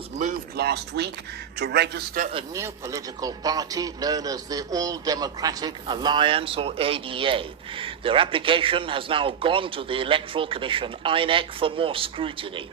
politicians moved last week to register a new political party known as the All Democratic Alliance, or ADA. Their application has now gone to the Electoral Commission, INEC, for more scrutiny.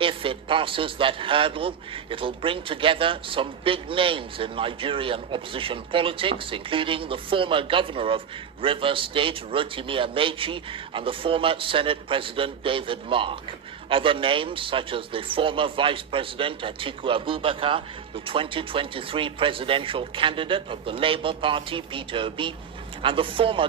If it passes that hurdle, it'll bring together some big names in Nigerian opposition politics, including the former governor of Rivers State, Rotimi Amechi, and the former Senate President David Mark. Other names, such as the former Vice President Atiku Abubakar, the 2023 presidential candidate of the Labour Party, Peter Obi, and the former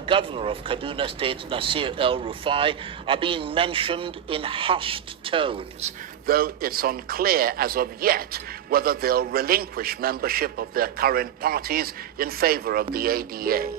governor of Kaduna State, Nasir El-Rufai, are being mentioned in hushed tones, though it's unclear as of yet whether they'll relinquish membership of their current parties in favor of the ADA.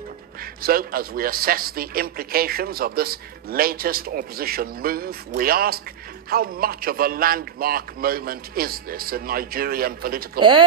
So, as we assess the implications of this latest opposition move, we ask, how much of a landmark moment is this in Nigerian political history?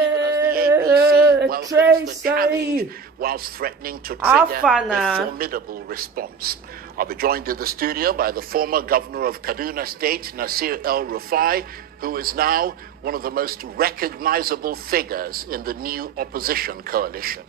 Even as the APC welcomes the challenge whilst threatening to trigger a formidable response. I'll be joined in the studio by the former governor of Kaduna State, Nasir El-Rufai, who is now one of the most recognizable figures in the new opposition coalition.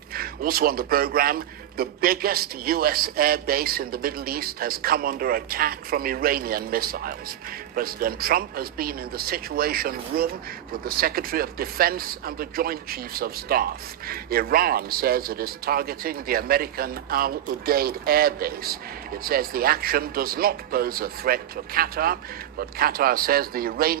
Also on the program, the biggest U.S. air base in the Middle East has come under attack from Iranian missiles. President Trump has been in the Situation Room with the Secretary of Defense and the Joint Chiefs of Staff. Iran says it is targeting the American Al Udeid air base. It says the action does not pose a threat to Qatar, but Qatar says the Iranian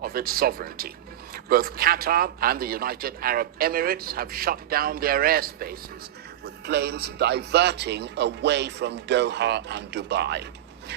of its sovereignty. Both Qatar and the United Arab Emirates have shut down their airspaces, with planes diverting away from Doha and Dubai.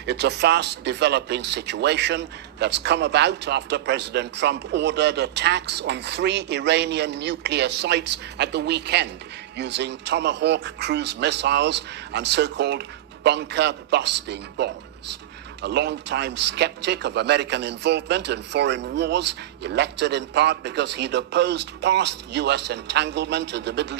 It's a fast-developing situation that's come about after President Trump ordered attacks on 3 Iranian nuclear sites at the weekend using Tomahawk cruise missiles and so-called bunker-busting bombs. A long-time skeptic of American involvement in foreign wars, elected in part because he'd opposed past U.S. entanglement in the Middle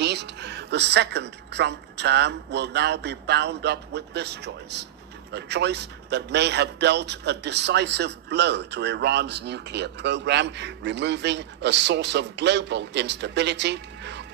East, the second Trump term will now be bound up with this choice. A choice that may have dealt a decisive blow to Iran's nuclear program, removing a source of global instability,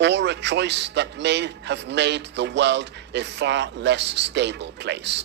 or a choice that may have made the world a far less stable place.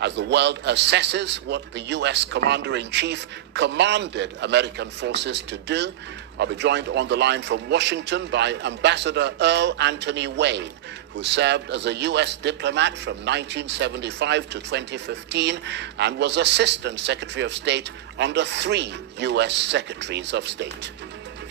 As the world assesses what the U.S. Commander-in-Chief commanded American forces to do, I'll be joined on the line from Washington by Ambassador Earl Anthony Wayne, who served as a U.S. diplomat from 1975 to 2015 and was Assistant Secretary of State under 3 U.S. Secretaries of State.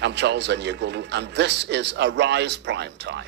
I'm Charles Enyegolu, and this is Arise Prime Time.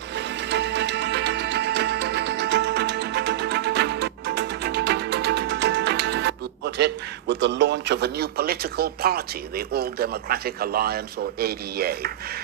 Put it with the launch of a new political party, the All Democratic Alliance, or ADA.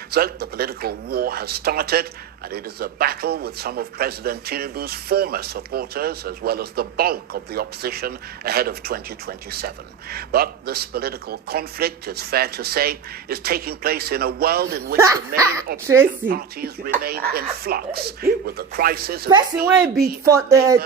So the political war has started, and it is a battle with some of President Tinubu's former supporters, as well as the bulk of the opposition ahead of 2027. But this political conflict, it's fair to say, is taking place in a world in which the main opposition parties remain in flux, with the crisis... Person will be for 13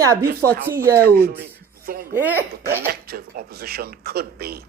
or be 14-year-olds. The collective opposition could be.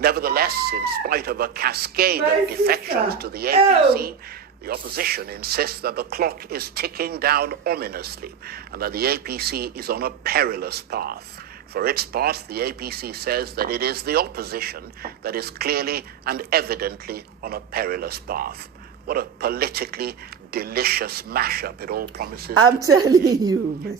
Nevertheless, in spite of a cascade of defections to the APC, the opposition insists that the clock is ticking down ominously and that the APC is on a perilous path. For its part, the APC says that it is the opposition that is clearly and evidently on a perilous path. What a politically delicious mashup it all promises. I'm telling you.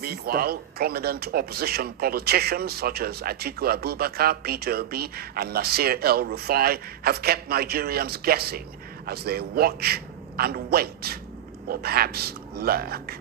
Meanwhile, prominent opposition politicians such as Atiku Abubakar, Peter Obi, and Nasir El-Rufai have kept Nigerians guessing as they watch and wait, or perhaps lurk.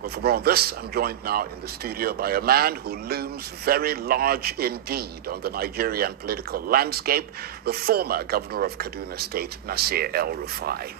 Well, for more on this, I'm joined now in the studio by a man who looms very large indeed on the Nigerian political landscape, the former governor of Kaduna State, Nasir El-Rufai.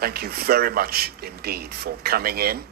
Thank you very much indeed for coming in.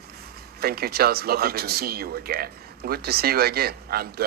Thank you, Charles, for having me. Lovely to see you again. Good to see you again. And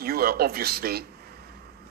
you are obviously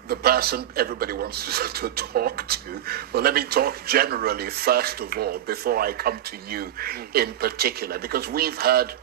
the person everybody wants to talk to. But let me talk generally first of all, before I come to you in particular, because we've heard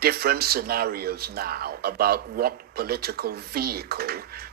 different scenarios now about what political vehicle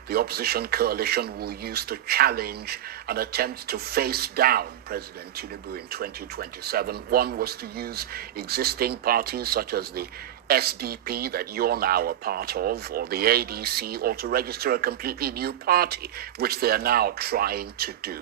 the opposition coalition will use to challenge and attempt to face down President Tinubu in 2027. One was to use existing parties such as the SDP that you're now a part of, or the ADC, or to register a completely new party, which they are now trying to do.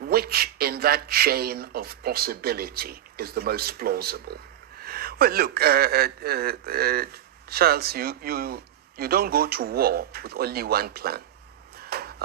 Which in that chain of possibility is the most plausible? Well, look, Charles, you don't go to war with only one plan.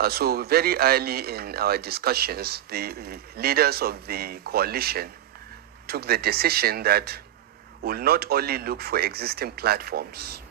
So very early in our discussions, the leaders of the coalition took the decision that we'll not only look for existing platforms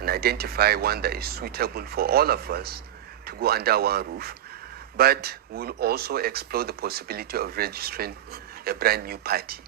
and identify one that is suitable for all of us to go under one roof, but we'll also explore the possibility of registering a brand new party.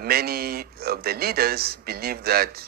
Many of the leaders believe that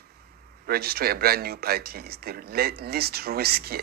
registering a brand new party is the least risky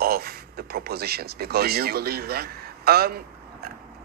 of the propositions. Because do you believe that?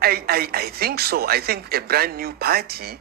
I think so. I think a brand new party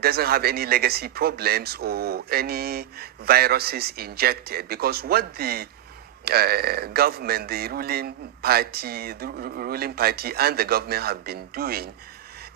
doesn't have any legacy problems or any viruses injected, because what the government, the ruling party and the government have been doing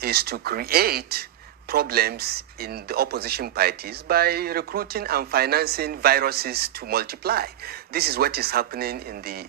is to create problems in the opposition parties by recruiting and financing viruses to multiply. This is what is happening in the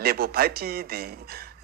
Labour Party, the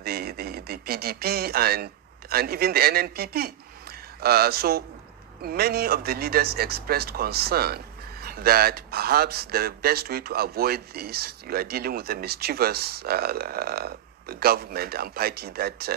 PDP, and even the NNPP. So many of the leaders expressed concern that perhaps the best way to avoid this, you are dealing with a mischievous government and party that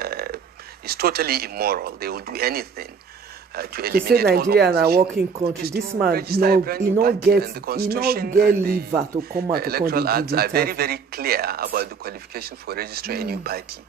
is totally immoral. They will do anything to eliminate. He said Nigeria is a working country. This man, he no get liver to come out to electoral acts are very, very clear about the qualification for registering a new party.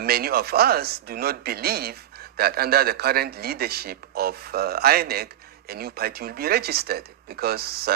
Many of us do not believe that under the current leadership of INEC, a new party will be registered, because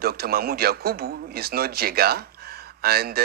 Dr. Mahmoud Yakubu is not Jega, and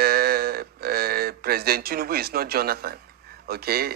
President Tinubu is not Jonathan. Okay,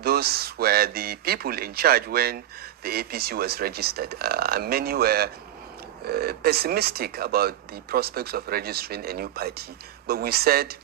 those were the people in charge when the APC was registered, and many were pessimistic about the prospects of registering a new party. But we said,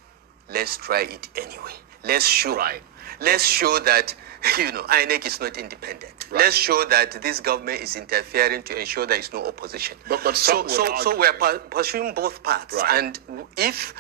let's try it anyway. Let's show. Right. Let's show that, INEC is not independent. Right. Let's show that this government is interfering to ensure there is no opposition. So we're pursuing both paths. Right. And if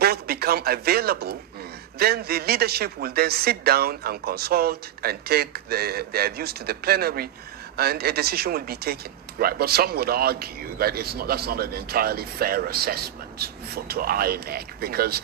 both become available, then the leadership will then sit down and consult and take their views to the plenary, and a decision will be taken. Right, but some would argue that that's not an entirely fair assessment to INEC, because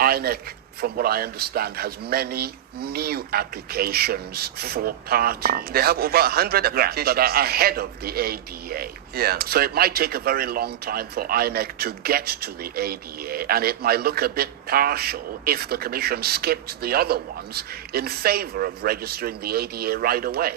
INEC, from what I understand, has many new applications for parties. They have over 100 applications. That are ahead of the ADA. Yeah. So it might take a very long time for INEC to get to the ADA, and it might look a bit partial if the Commission skipped the other ones in favor of registering the ADA right away.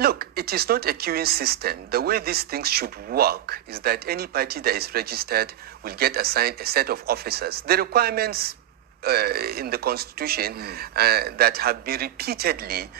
Look, it is not a queuing system. The way these things should work is that any party that is registered will get assigned a set of officers. The requirements in the Constitution that have been repeatedly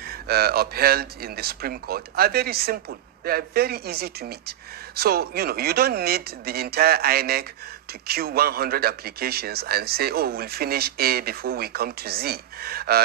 upheld in the Supreme Court are very simple. They are very easy to meet. So, you don't need the entire INEC to queue 100 applications and say, oh, we'll finish A before we come to Z.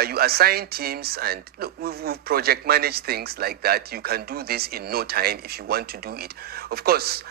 You assign teams, and look, we've project managed things like that. You can do this in no time if you want to do it. Of course,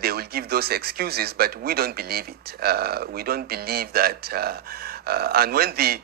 they will give those excuses, but we don't believe it. We don't believe that. And when the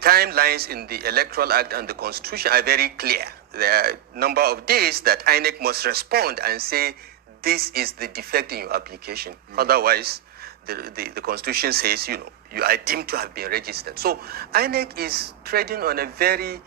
timelines in the Electoral Act and the Constitution are very clear. There are a number of days that INEC must respond and say, this is the defect in your application. Otherwise, the Constitution says, you are deemed to have been registered. So INEC is treading on a very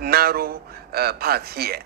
narrow path here.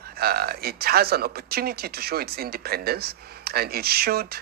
It has an opportunity to show its independence, and it should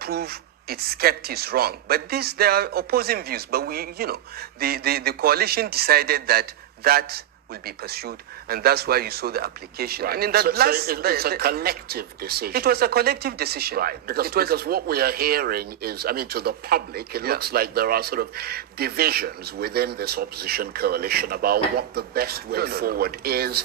prove its skeptics wrong. But there are opposing views. But the coalition decided that will be pursued, and that's why you saw the application. Right. And in that it's a collective decision. It was a collective decision. Right, because what we are hearing is, I mean, to the public, it looks like there are sort of divisions within this opposition coalition about what the best way forward is,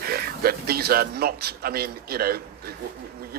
that these are not, I mean, you know,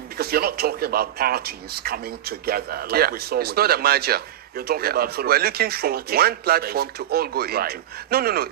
because you're not talking about parties coming together like we saw. It's not a merger. You're talking about sort of... We're looking for one platform to all go into. Right. No.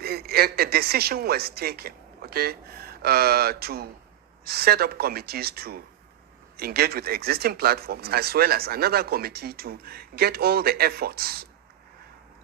A decision was taken, okay, to set up committees to engage with existing platforms, as well as another committee to get all the efforts.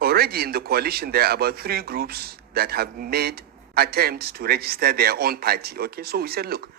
Already in the coalition, there are about 3 groups that have made attempts to register their own party, okay? So we said, look,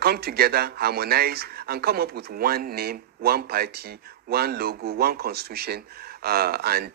come together, harmonize, and come up with one name, one party, one logo, one constitution, and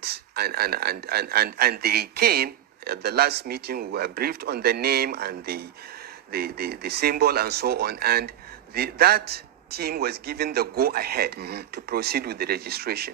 they came at the last meeting. We were briefed on the name and the symbol and so on, and that team was given the go-ahead to proceed with the registration.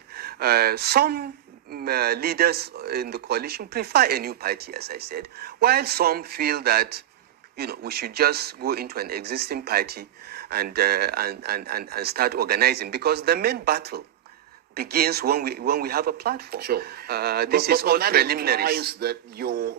Some leaders in the coalition prefer a new party, as I said, while some feel that, you know, we should just go into an existing party and start organizing, because the main battle begins when we have a platform. Sure. This is all preliminary. That implies that your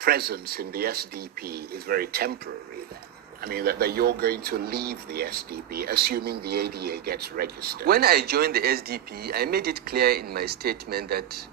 presence in the SDP is very temporary then. I mean, that you're going to leave the SDP, assuming the ADA gets registered. When I joined the SDP, I made it clear in my statement that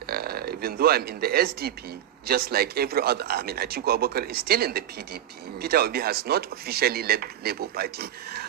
even though I'm in the SDP, just like every other, I mean, Atiku Abubakar is still in the PDP. Peter Obi has not officially led the Labour Party.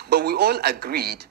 But we all agreed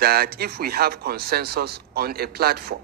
that if we have consensus on a platform,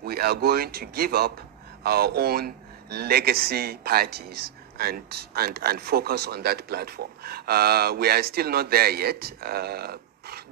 we are going to give up our own legacy parties and focus on that platform. We are still not there yet.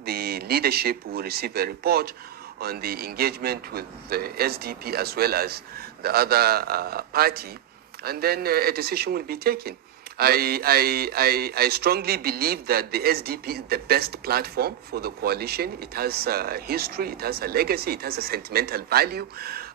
The leadership will receive a report on the engagement with the SDP as well as the other party, and then a decision will be taken. I strongly believe that the SDP is the best platform for the coalition. It has a history, it has a legacy, it has a sentimental value,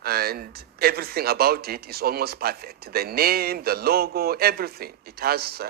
and everything about it is almost perfect. The name, the logo, everything. It has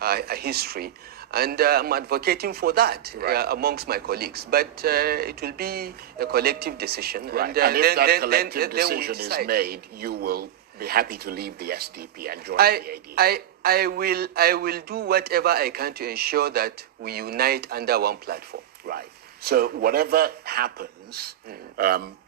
a history, and I'm advocating for that amongst my colleagues. But it will be a collective decision. Right. And if that collective decision is made, you will be happy to leave the SDP and join the ADA. I will do whatever I can to ensure that we unite under one platform. Right. So whatever happens,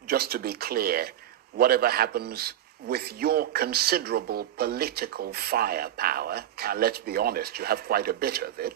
just to be clear, whatever happens with your considerable political firepower, and let's be honest, you have quite a bit of it,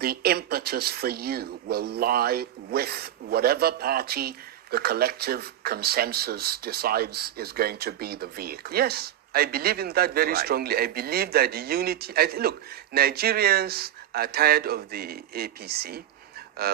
the impetus for you will lie with whatever party the collective consensus decides is going to be the vehicle. Yes, I believe in that very strongly. I believe that the unity... look, Nigerians are tired of the APC.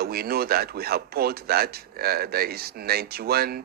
We know that. We have polled that. There is 91%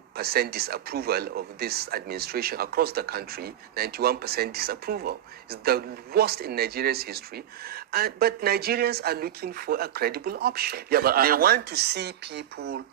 disapproval of this administration across the country. 91% disapproval. It's the worst in Nigeria's history. But Nigerians are looking for a credible option. Yeah, but they want to see people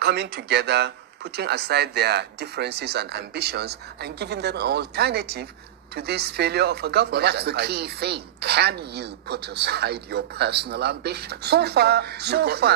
coming together, putting aside their differences and ambitions, and giving them an alternative to this failure of a government. Well, that's the key thing. Can you put aside your personal ambitions? You've got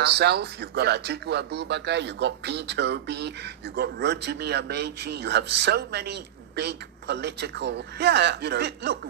yourself, you've got Atiku Abubakar, you've got Peter Obi, you've got Rotimi Amechi, you have so many big political,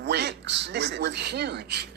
wigs with huge,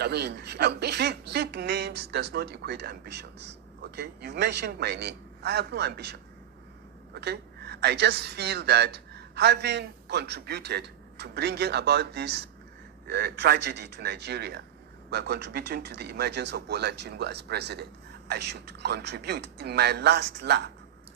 ambitions. Big names does not equate ambitions, okay? You've mentioned my name. I have no ambition, okay? I just feel that having contributed to bringing about this tragedy to Nigeria by contributing to the emergence of Bola Tinubu as president, I should contribute in my last lap.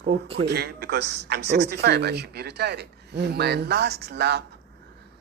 Okay? Because I'm 65, I should be retiring. In my last lap,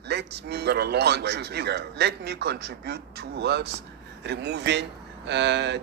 let me contribute. Let me contribute towards removing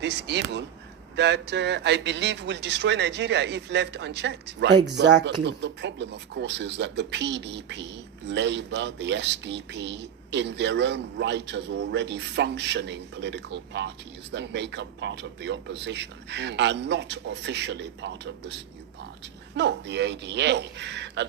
this evil that I believe will destroy Nigeria if left unchecked. Right. Exactly. But the problem, of course, is that the PDP, Labour, the SDP, in their own right as already functioning political parties that make up part of the opposition, are not officially part of this new party. No. The ADA. No.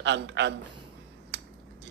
And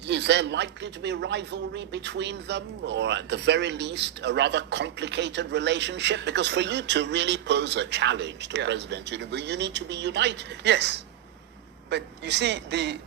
is there likely to be rivalry between them, or at the very least, a rather complicated relationship? Because for you to really pose a challenge to President Tinubu, you need to be united. Yes. But you see, the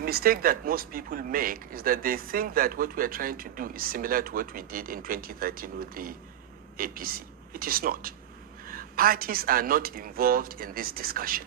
mistake that most people make is that they think that what we are trying to do is similar to what we did in 2013 with the APC. It is not. Parties are not involved in this discussion.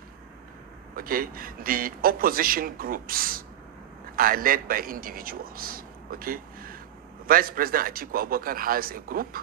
Okay? The opposition groups are led by individuals. Okay? Vice President Atiku Abubakar has a group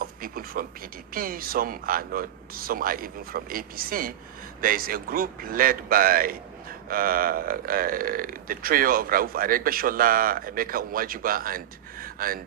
of people from PDP, some are not, some are even from APC. There is a group led by the trio of Rauf Aregbesola, Emeka Unwajiba, and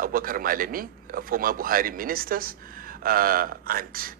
Abubakar Malemi, former Buhari ministers. And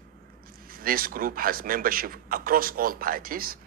this group has membership across all parties.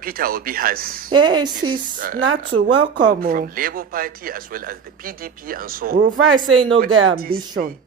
Peter Obi has welcome from Labour Party as well as the PDP and so on. Rufai say no get ambition.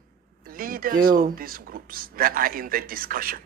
Leaders of these groups that are in the discussion.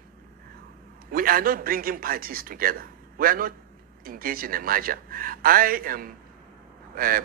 We are not bringing parties together. We are not engaged in a merger. I am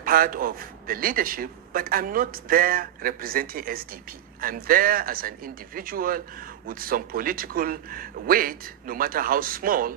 part of the leadership, but I'm not there representing SDP. I'm there as an individual with some political weight, no matter how small,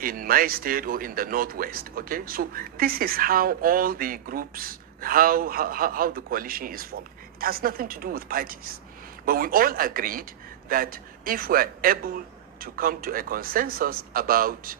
in my state or in the Northwest. Okay, so this is how all the groups, how the coalition is formed. It has nothing to do with parties, but we all agreed that if we're able to come to a consensus about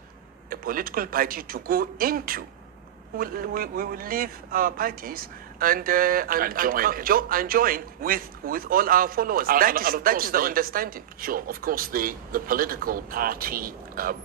a political party to go into, we will leave our parties and join with all our followers. That is the understanding. Sure, of course, the political party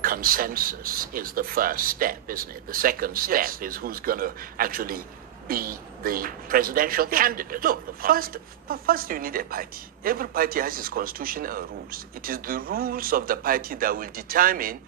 consensus is the first step, isn't it? The second step is who's going to actually be the presidential candidate. No, first you need a party. Every party has its constitution and rules. It is the rules of the party that will determine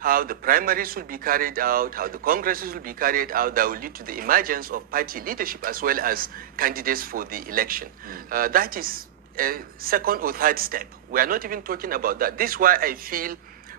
how the primaries will be carried out, how the congresses will be carried out, that will lead to the emergence of party leadership as well as candidates for the election. That is a second or third step. We are not even talking about that. This is why I feel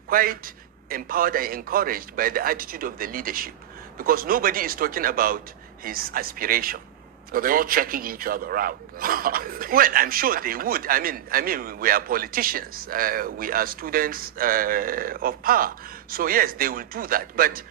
quite empowered and encouraged by the attitude of the leadership, because nobody is talking about his aspiration. But they're all checking each other out. Well, I'm sure they would. I mean, we are politicians. We are students of power. So yes, they will do that. But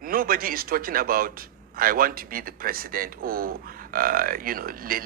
nobody is talking about, I want to be the president, or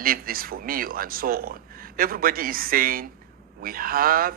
leave this for me, and so on. Everybody is saying we have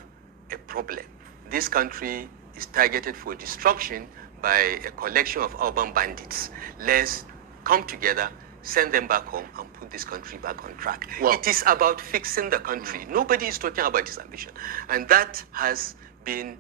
a problem. This country is targeted for destruction by a collection of urban bandits. Let's come together, send them back home, and put this country back on track. Well, it is about fixing the country. Nobody is talking about his ambition. And that has been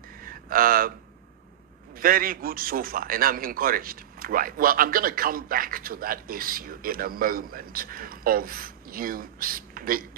very good so far, and I'm encouraged. Right. Well, I'm going to come back to that issue in a moment of you.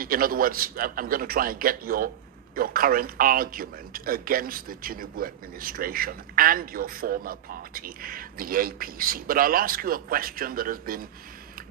In other words, I'm going to try and get your current argument against the Tinubu administration and your former party, the APC. But I'll ask you a question that has been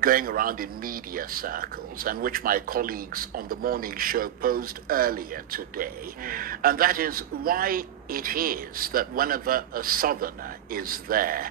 going around in media circles and which my colleagues on the morning show posed earlier today. And that is why it is that whenever a southerner is there,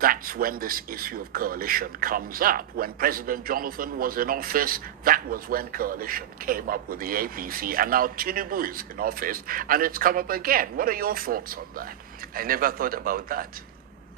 that's when this issue of coalition comes up. When President Jonathan was in office, that was when coalition came up with the APC, and now Tinubu is in office, and it's come up again. What are your thoughts on that? I never thought about that.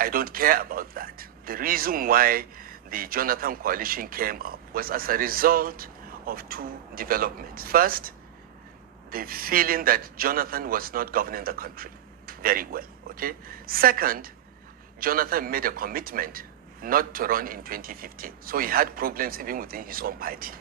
I don't care about that. The reason why the Jonathan coalition came up was as a result of two developments. First, the feeling that Jonathan was not governing the country very well, okay? Second, Jonathan made a commitment not to run in 2015. So he had problems even within his own party.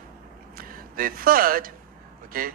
The third, okay,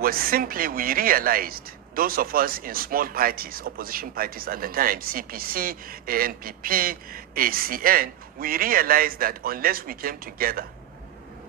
was simply we realized, those of us in small parties, opposition parties at the time, CPC, ANPP, ACN, we realized that unless we came together,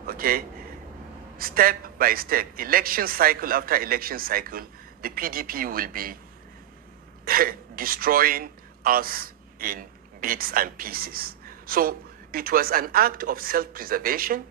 okay, step by step, election cycle after election cycle, the PDP will be destroying us in bits and pieces. So it was an act of self-preservation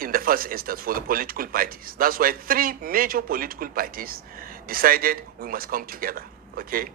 in the first instance for the political parties. That's why three major political parties decided we must come together, okay?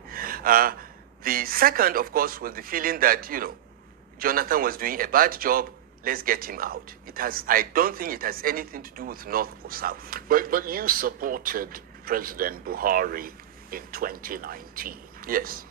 The second, of course, was the feeling that, Jonathan was doing a bad job. Let's get him out. I don't think it has anything to do with North or South. But you supported President Buhari in 2019. Yes.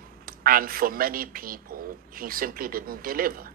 And for many people, he simply didn't deliver.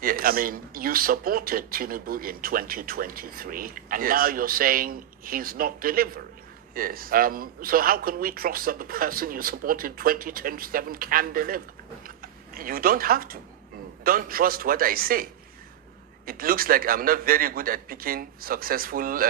Yes. I mean, you supported Tinubu in 2023, and Yes. now you're saying he's not delivering. Yes. So how can we trust that the person you support in 2027 can deliver? You don't have to. Don't trust what I say. It looks like I'm not very good at picking successful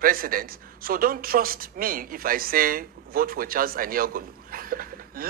presidents, so don't trust me if I say vote for Charles Aniagolu.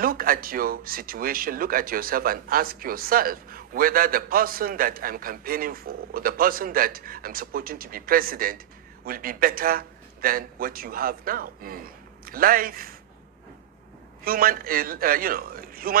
Look at your situation, look at yourself, and ask yourself whether the person that I'm campaigning for or the person that I'm supporting to be president will be better than what you have now. Life, human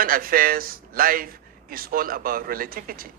affairs, life is all about relativity.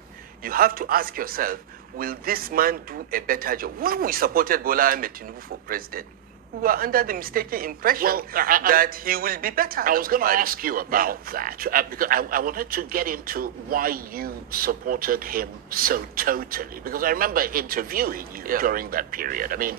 You have to ask yourself, will this man do a better job? When we supported Bola Ahmed Tinubu for president, we were under the mistaken impression that he will be better. I was going to ask you about that, because I wanted to get into why you supported him so totally, because I remember interviewing you during that period. I mean,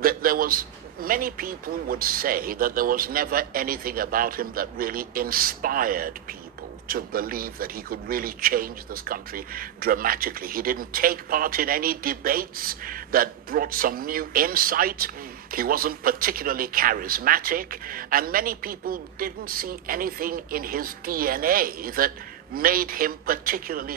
there was, many people would say that there was never anything about him that really inspired people to believe that he could really change this country dramatically. He didn't take part in any debates that brought some new insight. He wasn't particularly charismatic, and many people didn't see anything in his DNA that made him particularly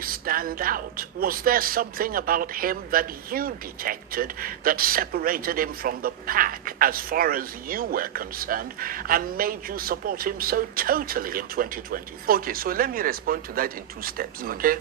stand out. Was there something about him that you detected that separated him from the pack as far as you were concerned and made you support him so totally in 2023? Okay, so let me respond to that in two steps, okay?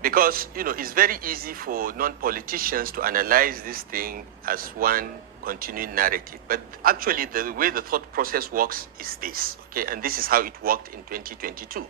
Because, it's very easy for non-politicians to analyze this thing as one continuing narrative. But actually, the way the thought process works is this, okay? And this is how it worked in 2022.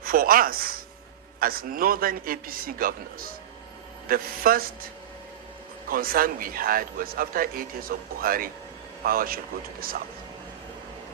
For us, as Northern APC governors, the first concern we had was after 8 years of Buhari, power should go to the South.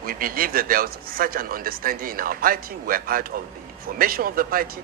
We believe that there was such an understanding in our party. We were part of the formation of the party,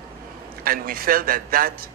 and we felt that that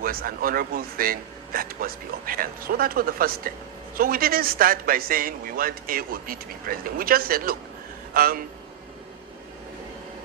was an honorable thing that must be upheld. So that was the first step. So we didn't start by saying we want A or B to be president. We just said, look,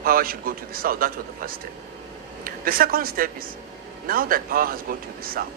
power should go to the South. That was the first step. The second step is, now that power has gone to the South,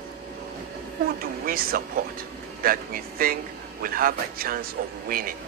who do we support that we think will have a chance of winning?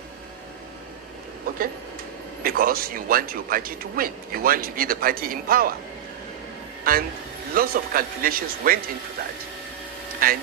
Okay? Because you want your party to win. You want to be the party in power. And lots of calculations went into that. And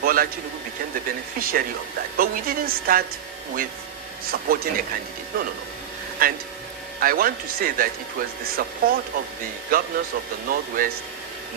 Bola Tinubu became the beneficiary of that. But we didn't start with supporting a candidate. No. And I want to say that it was the support of the governors of the Northwest,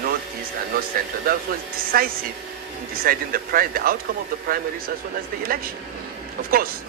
Northeast, and North Central that was decisive in deciding the outcome of the primaries as well as the election. Of course,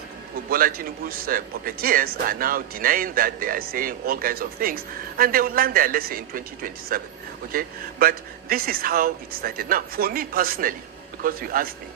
Bola Tinubu's puppeteers are now denying that. They are saying all kinds of things, and they will learn their lesson in 2027, okay? But this is how it started. Now, for me personally, because you asked me,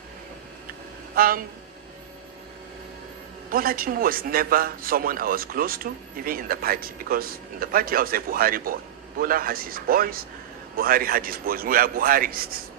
Bola Tinubu was never someone I was close to, even in the party, because in the party I was a Buhari boy. Bola has his boys, Buhari had his boys. We are Buharists,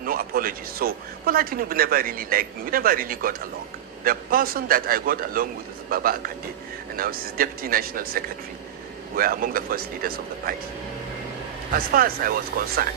no apologies. So Bola Tinubu never really liked me. We never really got along. The person that I got along with was Baba Akande, and I was his deputy national secretary. We were among the first leaders of the party. As far as I was concerned,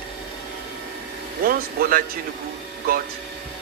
once Bola Tinubu got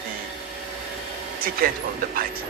the ticket of the party,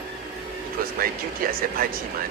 it was my duty as a party man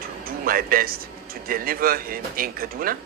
to do my best to deliver him in Kaduna,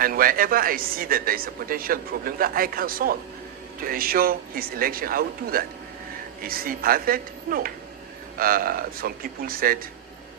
and wherever I see that there is a potential problem that I can solve to ensure his election, I will do that. Is he perfect? No. Some people said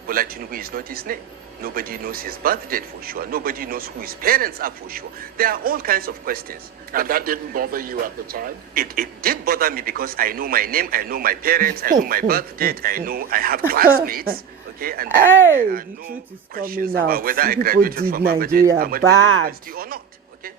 Bola Tinubu is not his name. Nobody knows his birth date for sure. Nobody knows who his parents are for sure. There are all kinds of questions. And that didn't bother you at the time? It did bother me because I know my name, I know my parents, I know my birth date, I have classmates, okay? And there are no questions about whether I graduated from Ahmad University or not, okay?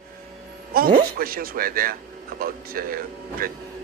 All those questions were there about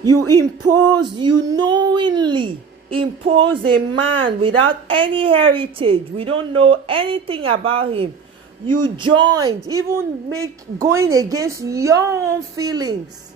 you imposed, you knowingly impose a man without any heritage. We don't know anything about him. You joined, even going against your own feelings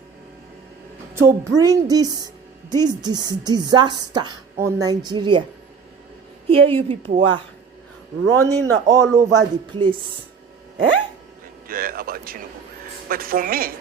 to bring this disaster on Nigeria. Here you people are running all over the place. About Tinubu. But for me,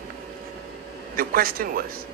the question was,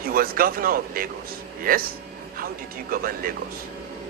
he was governor of Lagos, yes? How did he govern Lagos?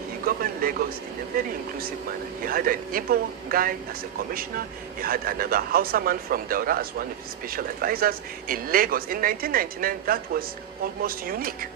He governed Lagos in a very inclusive manner. He had an Igbo guy as a commissioner. He had another Hausa man from Daura as one of his special advisors. In Lagos, in 1999, that was almost unique.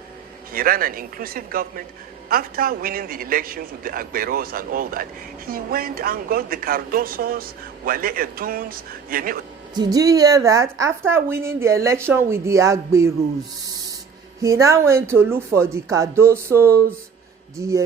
He ran an inclusive government. After winning the elections with the Agberos and all that, he went and got the Cardosos, Wale Eduns, Yemi. Did you hear that? After winning the election with the Agberos, he now went to look for the Cardosos, the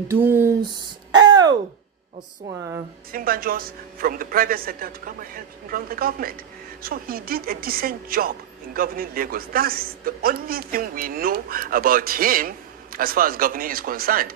Eduns. Oh! Simbanjos from the private sector to come and help him run the government. So he did a decent job in governing Lagos. That's the only thing we know about him as far as governing is concerned.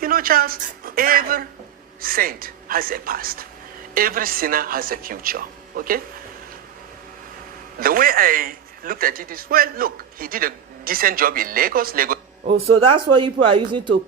You know, Charles, every saint has a past. Every sinner has a future, okay? The way I looked at it is, well, look, he did a decent job in Lagos. Oh, so that's what people are using to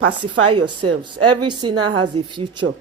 pacify yourselves. Every sinner has a future.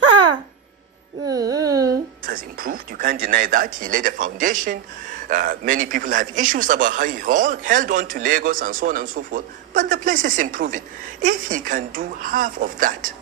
Ha! Has improved. You can't deny that. He laid a foundation. Many people have issues about how he held on to Lagos and so on and so forth. But the place is improving. If he can do half of that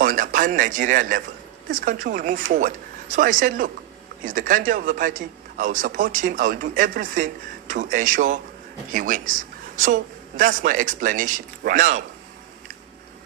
on a pan-Nigeria level, this country will move forward. So I said, look, he's the candidate of the party. I will support him. I will do everything to ensure he wins. So that's my explanation. Right. Now,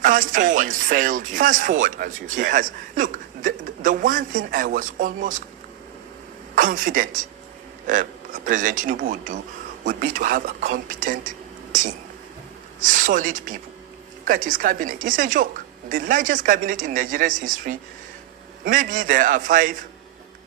fast forward. He's failed you. Fast forward. As you he said. has. Look, the one thing I was almost confident President Tinubu would do would be to have a competent team, solid people. Look at his cabinet. It's a joke. The largest cabinet in Nigeria's history, maybe there are 5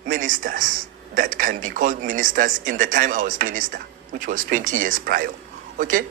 ministers that can be called ministers in the time I was minister, which was 20 years prior. Okay?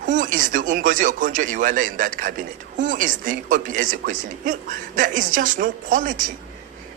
Who is the Ngozi Okonjo-Iweala in that cabinet? Who is the Obi Ezekwesili? You know, there is just no quality.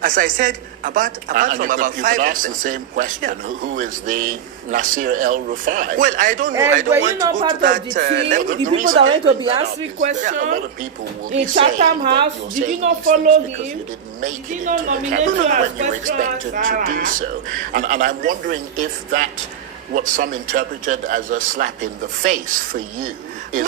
As I said, apart from about 5 you could ask the same question. Yeah. Who is the Nasir El-Rufai? Well, I don't know. I don't want to go to that level. The people that went to be answering questions a lot of people will in Chatham House, did you not follow him? You didn't make did it you not into nominate the you cabinet as when you were expected to do so. And I'm wondering if that, what some interpreted as a slap in the face for you, is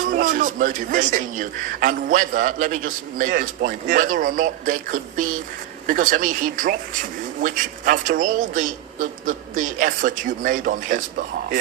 is motivating you. And whether, let me just make this point, whether or not there could be, because I mean he dropped you, which after all the effort you made on his behalf.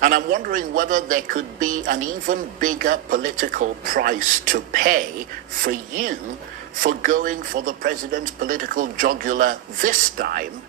And I'm wondering whether there could be an even bigger political price to pay for you for going for the president's political jugular this time.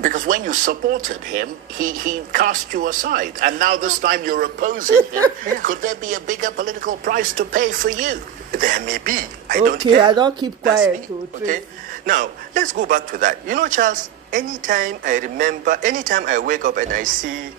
Because when you supported him, he cast you aside. And now this time you're opposing him. Could there be a bigger political price to pay for you? There may be. I don't care. Okay, I don't keep quiet. Okay. Now, let's go back to that. You know, Charles, anytime I wake up and I see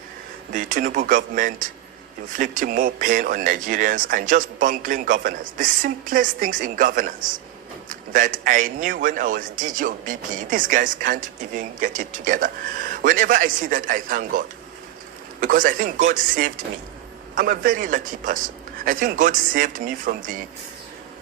the Tinubu government inflicting more pain on Nigerians and just bungling governance, the simplest things in governance that I knew when I was DG of BP, these guys can't even get it together. Whenever I see that, I thank God. Because I think God saved me. I'm a very lucky person. I think God saved me from the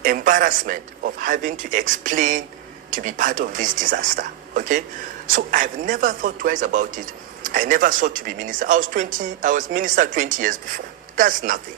embarrassment of having to explain to be part of this disaster. Okay? So I've never thought twice about it. I never sought to be minister. I was minister 20 years before. That's nothing.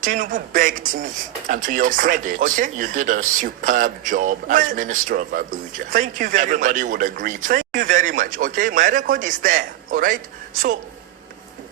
Tinubu begged me. And to your credit, you did a superb job as Minister of Abuja. Thank you very much. Everybody would agree to. Thank you very much, okay? My record is there, all right? So,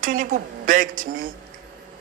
Tinubu begged me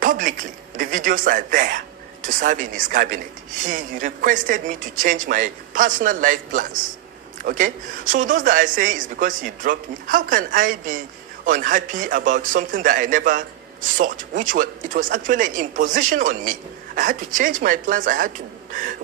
publicly. The videos are there to serve in his cabinet. He requested me to change my personal life plans, okay? So those that I say is because he dropped me. How can I be unhappy about something that I never sought, it was actually an imposition on me. I had to change my plans. I had to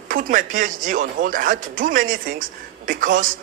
put my PhD on hold. I had to do many things because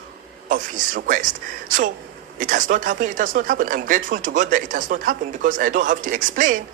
of his request. So It has not happened. It has not happened. I'm grateful to God that it has not happened because I don't have to explain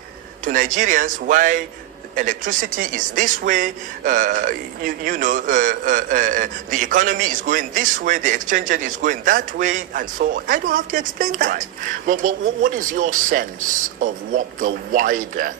to Nigerians why electricity is this way, the economy is going this way, the exchange rate is going that way, and so on. I don't have to explain that. Right. Well, what is your sense of what the wider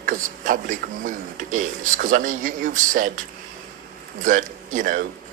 public mood is? Because, I mean, you've said that,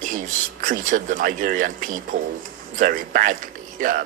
he's treated the Nigerian people very badly.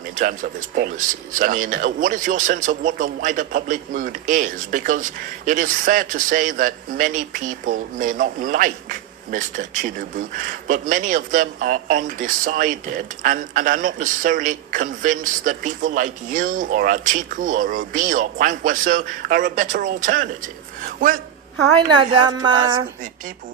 In terms of his policies. I mean, what is your sense of what the wider public mood is? Because it is fair to say that many people may not like Mr. Tinubu, but many of them are undecided and are not necessarily convinced that people like you or Atiku or Obi or Kwankwaso are a better alternative. Well, hi, we have to Nadama. ask the people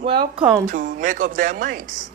Welcome. to make up their minds.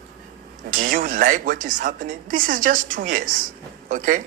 Do you like what is happening? This is just 2 years, okay?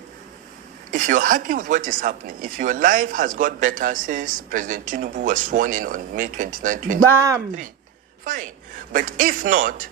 If you're happy with what is happening, if your life has got better since President Tinubu was sworn in on May 29, 2023, fine. But if not,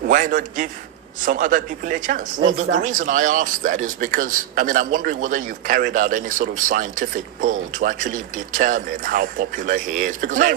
why not give some other people a chance? Well, the reason I ask that is because, I mean, I'm wondering whether you've carried out any sort of scientific poll to actually determine how popular he is. Because No, I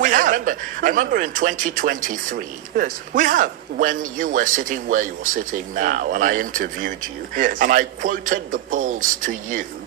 remember in 2023, yes, we have. when you were sitting where you're sitting now, and I interviewed you, Yes. and I quoted the polls to you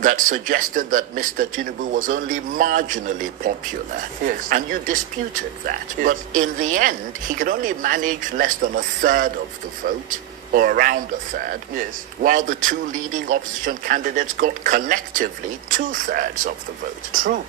that suggested that Mr. Tinubu was only marginally popular. Yes. And you disputed that. Yes. But in the end, he could only manage less than a third of the vote, or around a third, Yes. while the two leading opposition candidates got collectively 2/3 of the vote. True.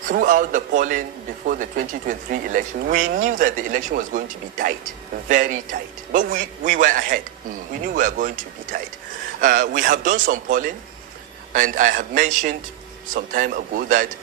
Throughout the polling before the 2023 election, we knew that the election was going to be tight, very tight. But we were ahead. We knew we were going to be tight. We have done some polling, and I have mentioned some time ago that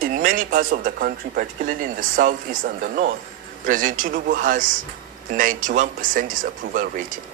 in many parts of the country, particularly in the southeast and the north, President Tinubu has 91% disapproval rating.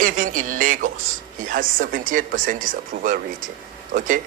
Even in Lagos, he has 78% disapproval rating. Okay?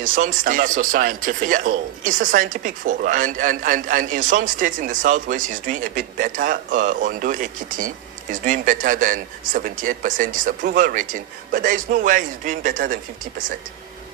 In some states... And that's a scientific poll. It's a scientific poll. Right. And in some states in the southwest, he's doing a bit better. Ondo Ekiti is doing better than 78% disapproval rating, but there is nowhere he's doing better than 50%,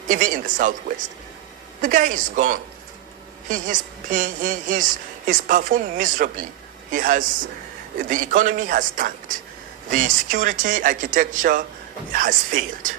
even in the southwest. The guy is gone. He's performed miserably. The economy has tanked. The security architecture has failed.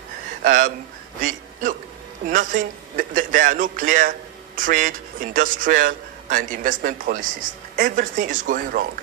There are no clear trade, industrial, and investment policies. Everything is going wrong.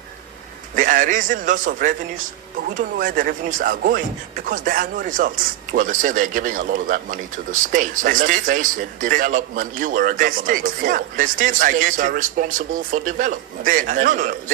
They are raising lots of revenues, but we don't know where the revenues are going because there are no results. Well, they say they're giving a lot of that money to the states. And let's face it, development, you were a governor before. Yeah, the states are responsible for development. They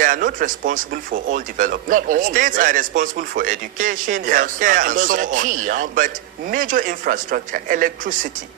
are not responsible for all development. Not all. States are responsible for education, healthcare, and so on. Key, but major infrastructure, electricity,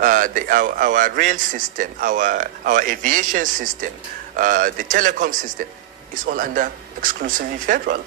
our rail system, our aviation system, the telecom system, is all under exclusively federal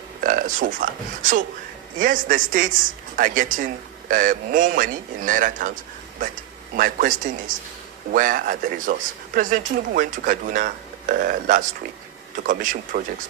so far. So, yes, the states are getting more money in Naira terms, but my question is, where are the results? President Tinubu went to Kaduna last week to commission projects.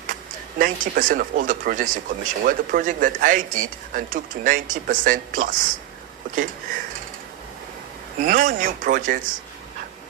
90% of all the projects he commissioned were the project that I did and took to 90% plus, okay? No new projects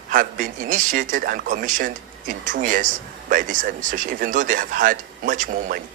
have been initiated and commissioned in 2 years by this administration, even though they have had much more money.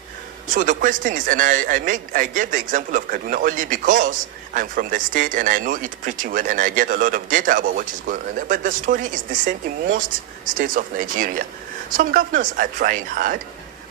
So the question is, and I gave the example of Kaduna only because I'm from the state and I know it pretty well and I get a lot of data about what is going on there. But the story is the same in most states of Nigeria. Some governors are trying hard,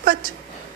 but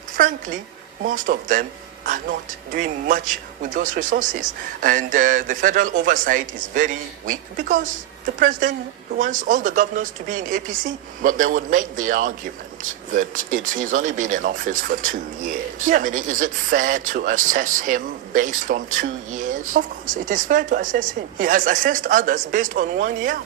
frankly, most of them are not doing much with those resources. And the federal oversight is very weak because the president wants all the governors to be in APC. But they would make the argument that he's only been in office for 2 years. Yeah. I mean, is it fair to assess him based on 2 years? Of course, it is fair to assess him. He has assessed others based on 1 year.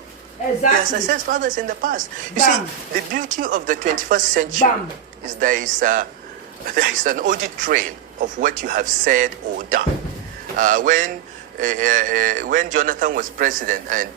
Exactly. He has assessed others in the past. You see, the beauty of the 21st century is there is an audit trail of what you have said or done. When Jonathan was president and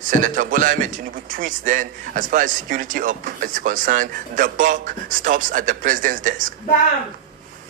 Senator Bola Ahmed Tinubu tweets then, as far as security is concerned, the buck stops at the president's desk. Bam!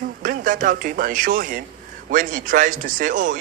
You bring that out to him and show him when he tries to say, oh,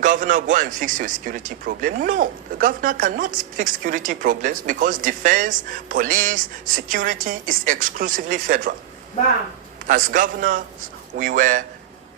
governor, go and fix your security problem. No, the governor cannot fix security problems because defense, police, security is exclusively federal. Bam. As governors, we were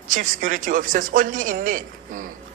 chief security officers only in name.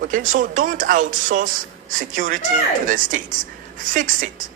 Okay, so don't outsource security to the states. Fix it.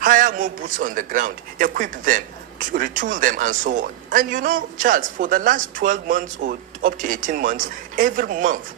Hire more boots on the ground. Equip them, retool them, and so on. And Charles, for the last 12 months or up to 18 months, every month,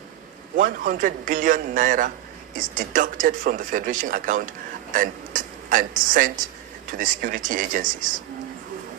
100 billion naira is deducted from the Federation account and sent to the security agencies.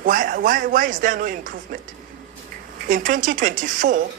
Why is there no improvement? In 2024,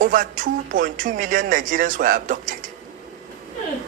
over 2.2 million Nigerians were abducted.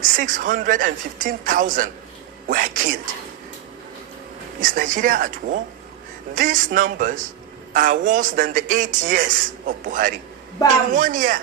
615,000 were killed. Is Nigeria at war? These numbers are worse than the 8 years of Buhari. Bam. In 1 year.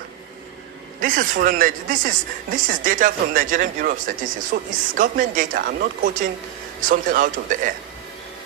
This is data from Nigerian Bureau of Statistics. So it's government data. I'm not quoting something out of the air.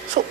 So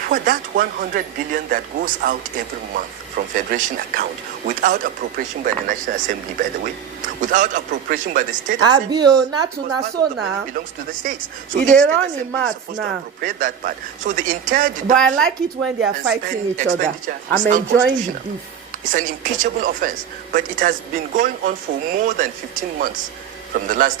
for that 100 billion that goes out every month from Federation account without appropriation by the National Assembly, by the way, without appropriation by the state assembly, Abio, not to because part so of the now. money belongs to the states. So They the state run in assembly is maths supposed now. to appropriate that part. So the entire deduction But I like it when they are and fighting spend each other. expenditure I'm is enjoying the unconstitutional. beef. It's an impeachable offense, but it has been going on for more than 15 months from the last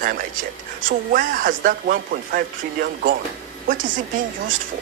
time I checked. So where has that 1.5 trillion gone? What is it being used for?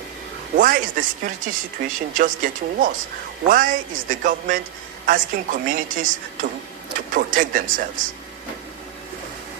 Why is the security situation just getting worse? Why is the government asking communities to protect themselves?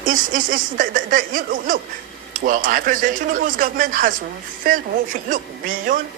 Look, Well, I have to say President Tinubu's government has failed woefully. Look, beyond,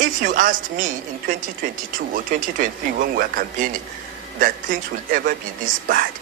if you asked me in 2022 or 2023 when we were campaigning that things will ever be this bad,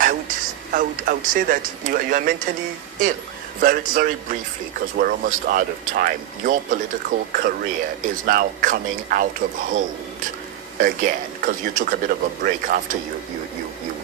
I would say that you are mentally ill. very, very briefly, because we're almost out of time, your political career is now coming out of hold again, because you took a bit of a break after you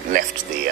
left the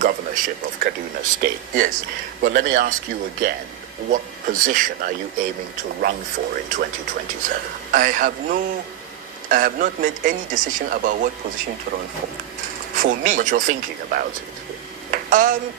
governorship of Kaduna State. Yes. But let me ask you again, what position are you aiming to run for in 2027? I have not made any decision about what position to run for. For me, But you're thinking about it.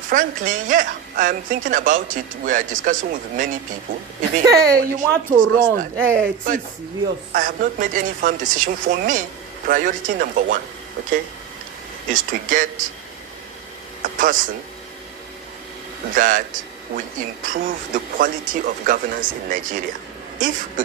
frankly, yeah, I'm thinking about it. We are discussing with many people. Even in the Hey, you coalition, want we to discussed run? that. Hey, But it's serious. I have not made any firm decision. For me, priority number one, okay, is to get a person that will improve the quality of governance in Nigeria. If the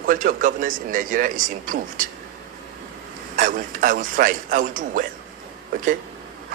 quality of governance in Nigeria is improved, I will thrive. I will do well. Okay?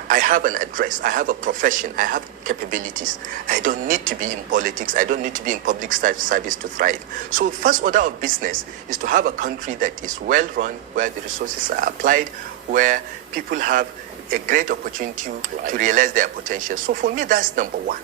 I have an address. I have a profession. I have capabilities. I don't need to be in politics. I don't need to be in public service to thrive. So first order of business is to have a country that is well run, where the resources are applied, where people have a great opportunity to realize their potential. So for me, that's number one.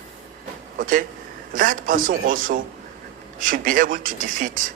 Okay? That person also should be able to defeat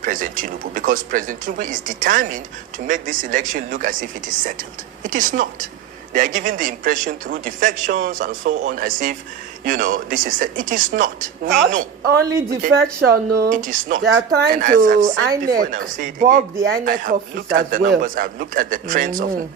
President Tinubu, because President Tinubu is determined to make this election look as if it is settled. It is not. They are giving the impression through defections and so on as if, this is set. It is not. We know. Only defection, no. It is not. They are trying And as to I've said before, and I'll say it bug the again, I INEC have office looked at as the well. numbers, I've looked at the trends of Una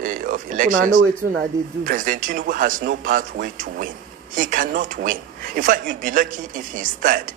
elections. know wetin una dey do. President Tinubu has no pathway to win. He cannot win. In fact, you'd be lucky if he is third.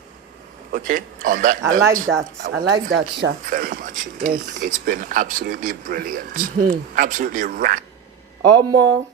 Okay? On that I note, like that. I like that, thank Sha. you very much indeed. Yes. It's been absolutely brilliant. Absolutely right. Omo,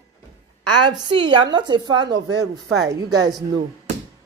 I'm not a fan of El-Rufai. You guys know.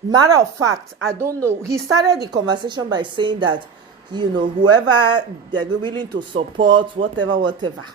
Matter of fact, I don't know. He started the conversation by saying that, whoever they're willing to support, whatever.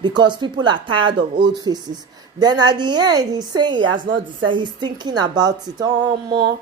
Because people are tired of old faces. Then at the end, he's saying he has not decided. He's thinking about it. Omo.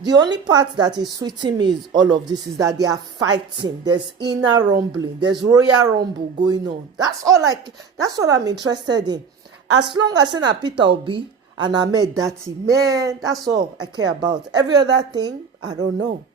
The only part that is sweeting me is all of this is that they are fighting. There's inner rumbling. There's royal rumble going on. That's all I'm interested in. As long as Senator Peter Obi and Ahmed Dati, man, that's all I care about. Every other thing, I don't know.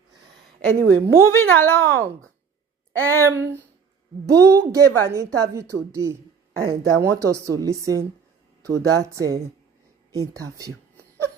Anyway, moving along. Boo gave an interview today, and I want us to listen to that interview.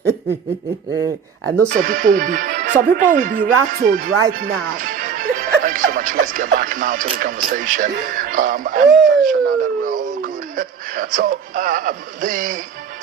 I know some people will be rattled right now. Thanks so much. Let's get back now to the conversation. I'm very sure now that we're all good.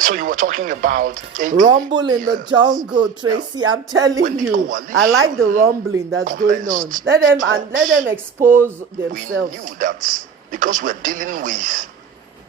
So you were talking about rumble in the jungle, Tracy. I'm telling you, I like the rumbling that's going on. Let them expose themselves. We knew that because we're dealing with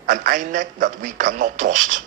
an INEC that we cannot trust,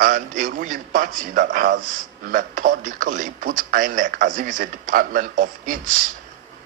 and a ruling party that has methodically put INEC as if it's a department of its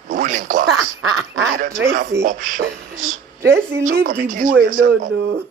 ruling class. We needed to have options. Tracy, leave the boo alone, no.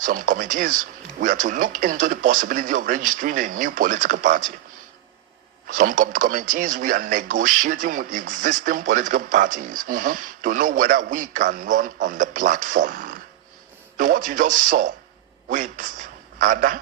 Some committees, we are to look into the possibility of registering a new political party. Some committees, we are negotiating with existing political parties to know whether we can run on the platform. So what you just saw with Ada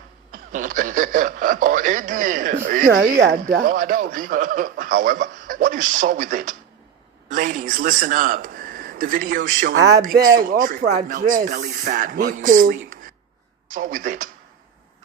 or ADA, however, what you saw with it. Ladies, listen up. The video showing I the pink beg salt trick that melts dress. belly fat while you Biko. sleep. Saw with it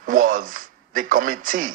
was the committee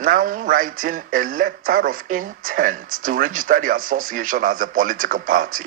now writing a letter of intent to register the association as a political party.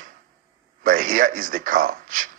But here is the catch.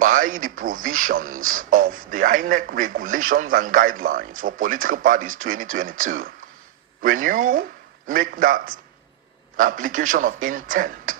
By the provisions of the INEC regulations and guidelines for political parties 2022, when you make that application of intent,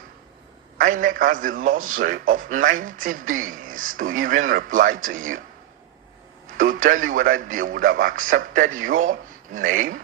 INEC has the luxury of 90 days to even reply to you, to tell you whether they would have accepted your name,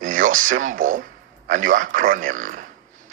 your symbol, and your acronym.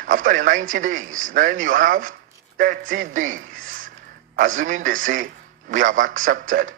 After the 90 days, then you have 30 days, assuming they say, we have accepted,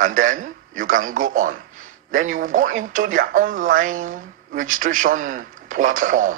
and then you can go on. Then you go into their online registration platform,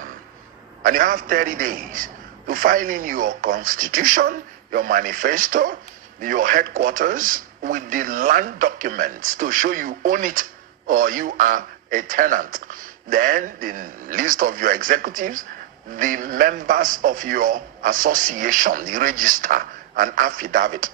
and you have 30 days to file in your constitution, your manifesto, your headquarters, with the land documents to show you own it or you are a tenant. Then the list of your executives, the members of your association, the register, and affidavit.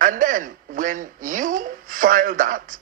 And then when you file that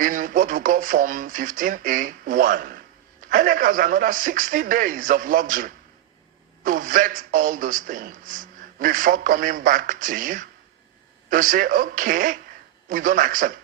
in what we call Form 15A1, INEC has another 60 days of luxury to vet all those things before coming back to you to say, okay, we don't accept.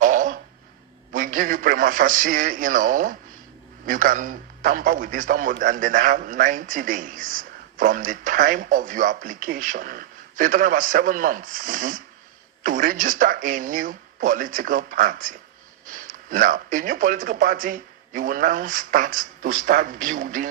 Or we give you prima facie, you can tamper with this, and then I have 90 days from the time of your application. So you're talking about 7 months to register a new political party. Now, a new political party, you will now start building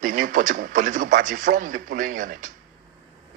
the new political party from the polling unit.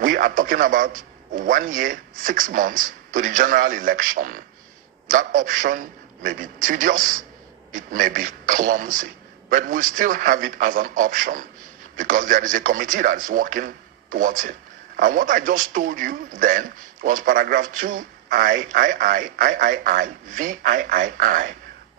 We are talking about 1 year, 6 months to the general election. That option may be tedious, it may be clumsy, but we still have it as an option because there is a committee that is working towards it. And what I just told you then was paragraph 2I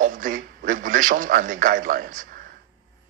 of the regulations and the guidelines.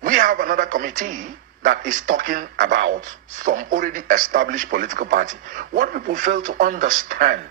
We have another committee that is talking about some already established political party. What people fail to understand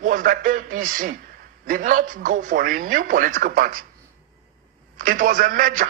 was that APC did not go for a new political party. It was a merger.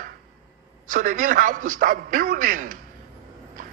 So they didn't have to start building.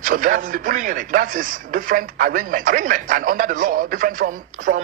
So that's the polling unit. That is different arrangement. And under the law, different from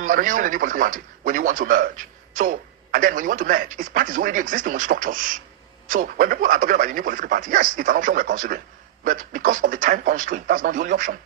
registering a new political party when you want to merge. So, and then when you want to merge, its parties already existing with structures. So when people are talking about a new political party, yes, it's an option we're considering. But because of the time constraint, that's not the only option.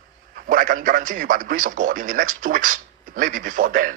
But I can guarantee you, by the grace of God, in the next 2 weeks, it may be before then,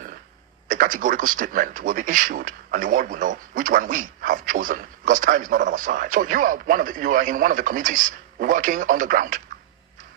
a categorical statement will be issued, and the world will know which one we have chosen, because time is not on our side. So you are in one of the committees working on the ground.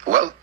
Well,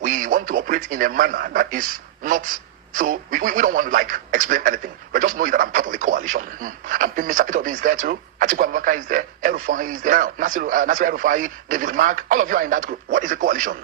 we want to operate in a manner that is not. So we don't want to explain anything. We just know that I'm part of the coalition. And Mr. Peter Obi is there too. Atiku Abubakar is there. El-Rufai is there. Now, Nasir El-Rufai, David Mark, all of you are in that group. What is a coalition?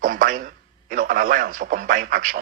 Combine, an alliance for combined action.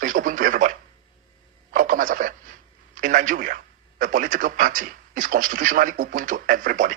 So it's open to everybody. How come as a fair? In Nigeria, a political party is constitutionally open to everybody.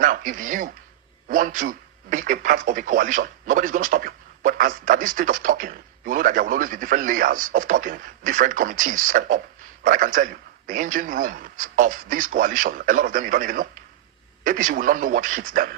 Now, if you want to be a part of a coalition, nobody's going to stop you. But at this stage of talking, you know that there will always be different layers of talking, different committees set up. But I can tell you, the engine rooms of this coalition, a lot of them you don't even know. APC will not know what hits them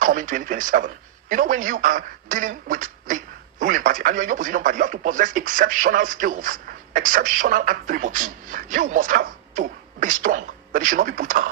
coming 2027. You know, when you are dealing with the ruling party and you're in your opposition party, you have to possess exceptional skills, exceptional attributes. You must have to be strong, but you should not be brutal.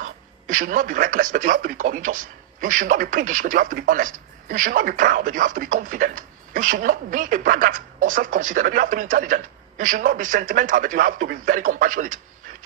You should not be reckless, but you have to be courageous. You should not be priggish, but you have to be honest. You should not be proud, but you have to be confident. You should not be a braggart or self-conceited, but you have to be intelligent. You should not be sentimental, but you have to be very compassionate.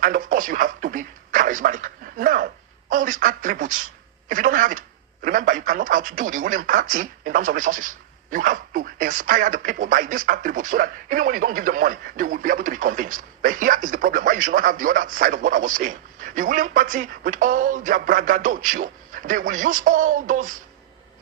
And of course, you have to be charismatic. Now, all these attributes, if you don't have it, remember, you cannot outdo the ruling party in terms of resources. You have to inspire the people by these attributes so that even when you don't give them money, they will be able to be convinced. But here is the problem, why you should not have the other side of what I was saying. The ruling party, with all their braggadocio, they will use all those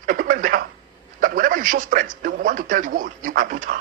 equipment they have, that whenever you show strength, they will want to tell the world you are brutal.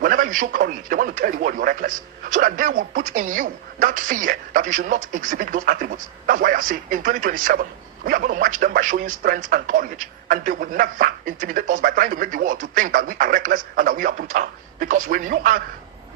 Whenever you show courage, they want to tell the world you're reckless. So that they will put in you that fear that you should not exhibit those attributes. That's why I say in 2027, we are going to match them by showing strength and courage. And they would never intimidate us by trying to make the world to think that we are reckless and that we are brutal. Because when you are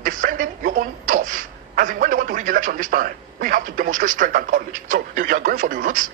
defending your own turf, as in when they want to rig election this time, we have to demonstrate strength and courage. So you are going for the roots?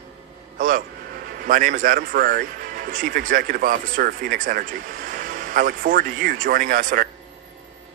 Hello, my name is Adam Ferrari, the Chief Executive Officer of Phoenix Energy. I look forward to you joining us at our...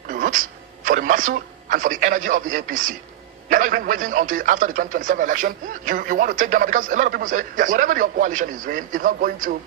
The roots for the muscle and for the energy of the APC. You're not even waiting until after the 2027 election. You want to take them out, because a lot of people say, yes, whatever your coalition is doing is not going to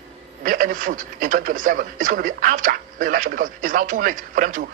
bear any fruit in 2027. It's going to be after the election, because it's now too late for them to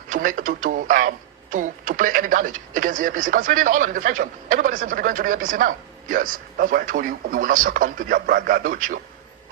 play any damage against the APC. Considering all of the defection, everybody seems to be going to the APC now. Yes, that's why I told you we will not succumb to their braggadocio.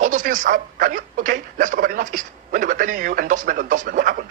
All those things are, okay, let's talk about the Northeast. When they were telling you endorsement, what happened?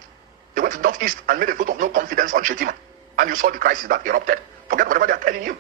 They went to Northeast and made a vote of no confidence on Shetima. And you saw the crisis that erupted. Forget whatever they are telling you.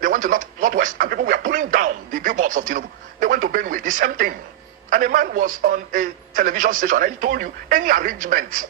They went to Northwest and people were pulling down the billboards of Tinubu. They went to Benue, the same thing. And a man was on a television station and he told you, any arrangement,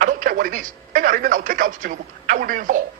I don't care what it is, any arrangement I'll take out Tinubu, I will be involved.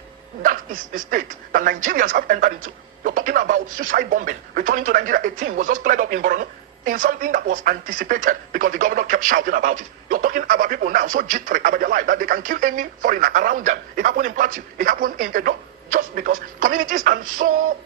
That is the state that Nigerians have entered into. You're talking about suicide bombing. Returning to Nigeria, 18 was just cleared up in Borno, in something that was anticipated because the governor kept shouting about it. You're talking about people now so jittery about their life that they can kill any foreigner around them. It happened in Plateau. It happened in Edo. Just because communities are so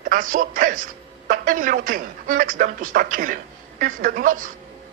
tensed that any little thing makes them to start killing. If they do not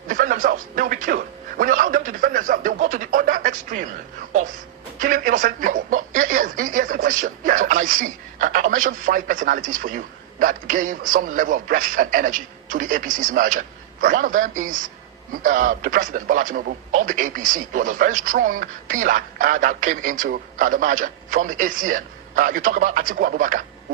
defend themselves, they will be killed. When you allow them to defend themselves, they will go to the other extreme of killing innocent people. But here's a question. Yes. So, and I see, I'll mention 5 personalities for you that gave some level of breath and energy to the APC's merger. Right. One of them is the president, Bola Tinubu, of the APC. He was a very strong pillar that came into the merger from the ACN. You talk about Atiku Abubakar, who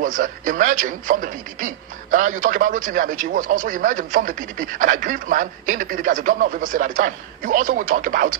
was emerging from the PDP. You talk about Rotimi Amechi, who was also emerging from the PDP, and a aggrieved man in the PDP as the governor of Rivers State at the time. You also would talk about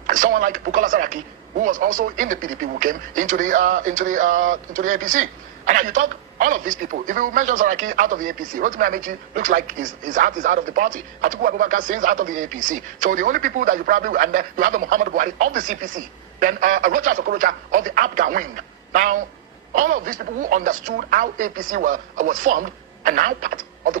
someone like Bukola Saraki, who was also in the PDP, who came into the APC. And you talk all of these people. If you mention Saraki out of the APC, Rotimi Amechi looks like his heart is out of the party. Atiku Abubakar seems out of the APC. So the only people that you probably, and then you have the Muhammad Buhari of the CPC, then Rocha Sokorocha of the APGA wing. Now, all of these people who understood how APC was formed are now part of the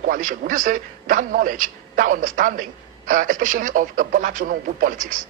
coalition. Would you say that knowledge, that understanding, especially of Bola Tinubu politics,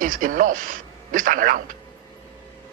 is enough this time around?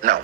Now,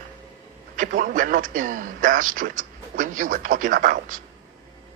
people were not in that strait when you were talking about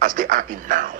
as they are in now.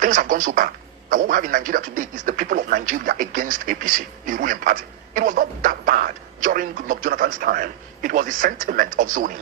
Things have gone so bad that what we have in Nigeria today is the people of Nigeria against APC, the ruling party. It was not that bad during Goodluck Jonathan's time. It was the sentiment of zoning.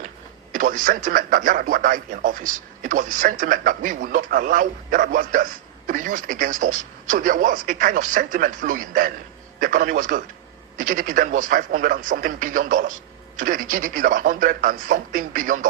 It was the sentiment that Yar'Adua died in office. It was the sentiment that we would not allow Yar'Adua's death to be used against us. So there was a kind of sentiment flowing then. The economy was good. The GDP then was $500 and something billion. Today the GDP is about $100 and something billion.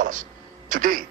Today,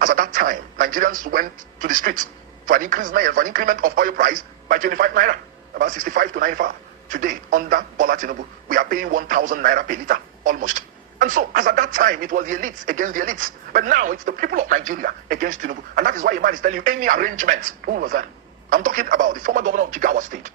as at that time, Nigerians went to the streets for an increment of oil price by 25 naira, about 65 to 95. Today, under Bola Tinubu, we are paying 1,000 naira per litre, almost. And so, as at that time, it was the elites against the elites. But now, it's the people of Nigeria against Tinubu. And that is why a man is telling you any arrangement. Who was that? I'm talking about the former governor of Jigawa State,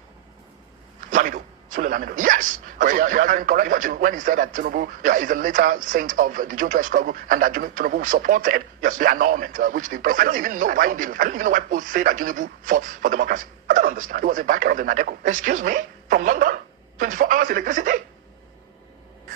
Lamido. Sule Lamido. Yes. Well, so you have been corrected when he said that Tinubu is a later saint of the June 12 struggle, and that Tinubu supported the annulment, which the president... I don't even know why people say that Tinubu fought for democracy. I don't understand. He was a backer of the Nadeko. Excuse me? From London? 24 hours electricity?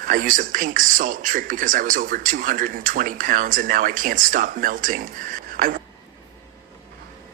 I use a pink salt trick because I was over 220 pounds and now I can't stop melting.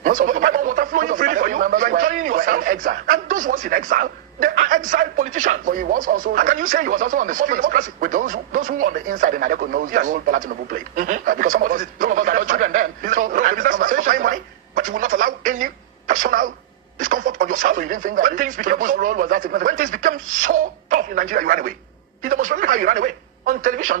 When pipe and water flowing freely for you. You're enjoying yourself. Exile. And those ones in exile, they are exiled politicians. But he was also. How can you say he was also on the street? Democracy. With those who on the inside in Adeko knows the role Bola Tinubu played. Because some of us are not children then. So businessman for money, but you will not allow any personal discomfort on yourself. So you didn't think that when things became role was that significant? When things became so tough in Nigeria, you ran away. He demonstrated how you ran away on television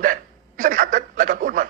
then. He said he acted like an old man.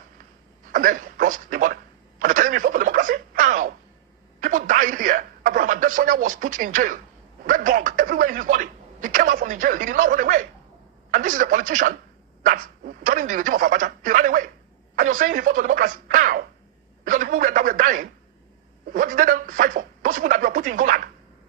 And then crossed the border. And they're telling me for democracy? How? People died here. Abraham Adesanya was put in jail. Red bug everywhere in his body. He came out from the jail. He did not run away. And this is a politician that, during the regime of Abacha, he ran away. And you're saying he fought for democracy? How? Because the people that were dying, what did they then fight for? Those people that were put in Gulag.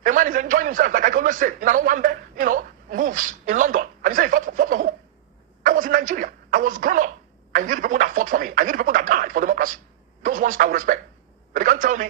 A man is enjoying himself, like I always say, in an Owambe, moves in London. And he said he fought for who? I was in Nigeria. I was grown up. I knew the people that fought for me. I knew the people that died for democracy. Those ones I will respect. But they can't tell me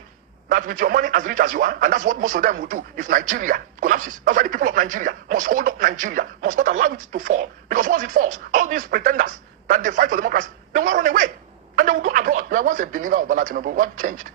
that with your money as rich as you are, and that's what most of them will do if Nigeria collapses. That's why the people of Nigeria must hold up Nigeria, must not allow it to fall. Because once it falls, all these pretenders that they fight for democracy, they will run away. And they will go abroad. You are once a believer of Bola Tinubu. What changed?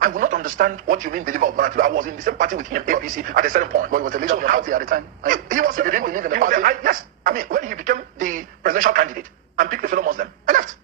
I will not understand what you mean believer of Bola Tinubu. I was in the same party with him, APC, at a certain point. But he was the leader of the party at the time. He was. He didn't believe in the party. Yes. I mean, when he became the presidential candidate and picked a fellow Muslim, I left.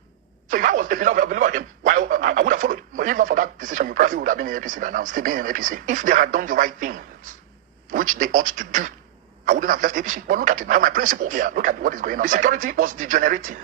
So if I was a believer of him, well, I would have followed. But even for that decision, you probably would have been in APC by now, still being in APC. If they had done the right things, which they ought to do, I wouldn't have left APC. But look at it now. And my principles. Yeah, look at what is going on. The security was degenerating.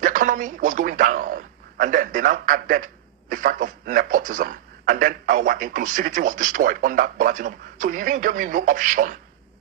The economy was going down. And then they now added the fact of nepotism. And then our inclusivity was destroyed under Bola Tinubu. So he even gave me no option.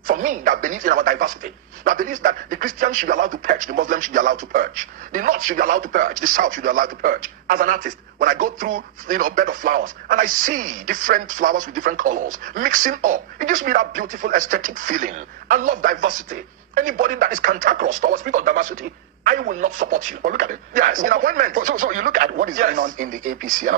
For me, that believes in our diversity, that believes that the Christians should be allowed to purge, the Muslims should be allowed to purge, the North should be allowed to purge, the South should be allowed to purge. As an artist, when I go through, a bed of flowers, and I see different flowers with different colors mixing up, it gives me that beautiful aesthetic feeling. I love diversity. Anybody that is cantankerous towards people of diversity, I will not support you. But look at it. Yes, in appointment. So you look at what is going on in the APC, and I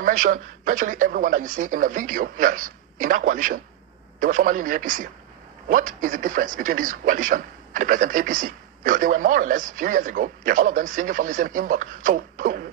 mentioned virtually everyone that you see in the video. Yes. In that coalition, they were formerly in the APC. What is the difference between this coalition and the present APC? Because they were more or less, a few years ago, all of them singing from the same hymn book. So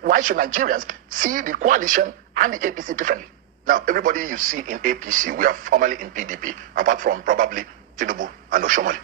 why should Nigerians see the coalition and the APC differently? Now, everybody you see in APC, we are formerly in PDP, apart from probably Tinubu and Oshomole.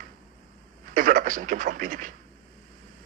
Every other person came from PDP.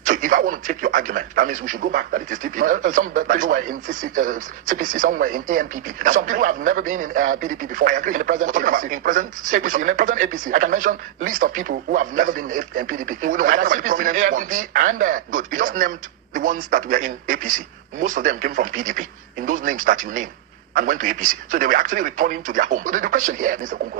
So if I want to take your argument, that means we should go back that it is TPP. Some people were in CPC, some were in ANPP. Some people have never been in PDP before. I agree. In the present APC. about in present APC. In the present APC, I can mention list of people who have never been in PDP. We know CPC, prominent ANPP, and good. You just named the ones that were in APC. Most of them came from PDP. In those names that you named, and went to APC. So they were actually returning to their home. The question here, Mr. Kunko,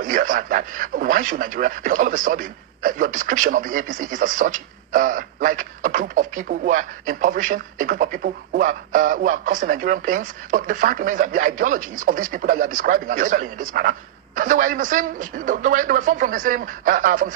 is the fact that why should Nigeria, because all of a sudden, your description of the APC is as such like a group of people who are impoverishing, a group of people who are causing Nigerian pains. But the fact remains that the ideologies of these people that you are describing and labeling in this manner, they were in the same, they were formed from the same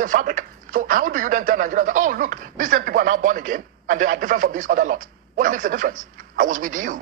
fabric. So how do you then tell Nigerians that, oh look, these same people are now born again and they are different from these other lot? What makes a difference? I was with you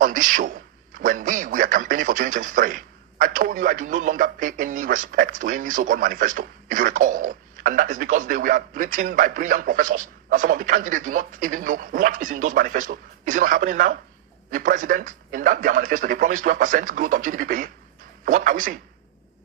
on this show when we were campaigning for 2023. I told you I do no longer pay any respect to any so-called manifesto, if you recall. And that is because they were written by brilliant professors. And some of the candidates do not even know what is in those manifestos. Is it not happening now? The president, in their manifesto, they promised 12% growth of GDP per year. What are we seeing?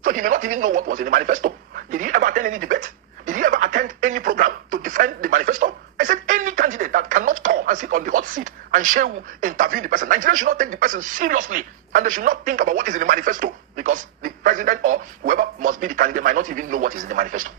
So he may not even know what was in the manifesto. Did he ever attend any debate? Did he ever attend any program to defend the manifesto? I said any candidate that cannot come and sit on the hot seat and share who interview the person. Nigerians should not take the person seriously, and they should not think about what is in the manifesto, because the president or whoever must be the candidate might not even know what is in the manifesto.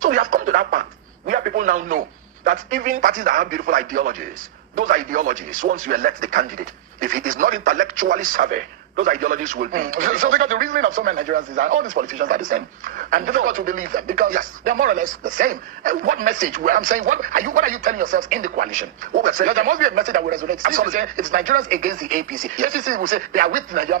So we have come to that part where people now know that even parties that have beautiful ideologies, those ideologies, once you elect the candidate, if he is not intellectually savvy, those ideologies will be... So because the reasoning of so many Nigerians is that all these politicians are the same. And difficult to believe them because they're more or less the same. What message? I'm saying, what are you telling yourselves in the coalition? What we're saying, there must be a message that will resonate. Absolutely. Saying it's Nigerians against the APC. Yes. APC will say they are with the Nigerian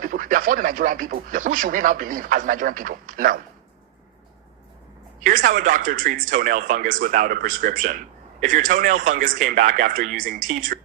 people, they are for the Nigerian people. Yes. Who should we now believe as Nigerian people? Now, here's how a doctor treats toenail fungus without a prescription. If your toenail fungus came back after using tea tree...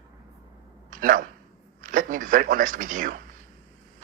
Now, let me be very honest with you.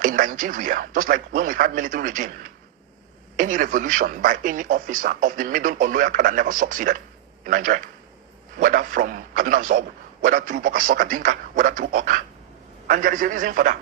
In Nigeria, just like when we had military regime, any revolution by any officer of the middle or lower cadre never succeeded in Nigeria. Whether from Kaduna and Zobu, whether through Bokasoka Dinka, whether through Oka. And there is a reason for that.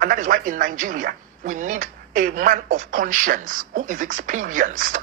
And that is why in Nigeria, we need a man of conscience who is experienced,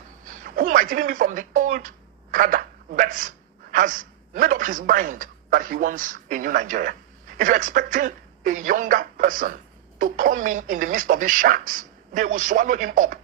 who might even be from the old cadre, but has made up his mind that he wants a new Nigeria. If you're expecting a younger person to come in the midst of these sharks, they will swallow him up.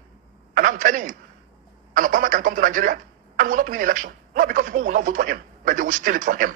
And I'm telling you, an Obama can come to Nigeria and will not win election. Not because people will not vote for him, but they will steal it from him.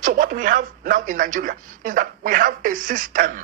So what we have now in Nigeria is that we have a system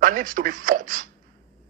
that needs to be fought,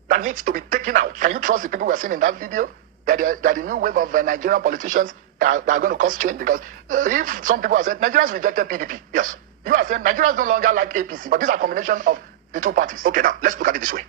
that needs to be taken out. Can you trust the people who are seen in that video? That the new wave of Nigerian politicians that are going to cause change? Because if some people are saying Nigerians rejected PDP, yes. You are saying Nigerians no longer like APC, but these are a combination of the two parties. Okay, now let's look at it this way.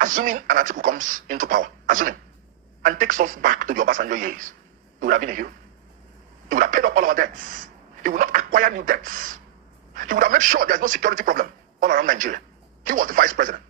Assuming an article comes into power, assuming, and takes us back to the Obasanjo years, he would have been a hero. He would have paid up all our debts. He would not acquire new debts. He would have made sure there's no security problem all around Nigeria. He was the vice president.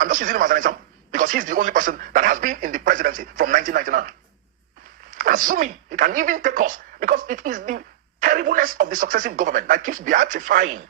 I'm just using him as an example because he's the only person that has been in the presidency from 1999. Assuming he can even take us, because it is the terribleness of the successive government that keeps beatifying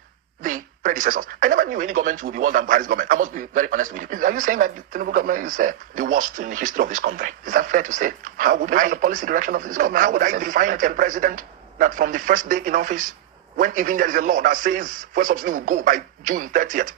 the predecessors. I never knew any government would be worse than Buhari's government. I must be very honest with you. Are you saying that the Tinubu government is the worst in the history of this country? Is that fair to say? How would Based on the policy direction of this government? How would I define a president that from the first day in office, when even there is a law that says fuel subsidy will go by June 30th,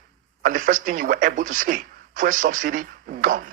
and the first thing you were able to say, fuel subsidy gone,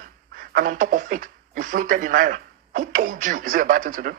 and on top of it, you floated the naira. Who told you? Is it a bad thing to do?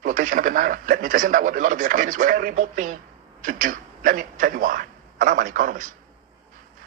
Flotation of the naira? Let me tell you. Isn't that what a lot of the economists were? It's a terrible thing to do. Let me tell you why. And I'm an economist.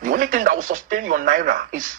The only thing that will sustain your naira is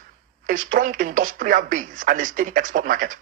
a strong industrial base and a steady export market.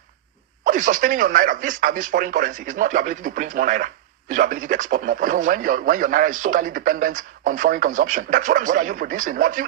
What is sustaining your naira vis-a-vis foreign currency is not your ability to print more naira. It's your ability to export more products. When your naira is totally dependent on foreign consumption. That's what I'm saying. What are you producing? That's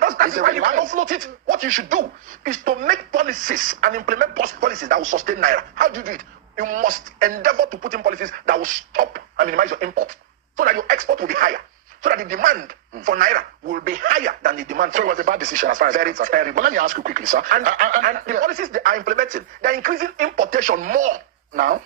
why you cannot float it. What you should do is to make policies and implement policies that will sustain naira. How do you do it? You must endeavor to put in policies that will stop and minimize your import, so that your export will be higher, so that the demand for naira will be higher than the demand. So it was a bad decision as far as very terrible. But let me ask you quickly, sir. And the policies they are implementing, they are increasing importation more now.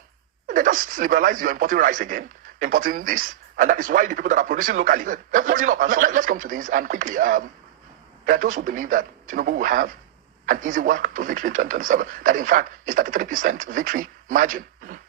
They just liberalize your importing rice again, importing this, and that is why the people that are producing locally are holding up. Let's come to this and quickly. There are those who believe that Tinubu will have an easy work to victory in 2027. That in fact, his 33% victory margin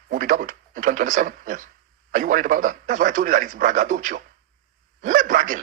will be doubled in 2027. Yes. Are you worried about that? That's why I told you that it's braggadocio. Me bragging.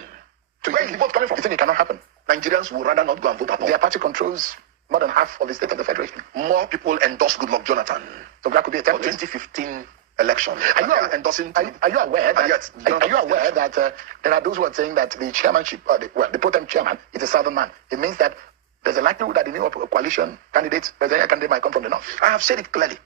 So where is the vote coming from? You think it cannot happen? Nigerians would rather not go and vote at all. Their party controls more than half of the state of the federation. More people endorse Goodluck Jonathan. So that could be a template. 2015 election. Are you aware that there are those who are saying that the chairmanship, the pro tem chairman, is a southern man? It means that there's a likelihood that the new coalition candidate, presidential candidate, might come from the north. I have said it clearly.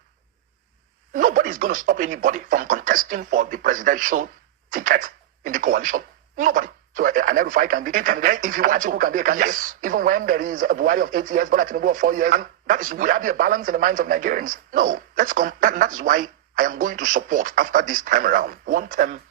Nobody is going to stop anybody from contesting for the presidential ticket in the coalition. Nobody. So an Erufai can be a candidate. If you want to, who can be a candidate. Yes. Even when there is a Buhari of 8 years, Bola Tinubu of 4 years. And that is will there be a balance in the minds of Nigerians? No. Let's come. That is why I am going to support after this time around one term.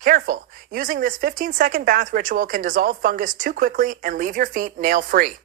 Careful. Using this 15-second bath ritual can dissolve fungus too quickly and leave your feet nail-free.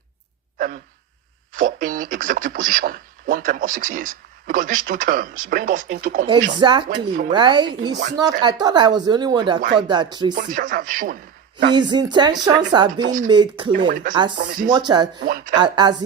For any executive position, one term of 6 years. Because these 2 terms bring us into confusion. Exactly, right? He snuck. I thought I was the only one that caught that, Tracy. Politicians have shown his intentions are being made clear as much as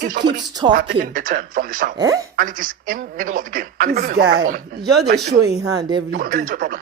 he keeps talking. A term from the south, and it is in the middle of the game. And this guy, you're the show in hand every day. You're going to get into a problem.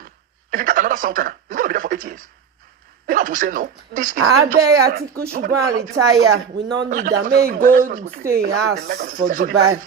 If you get another southerner, he's going to be there for 8 years. They're not to say no. This is I beg Atiku should go and retire. We don't need that. May go stay in house for Dubai.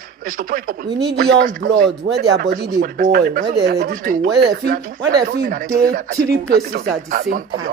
We need young blood when their body they boil, when they're ready to, when they feel they 3 places at the same time.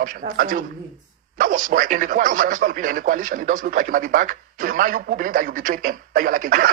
That was my in the coalition. It does look like you might be back to the man who believe that you betrayed him, that you're like a genius.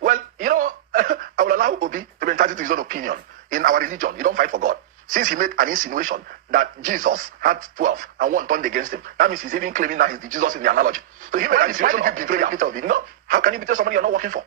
Well, I will allow Obi to be entitled to his own opinion. In our religion, you don't fight for God. Since he made an insinuation that Jesus had 12 and 1 turned against him, that means he's even claiming that he's the Jesus in the analogy. So he made an insinuation of betrayal. No, how can you betray somebody you're not working for?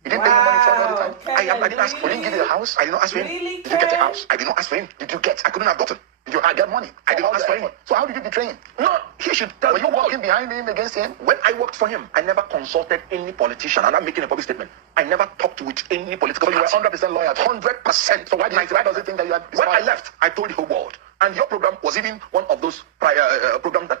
You didn't pay him money for all the time. I didn't ask for him. He didn't give you a house. I did not ask for him. Did you get a house? I did not ask for him. Did you get? I couldn't have gotten. Did you get money? I did not ask for him. So how did you betray him? No, he should tell me. Were you walking behind him against him? When I worked for him, I never consulted any politician. And I'm making a public statement. I never talked with any political party. So you were 100% loyal. 100%. So why does it think that you had? When I left, I told the whole world. And your program was even one of those programs that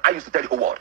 I used to tell the whole world.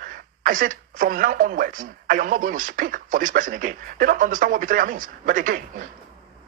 I said, from now onwards, I am not going to speak for this person again. They don't understand what betrayal means. But again,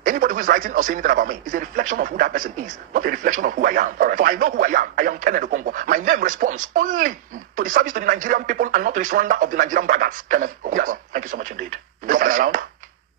anybody who is writing or saying anything about me is a reflection of who that person is, not a reflection of who I am. For I know who I am. I am Kenneth Okonkwo. My name responds only to the service to the Nigerian people and not to the surrender of the Nigerian braggarts. Kenneth Okonkwo, yes. Thank you so much indeed. This time around,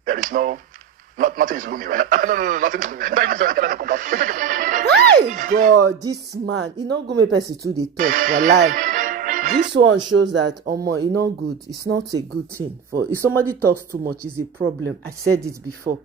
there is nothing is looming, right? No, nothing is looming. Thank you, sir. Kenneth Okonkwo. Hi, God, this man, he not go make person to the talk. Wallahi. This one shows that it's not good. It's not a good thing. For if somebody talks too much, it's a problem. I said it before.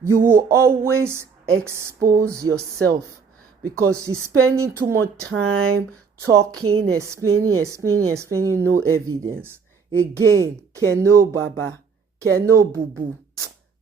You will always expose yourself because you're spending too much time talking, explaining, no evidence. Again, Keno Baba, Keno Bubu.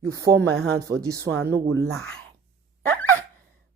You form my hand for this one. I no go lie.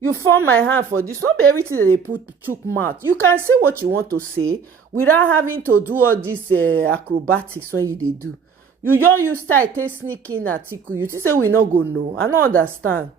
You form my hand for this. Not be everything that they put chook mouth. You can say what you want to say without having to do all these acrobatics when they do. You start sneaking article. You think say we not go know. I don't understand.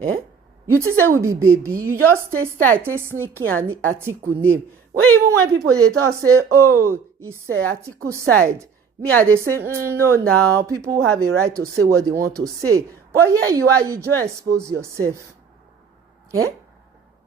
You think say we be baby. You just start sneaking an article name. When people they talk say, oh, it's article side. They say, no, now people have a right to say what they want to say. But here you are, you just expose yourself.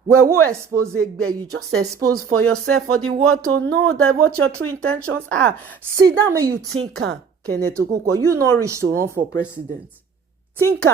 Well, who expose it? You just expose for yourself, for the world to know that what your true intentions are. Sit down and you think, Kenneth Okonkwo, you not reach to run for president. Think,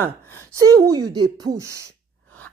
see who you they push.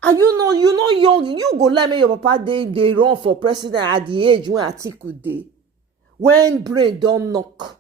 And you know young, you go like me your papa they run for president at the age when article day. When brain don't knock.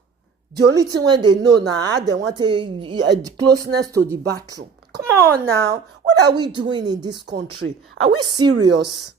The only thing when they know now, they want a closeness to the bathroom. Come on now. What are we doing in this country? Are we serious?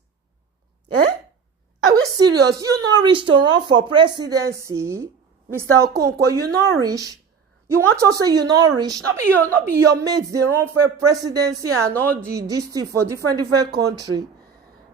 Are we serious? You not reach to run for presidency, Mr. Okonkwo. You not reach. You want to say you not reach? Not be your mates. They run for presidency and all this thing for different country.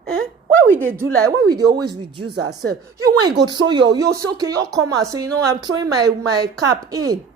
Why will they do like? Why will they always reduce ourselves? You want to go throw you say okay, you come out say I'm throwing my cap in.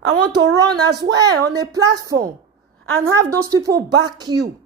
I want to run as well on a platform. And have those people back you.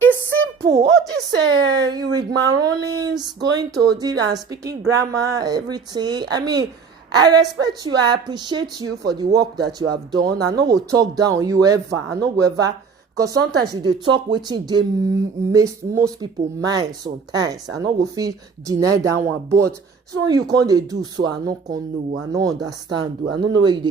It's simple. All this rigmaronings, going to deal and speaking grammar, everything. I mean, I respect you. I appreciate you for the work that you have done. I know we'll talk down on you ever. I know ever. Because sometimes you they talk waiting they most people mind sometimes. I know we feel deny that one. But so you can't they do so. I not can know. I don't understand. I don't know where you they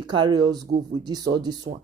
carry us go with this or this one.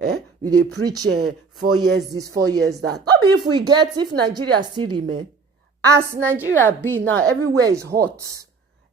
You they preach 4 years this, 4 years that. Not be if Nigeria still remain. As Nigeria be now, everywhere is hot.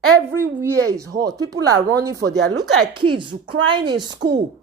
Everywhere is hot. People are running for their. Look at kids crying in school.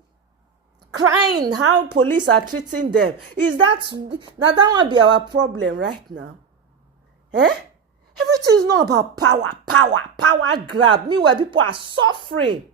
Crying how police are treating them. That will be our problem right now? Everything is not about power grab. Meanwhile, people are suffering.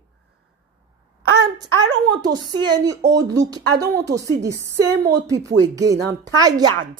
And I don't want to see any old look. I don't want to see the same old people again. I'm tired.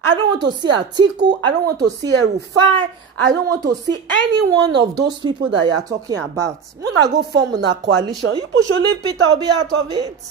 I don't want to see Atiku. I don't want to see Erufai. I don't want to see any one of those people that you are talking about. When I go form a coalition, you people should leave Peter Obi out of it.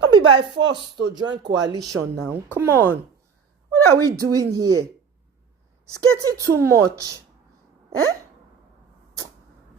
Don't be by force to join coalition now. Come on. What are we doing here? It's getting too much.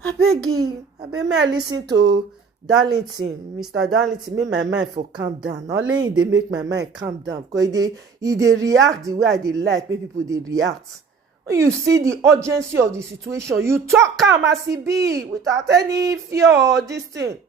I beg me I listen to Darlington, Mr. Darlington, make my mind for calm down. Only they make my mind calm down because they react the way they like, make people they react. When you see the urgency of the situation, you talk calm as it be without any fear or this thing.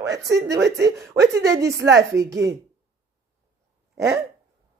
Waiting they this life again.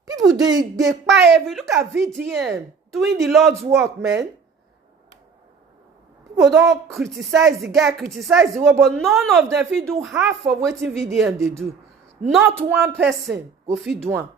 People they buy every look at VDM doing the Lord's work, man. People don't criticize the guy, criticize the world, but none of them fit do half of what VDM they do. Not one person go fit do one.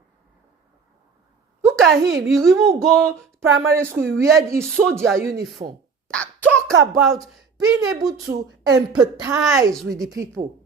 Look at him. He even go primary school. He sold their uniform. Talk about being able to empathize with the people.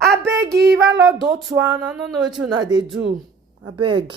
I beg you, I love that one. I don't know what they do. I beg.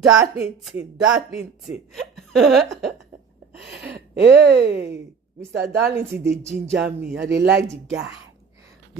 Darlington. Hey, Mr. Darlington, they ginger me. I they like the guy.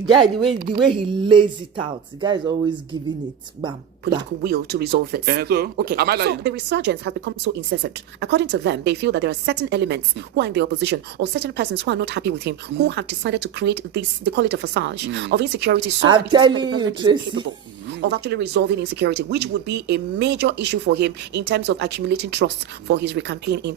The guy, the way he lays it out, the guy is always giving it. Bam. Political will to resolve this. So The resurgence has become so incessant. According to them, they feel that there are certain elements who are in the opposition or certain persons who are not happy with him who have decided to create this, they call it a facade of insecurity, so I'm that telling the you, president is incapable of actually resolving insecurity, which would be a major issue for him in terms of accumulating trust for his campaign in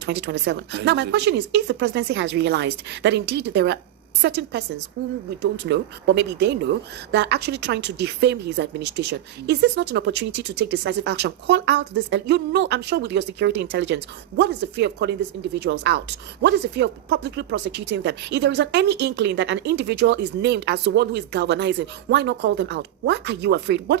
2027. Now, my question is, if the presidency has realized that indeed there are certain persons whom we don't know, or maybe they know, that are actually trying to defame his administration, is this not an opportunity to take decisive action? Call out this, I'm sure with your security intelligence, what is the fear of calling these individuals out? What is the fear of publicly prosecuting them? If there is any inkling that an individual is named as the one who is galvanizing, why not call them out? Why are you afraid? What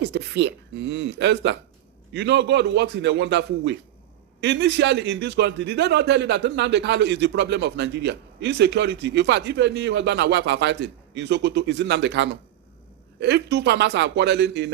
is the fear? Esther, God works in a wonderful way. Initially in this country, did they not tell you that Nnamdi Kanu is the problem of Nigeria? Insecurity. In fact, if any husband and wife are fighting in Sokoto, it's Nnamdi Kanu. If two farmers are quarreling in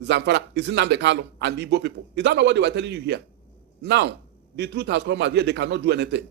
Zamfara, it's Nnamdi Kanu and the Igbo people. Is that not what they were telling you here? Now, the truth has come out here, they cannot do anything.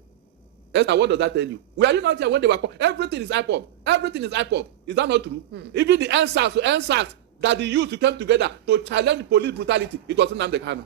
Esther, what does that tell you? Were you not here when they were everything is IPOB. Everything is IPOB. Is that not true? Even the NSAS that they used to come together to challenge police brutality, it was Nnamdi Kanu.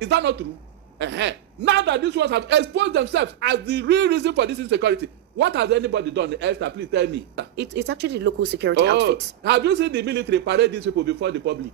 Is that not true? Now that these ones have exposed themselves as the real reason for this insecurity, what has anybody done? Esther, please tell me. It's actually the local security outfits. Have you seen the military parade these people before the public?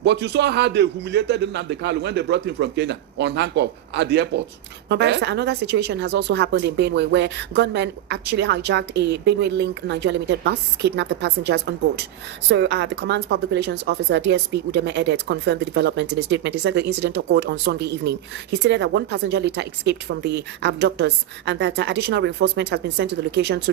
But you saw how they humiliated Nnamdi Kanu when they brought him from Kenya on handcuff at the airport. Another situation has also happened in Benue, where gunmen actually hijacked a Benue Link Nigeria Limited bus, kidnapped the passengers on board. So the command's public relations officer, DSP Udeme Edet, confirmed the development in his statement. He said the incident occurred on Sunday evening. He stated that one passenger later escaped from the abductors and that additional reinforcement has been sent to the location to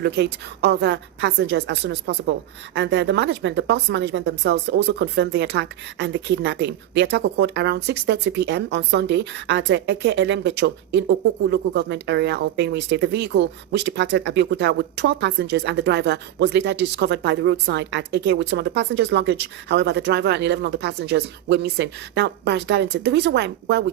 locate other passengers as soon as possible. And the bus management themselves also confirmed the attack and the kidnapping. The attack occurred around 6:30 p.m. on Sunday at Eke Elembecho in Opoku local government area of Benue State. The vehicle, which departed Abeokuta with 12 passengers and the driver, was later discovered by the roadside at Eke with some of the passengers' luggage. However, the driver and 11 of the passengers were missing. Now, Barrister Darlington, the reason why we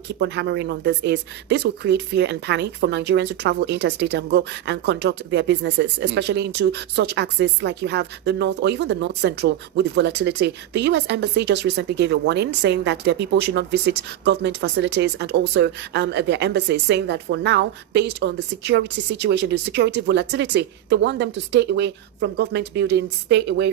keep on hammering on this is this will create fear and panic for Nigerians who travel interstate and go and conduct their businesses, especially into such axis like you have the North or even the North Central with the volatility. The U.S. Embassy just recently gave a warning saying that their people should not visit government facilities and also their embassies, saying that for now, based on the security situation, the security volatility, they want them to stay away from government buildings, stay away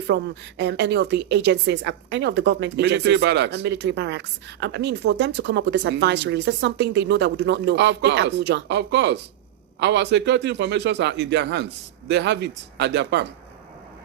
from any of the agencies, any of the government agencies, military barracks. I mean, for them to come up with this advisory, is that something they know that we do not know in Abuja? Of course. Our security information are in their hands. They have it at their palm.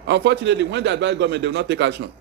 Unfortunately, when they advise government, they will not take action.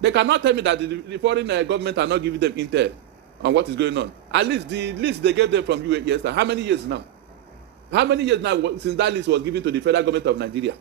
They cannot tell me that the foreign government are not giving them intel on what is going on. At least the list they gave them from UAE yesterday. How many years now? How many years now since that list was given to the federal government of Nigeria?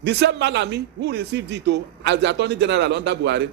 The same Malami who received it as the Attorney General under Buhari,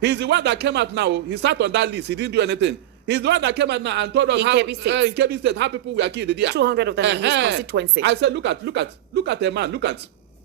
he's the one that came out now. He sat on that list. He didn't do anything. He's the one that came out now and told us in Kebbi State how people were killed there. 200 of them in his constituency. I said, look at a man.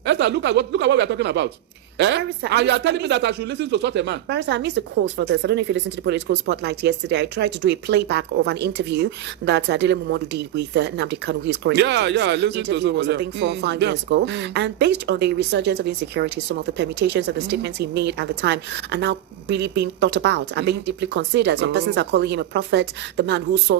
Esther, look at what we are talking about. Barrister, and you are telling me that I should listen to such a man? Barrister, I missed the calls for this. I don't know if you listened to the Political Spotlight yesterday. I tried to do a playback of an interview that Dele Momodu did with Nnamdi Kanu, who is currently I listened to so much. I think 4 or 5 years ago. And based on the resurgence of insecurity, some of the permutations and the statements he made at the time are now really being thought about, are being deeply considered. Some persons are calling him a prophet, the man who saw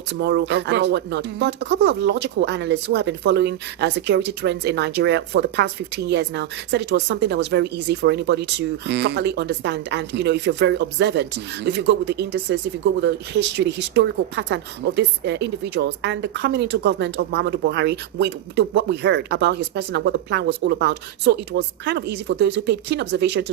tomorrow, and all whatnot. But a couple of logical analysts who have been following security trends in Nigeria for the past 15 years now said it was something that was very easy for anybody to properly understand. And if you're very observant, if you go with the indices, if you go with the history, the historical pattern of these individuals, and the coming into government of Muhammadu Buhari with what we heard about his person and what the plan was all about, so it was kind of easy for those who paid keen observation to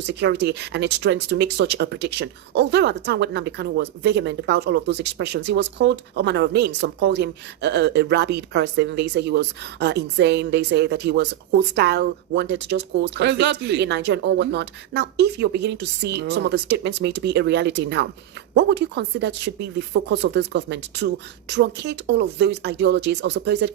security and its trends to make such a prediction. Although at the time when Nnamdi Kanu was vehement about all of those expressions, he was called all manner of names. Some called him a rabid person. They say he was insane. They say that he was hostile, wanted to just cause conflict in Nigeria and all whatnot. Now, if you're beginning to see some of the statements made to be a reality now, what would you consider should be the focus of this government to truncate all of those ideologies or supposed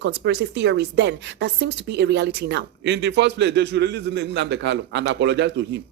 conspiracy theories then that seems to be a reality now? In the first place, they should release Nnamdi Kanu and apologize to him.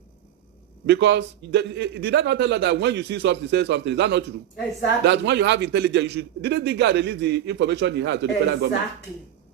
Because did I not tell her that when you see something, say something? Is that not true? Exactly. That when you have intelligence, you should. Didn't the guy release the information he had to the federal government?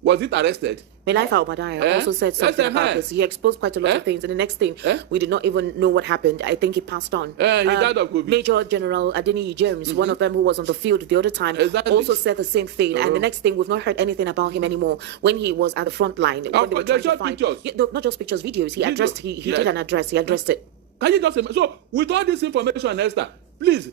Was it arrested? Melaifa Obadiah also said something about this. He exposed quite a lot of things. And the next thing, we did not even know what happened. I think he passed on. He died of COVID. Major General Adeniyi James, one of them who was on the field the other time, also said the same thing. And the next thing, we've not heard anything about him anymore. When he was at the front line, when they were trying to find... pictures. No, not just pictures, videos. He addressed, he did an address. He addressed it. Can you just imagine? So, with all this information, Esther, please,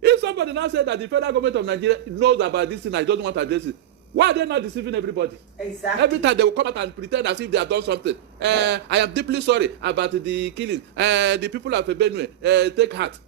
if somebody now said that the federal government of Nigeria knows about this thing and doesn't want to address it, why are they not deceiving everybody? Exactly. Every time they will come out and pretend as if they have done something. I am deeply sorry about the killing. The people of Benue, take heart.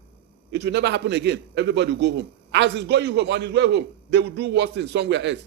It will never happen again. Everybody will go home. As he's going home, on his way home, they will do worse things somewhere else.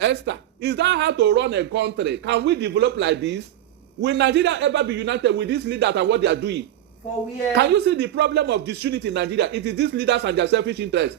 Esther, is that how to run a country? Can we develop like this? Will Nigeria ever be united with these leaders and what they are doing? Can you see the problem of disunity in Nigeria? It is these leaders and their selfish interests.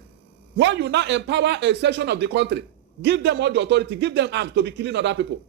When you now empower a section of the country, give them all the authority, give them arms to be killing other people.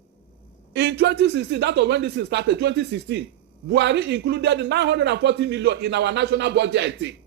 In 2016, that was when this thing started, 2016, Buhari included 940 million in our national budget.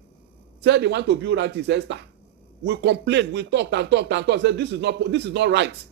Said they want to build ranches, Esther. We complained, we talked and talked and talked, said this is not right.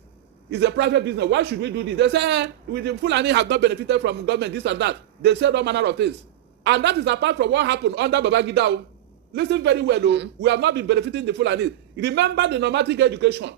It's a private business. Why should we do this? They say, with the Fulani have not benefited from government, this and that. They said all manner of things. And that is apart from what happened under Babangida. Listen very well, though. We have not been benefiting the Fulani. Remember the nomadic education,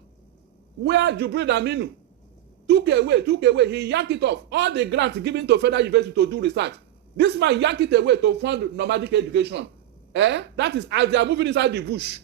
where Jubril Aminu took away, he yanked it off. All the grants given to federal university to do research. This man yanked it away to fund nomadic education. That is as they are moving inside the bush.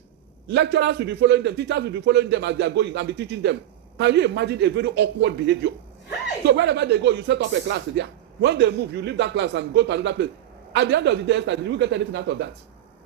Lecturers will be following them, teachers will be following them as they are going and be teaching them. Can you imagine a very awkward behavior? Hey. So wherever they go, you set up a class there. When they move, you leave that class and go to another place. At the end of the day, did we get anything out of that?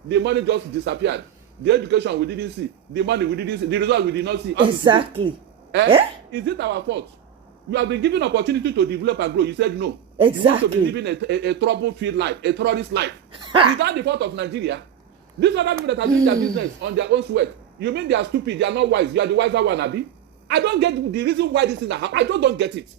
The money just disappeared. The education we didn't see. The money we didn't see. The result we did not see. Exactly. Is it our fault? You have been given opportunity to develop and grow. You said no. Exactly. You want to be living a trouble-filled life, a terrorist life. Is that the fault of Nigeria? These other people that are doing their business on their own sweat, you mean they are stupid, they are not wise, you are the wiser one, Abi? I don't get the reason why this thing happened. I just don't get it.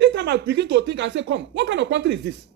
Each time I begin to think, I say, come, what kind of country is this?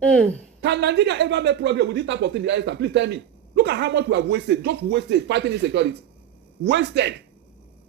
Can Nigeria ever make progress with this type of thing? Please tell me. Look at how much we have wasted, just wasted fighting insecurity. Wasted.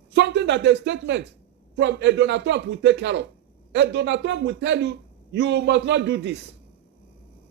Something that a statement from a Donald Trump will take care of. A Donald Trump will tell you, you must not do this.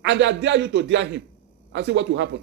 And I dare you to dare him. And see what will happen.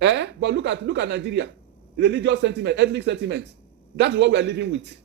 But look at Nigeria. Religious sentiment, ethnic sentiment. That's what we are living with.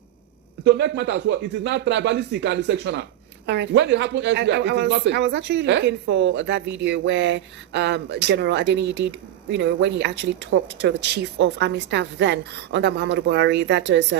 To make matters worse, it is now tribalistic and sectional. All right. When it happened elsewhere, it is nothing. I was actually looking for that video where General Adeniyi did, when he actually talked to the chief of army staff then under Muhammadu Buhari. That is,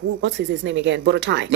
what's his name again? Borotai.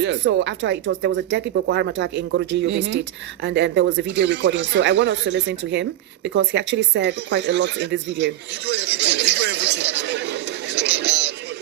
Yes. So after there was a deadly Boko Haram attack in Goroji, Yobe State, and there was a video recording. So I want us to listen to him because he actually said quite a lot in this video.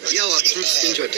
Yeah, our troops injured.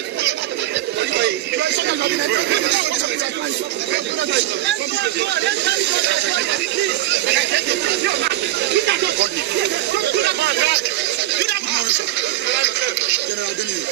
General Adeniyi,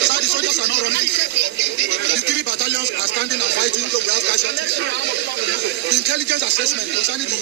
sir, the soldiers are not running. The 3 battalions are standing and fighting, so we have casualties. The intelligence assessment concerning the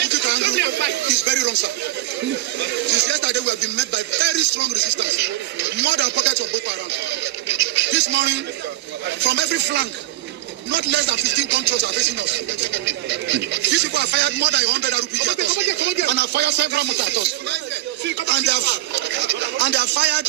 Bukit angle is very wrong, sir. Since yesterday, we have been met by very strong resistance, more than pockets of Boko Haram. This morning, from every flank, not less than 15 controls are facing us. These people have fired more than 100 RPG at us, and have fired several mortars at us. And they have fired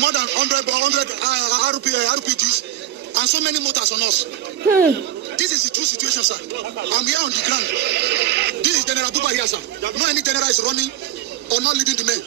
more than 100 RPGs and so many mortars on us. This is the true situation, sir. I'm here on the ground. This is General Buba here, sir. No any general is running or not leading the men.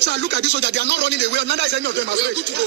Sir, look at this soldier. They are not running away. Neither is any of them. We are good to go.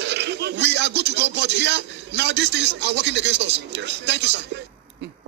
We are good to go. But here, now these things are working against us. Yes. Thank you, sir.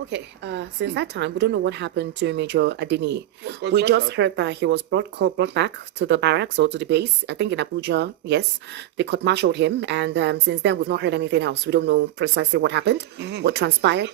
Okay, since that time, we don't know what happened to Major Adeniyi. We just heard that he was brought back to the barracks or to the base, I think in Abuja, yes. They court-martialed him, and since then, we've not heard anything else. We don't know precisely what happened, what transpired.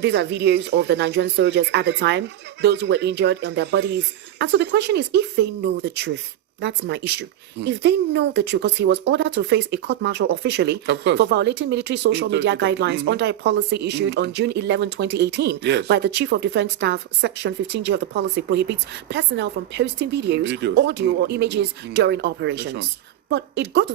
These are videos of the Nigerian soldiers at the time, those who were injured on their bodies. And so the question is, if they know the truth, that's my issue. If they know the truth, because he was ordered to face a court-martial officially for violating military social media guidelines under a policy issued on June 11, 2018 by the Chief of Defense Staff. Section 15G of the policy prohibits personnel from posting videos, audio, or images during operations. But it got to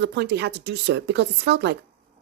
the point they had to do so because it felt like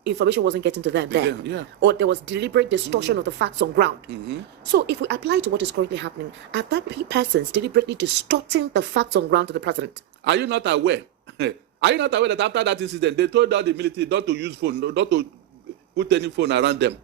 information wasn't getting to them there. Yeah. Or there was deliberate distortion of the facts on ground. So if we apply to what is currently happening, are that persons deliberately distorting the facts on ground to the president? Are you not aware? Are you not aware that after that incident, they told all the military not to use phone, not to put any phone around them?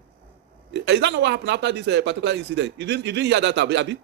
Is that not what happened after this particular incident? You didn't hear that, Abi?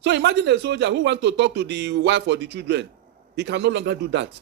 So imagine a soldier who wants to talk to the wife or the children. He can no longer do that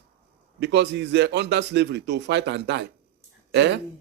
because he's under slavery to fight and die.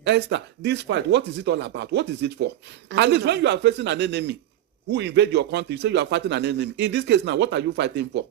Esther, this fight, what is it all about? What is it for? At least when you are facing an enemy who invade your country, you say you are fighting an enemy. In this case now, what are you fighting for?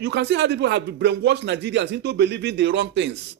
You can see how people have brainwashed Nigerians into believing the wrong things.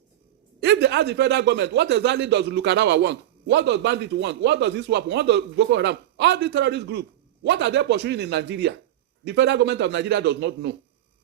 If they ask the federal government, what exactly does Lukarawa want? What does Bandit want? What does this want? What does Boko Haram? All these terrorist groups, what are they pursuing in Nigeria? The federal government of Nigeria does not know.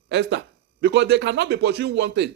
Esther, because they cannot be pursuing one thing.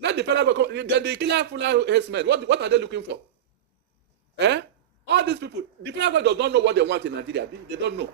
Let the federal government, the killer herdsmen, what are they looking for? All these people, the federal government does not know what they want in Nigeria. They don't know.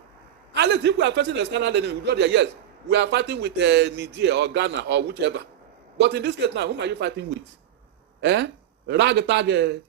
At least if we are facing a scandal, then we go there, yes, we are fighting with Niger or Ghana or whichever. But in this case now, whom are you fighting with? Ragtag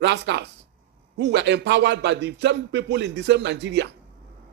rascals who were empowered by the same people in the same Nigeria.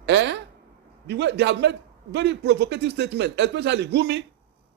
The way they have made very provocative statements, especially Gumi,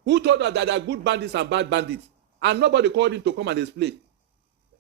who told us that there are good bandits and bad bandits, and nobody called him to come and explain.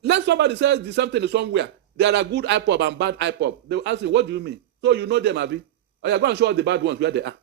Let somebody say the same thing somewhere. There are good IPOB and bad IPOB. They will ask you, what do you mean? So you know them, Abi? Or you're going to show us the bad ones where they are.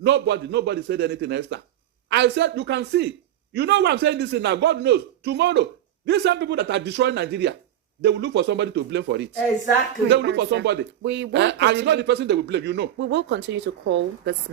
Nobody said anything extra. I said, you can see. You know why I'm saying this now? God knows. Tomorrow, these same people that are destroying Nigeria, they will look for somebody to blame for it. Exactly. They will look for somebody. We will and you know the person they will blame, you know. We will continue to call this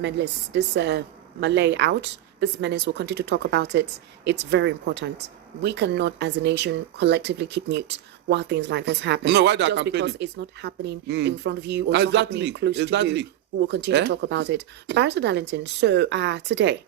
Malay out. This menace will continue to talk about it. It's very important. We cannot, as a nation, collectively keep mute while things like this happen. No, why that just because it's not happening in front of you or it's not happening close to you. We will continue to talk about it. Barrister Darlington, so today,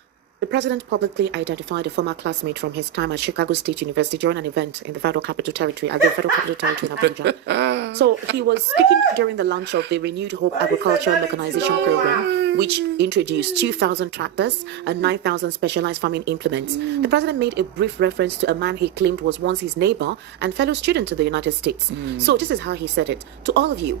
the president publicly identified a former classmate from his time at Chicago State University during an event in the Federal Capital Territory, in Abuja. So he was speaking during the launch of the Renewed Hope Agricultural Mechanization Program, which introduced 2,000 tractors and 9,000 specialized farming implements. The president made a brief reference to a man he claimed was once his neighbor and fellow student to the United States. So this is how he said it. To all of you,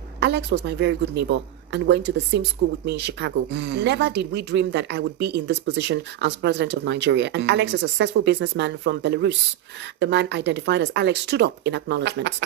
Alex was my very good neighbor and went to the same school with me in Chicago. Never did we dream that I would be in this position as president of Nigeria. And Alex, a successful businessman from Belarus. The man identified as Alex stood up in acknowledgement.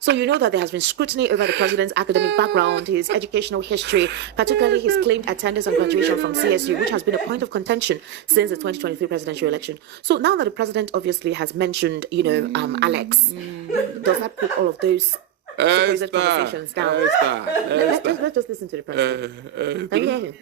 So you know that there has been scrutiny over the president's academic background, his educational history, particularly his claimed attendance and graduation from CSU, which has been a point of contention since the 2023 presidential election. So now that the president obviously has mentioned, Alex, does that put all of those supposed conversations down? Let's just listen to the president. Can you hear him?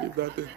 Leave that thing.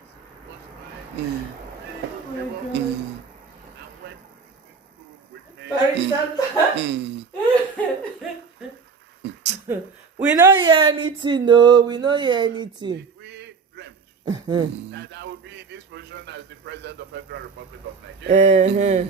We don't hear anything, no. We don't hear anything. We dreamt that I would be in this position as the president of the Federal Republic of Nigeria. And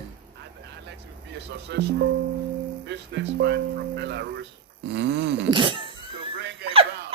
Alex would be a successful businessman from Belarus to bring about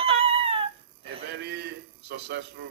a very successful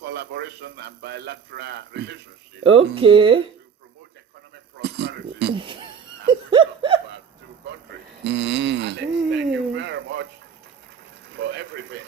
collaboration and bilateral relationship. Okay. To promote economic prosperity and freedom of our two countries. Alex, thank you very much for everything.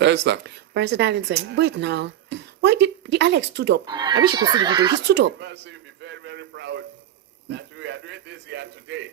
Esther. Barrister Darlington, wait now. Why did Alex stood up? I wish you could see the video. He stood up. You must be very, very proud that we are doing this here today.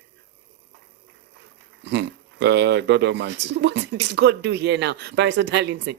God Almighty. What did God do here now, Barrister Darlington?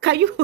Can you?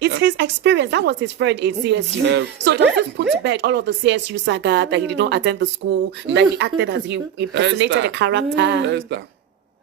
It's his experience. That was his friend in CSU. So does this put to bed all of the CSU saga that he did not attend the school, that he acted as he impersonated a character? Esther,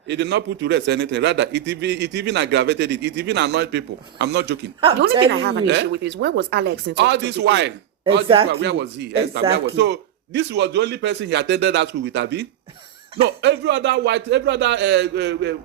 it did not put to rest anything. Rather, it even aggravated it. It even annoyed people. I'm not joking. The only thing I have an issue with is where was Alex in all this while? Exactly. All this while, where was he? Esther, Exactly. where was? So this was the only person he attended that school with, Abi? No, every other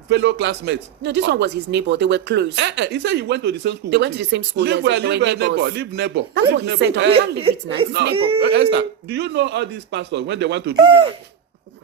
fellow classmate. No, this one was his neighbor. They were close. He said he went to the same school. They went to the same school. Leave neighbor. That's what he said. We can't leave it now. It's his neighbor. Esther, do you know all these pastors, when they want to do miracle,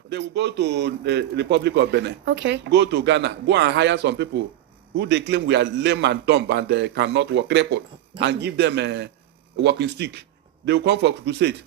they will go to the Republic of Benin. Okay. Go to Ghana. Go and hire some people who they claim we are lame and dumb and they cannot walk, crippled, and give them a walking stick. They will come for crusade.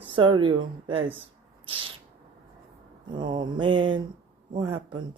Sorry, guys. Oh man, what happened?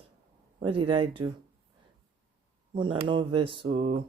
What did I do? Mona no vessel.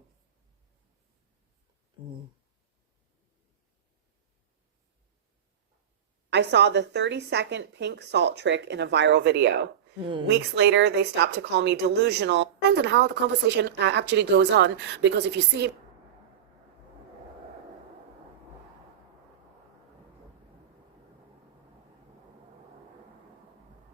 I saw the 30-second pink salt trick in a viral video. Weeks later, they stopped to call me delusional. Depends on how the conversation actually goes on, because if you see...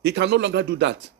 He can no longer do that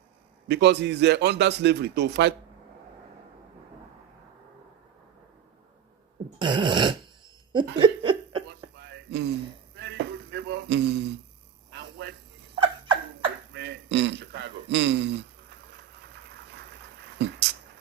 because he's under slavery to fight. Was my very good neighbor and went to with me in Chicago.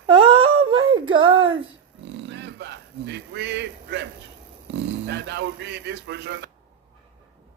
Oh my gosh. Never did we dreamt that I would be in this position.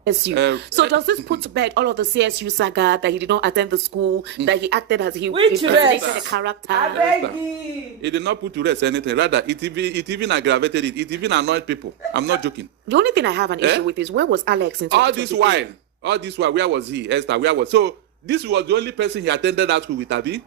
CSU. So does this put to bed all of the CSU saga that he did not attend the school, that he acted as he impersonated a character? I beg you. It did not put to rest anything. Rather, it even aggravated it. It even annoyed people. I'm not joking. The only thing I have an issue with is, where was Alex in all this while, where was he, Esther? Where was... So this was the only person he attended that school with, Abi?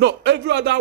No, every other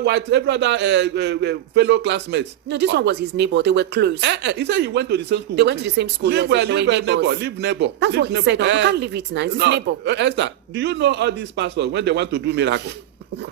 fellow classmates. No, this one was his neighbor. They were close. He said he went to the same school. They went to the same school. Leave neighbor. That's what he said. You can't leave it now. It's his neighbor. Esther, do you know all these pastors, when they want to do miracle,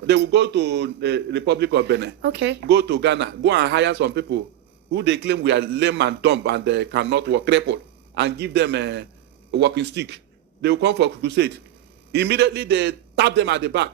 they will go to the Republic of Benin. Okay. Go to Ghana. Go and hire some people who they claim we are lame and dumb and they cannot walk, crippled, and give them a walking stick. They will come for crusade. Immediately they tap them at the back.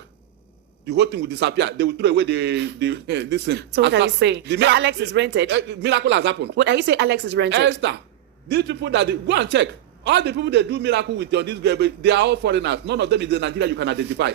The whole thing will disappear. They will throw away this thing. So what are you saying? Alex is rented. Miracle has happened. What are you saying? Alex is rented. Esther, these people that go and check. All the people they do miracle with on this girl, they are all foreigners. None of them is in Nigeria you can identify.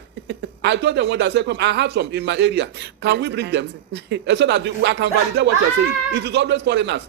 I told them when they said, "Come, I have some in my area. Can we bring them so that I can validate what you're saying?" It is always foreigners.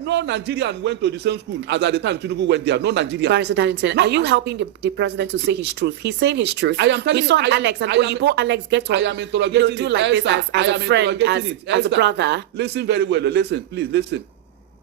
No Nigerian went to the same school as at the time Tinubu went there. No Nigerian. Barrister Darlington, are you helping the president to say his truth? He's saying his truth. I am telling you. We saw Alex and Oyibo Alex get up. I am interrogating do like this as a friend, as a brother. Listen very well. Listen, please listen.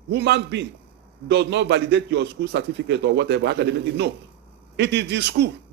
Human being does not validate your school certificate or whatever academic. No. It is the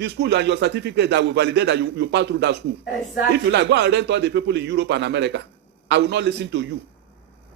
school and your certificate that will validate that you pass through that school. Exactly. If you like, go and rent all the people in Europe and America. I will not listen to you.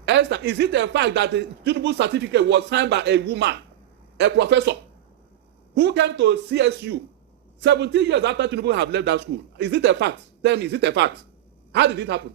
Esther, is it a fact that the Tinubu certificate was signed by a woman, a professor, who came to CSU 17 years after Tinubu have left that school? Is it a fact? Tell me, is it a fact? How did it happen?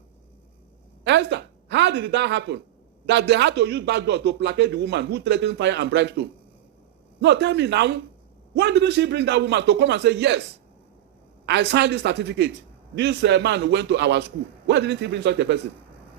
Esther, how did that happen? That they had to use backdoor to placate the woman who threatened fire and brimstone? No, tell me now. Why didn't she bring that woman to come and say, yes, I signed this certificate. This man went to our school. Why didn't he bring such a person?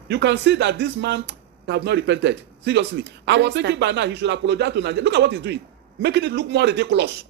You can see that this man have not repented. Seriously. I was thinking by now he should apologize to Nigeria. Look at what he's doing. Making it look more ridiculous.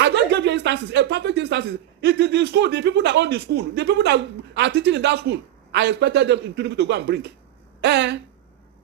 I just gave you instances, a perfect instances. It is the school, the people that own the school, the people that are teaching in that school. I expected them to go and bring.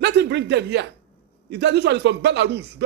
Let him bring them here. This one is from Belarus.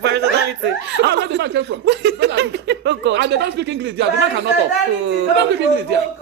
Personality. Where the man came from? Belarus. Oh God. And they don't speak English there. The man cannot talk. They don't speak English there.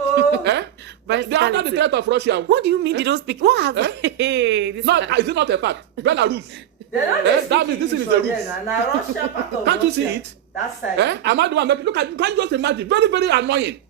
They are not the threat of Russia. What do you mean they don't speak? What happened? Is it not a fact? Belarus. That means this is the roots. Can't you see it? That side. Am I the one making? Look at, you can't just imagine. Very, very annoying.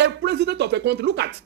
A president of a country. Look at.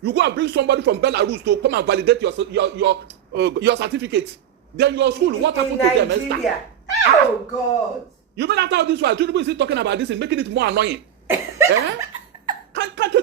You go and bring somebody from Belarus to come and validate your certificate. Then your school, what happened to them, Esther? Oh God! You mean after all this while, Tinubu is still talking about this and making it more annoying? Can't you,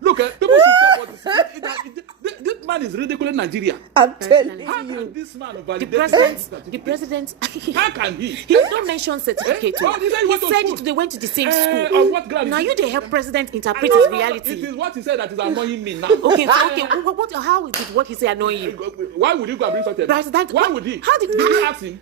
look, people should stop this. This man is ridiculing Nigeria. I'm telling How you. can this man validate the president. How can he? He don't mention certificate. Oh, he said they went to the same school. On what ground? Now you they help president interpret his reality. It is what he said that is annoying me now. Okay, how did what he say annoy you? Why would you go and bring such a Why would he? How did you ask him?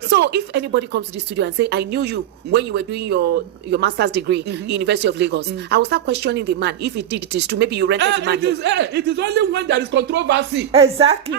So if anybody comes to the studio and say, I knew you when you were doing your master's degree in University of Lagos, I will start questioning the man. If it is true, maybe you rented the man. It is only when there is controversy. Exactly.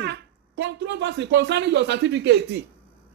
Controversy concerning your certificate.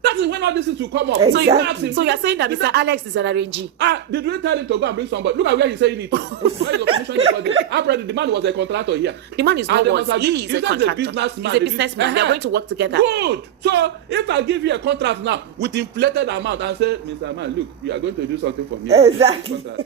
That is when all this is to come up. Exactly. So you're saying that Mr. Alex is an arrangee? Did we tell him to go and bring somebody? Look at where he's saying it. Where is the commission? Apparently, the man was a contractor here. The man is not one. He is a contractor. He's a businessman. They're going to work together. Good. So if I give you a contract now with inflated amount and say, Mr. Man, look, you are going to do something for me. Exactly. I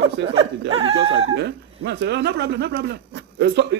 will say something there. You just agree. The man say, oh, no problem. So,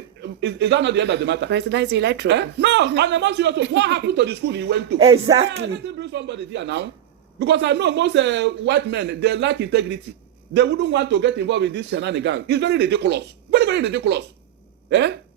is that not the end of the matter? Personalized electro. No, on the most serious, what happened to the school he went to? Exactly. Let him bring somebody there now. Because I know most white men, they lack integrity. They wouldn't want to get involved in this shenanigans. It's very ridiculous. Very, very ridiculous.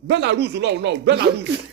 Belarus, no, Belarus.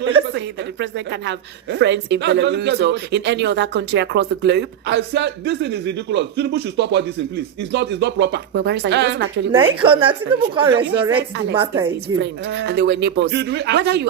You're saying that the president can have friends in Belarus or in any other country across the globe? I said this thing is ridiculous. Tinubu should stop all this in, please. It's not proper. Well, Barrister, he wasn't actually. Tinubu can resurrect the matter his friend, and they were neighbors. Whether he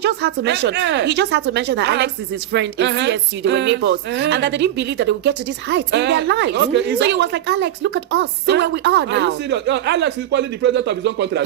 just had to mention. He just had to mention that Alex is his friend in CSU. They were neighbors, and that they didn't believe that they would get to this height in their lives. Okay, so he was like, Alex, look at us. See where we are now. Are you serious? Alex is probably the president of his own country.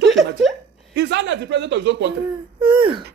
Just imagine. Is Alex the president of his own country?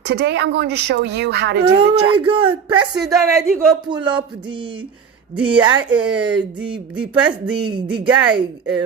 Today I'm going to show you how to do Oh my God! Person already go pull up the guy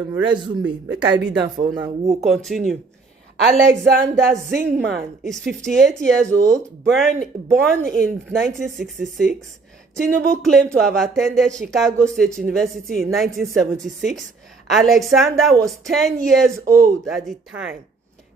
resume. Make I read that for now. We'll continue. Alexander Zingman is 58 years old, born in 1966. Tinubu claimed to have attended Chicago State University in 1976. Alexander was 10 years old at the time.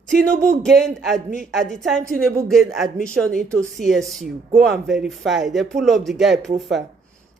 Tinubu gained admission into CSU. Go and verify. They pull up the guy profile.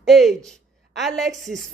Age: Alex was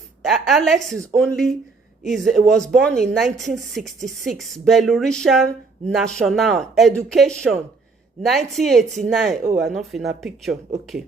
born in 1966. Belarusian national. Education 1989. Oh, I'm not in a picture. Okay.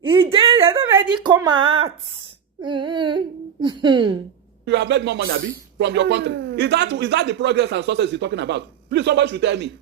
He did. They already come out. You have made more money, Abi, from your country. Is that the progress and success you're talking about? Please, somebody should tell me.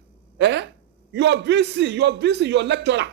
You're busy, your lecturer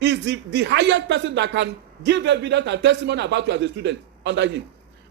is the highest person that can give evidence and testimony about you as a student under him.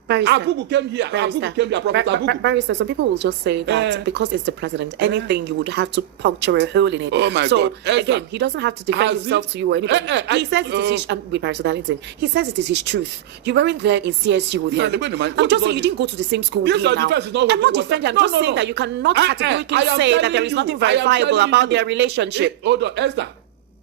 Abugu came here. Professor Abugu. Barrister, some people will just say that because it's the president, anything you would have to puncture a hole in it. Oh my so, God. Again, he doesn't have to defend himself to you or anybody. He says it is his... with Barrister Darlington, he says it is his truth. You weren't there in CSU with him. I'm just saying you didn't go to the same school with him now. I'm not defending. I'm just saying that you cannot categorically say that there is nothing verifiable about their relationship. Hold on, Esther.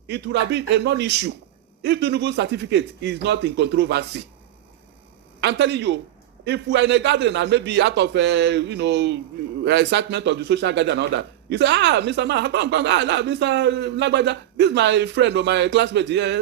It would have been a non-issue if the Tinubu's certificate is not in controversy. I'm telling you, if we are in a gathering and maybe out of excitement of the social gathering and all that, you say, Mr. Man, come, Mr. Lagbaja, this is my friend or my classmate. Yeah.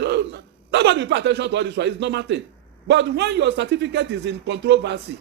Nobody will pay attention to all this one. It's normal thing. But when your certificate is in controversy,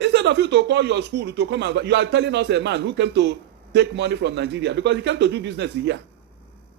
instead of you to call your school to come and you are telling us a man who came to take money from Nigeria because he came to do business here.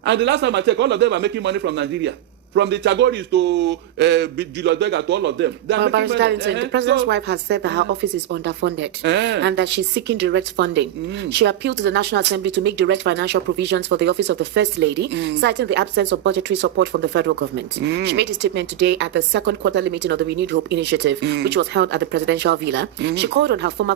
And the last time I checked, all of them are making money from Nigeria. From the Chagoris to Julodega to all of them. The president's wife has said that her office is underfunded and that she's seeking direct funding. She appealed to the National Assembly to make direct financial provisions for the office of the First Lady, citing the absence of budgetary support from the federal government. She made a statement today at the second quarterly meeting of the Renewed Hope Initiative, which was held at the presidential villa. She called on her former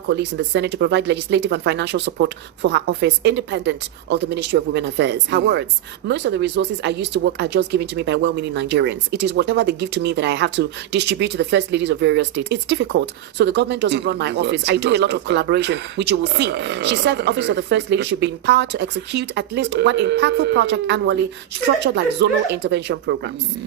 colleagues in the Senate to provide legislative and financial support for her office, independent of the Ministry of Women Affairs. Her words: most of the resources I used to work are just given to me by well-meaning Nigerians. It is whatever they give to me that I have to distribute to the first ladies of various states. It's difficult, so the government doesn't run my office. I do a lot of collaboration, which you will see. She said the office of the first lady should be empowered to execute at least one impactful project annually, structured like zonal intervention programs.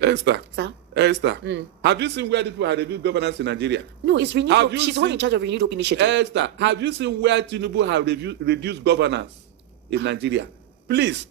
Esther, Sir? Esther, have you seen where the people have reviewed governance in Nigeria? No, it's Renewed Hope. She's the one in charge of Renewed Hope Initiative. Esther, have you seen where Tinubu have reduced governance in Nigeria? Please.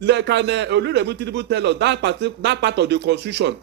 Can Oluremi Tinubu tell us that part of the constitution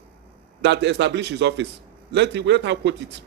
that established his office? Let her quote it.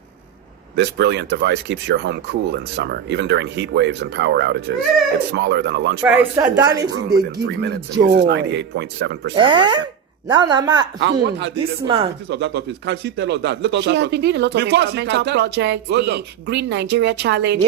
This brilliant device keeps your home cool in summer, even during heat waves and power outages. It's smaller than a lunchbox, cools any room within 3 minutes, and uses 98.7% less. Now, and what are the this man responsibilities of that office? Can she tell us that? Let us she has been doing a lot of environmental projects, the Green Nigeria Challenge,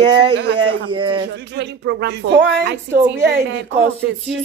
training program for points to where in the constitution.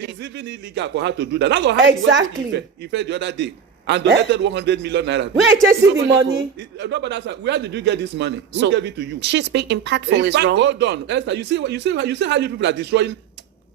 It's even illegal for her to do that. That's what exactly. He fed the other day and donated 100 million naira. Where did you see the money? Nobody asked her, where did you get this money? Who gave it to you? She's being impactful. Is wrong. Hold on, Esther. You see how you people are destroying.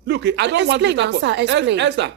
Look, I don't want to explain. Esther,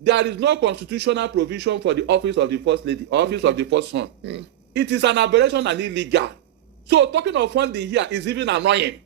there is no constitutional provision for the office of the First Lady, office of the First Son. It is an aberration and illegal. So talking of funding here is even annoying.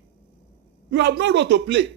You have no role to play.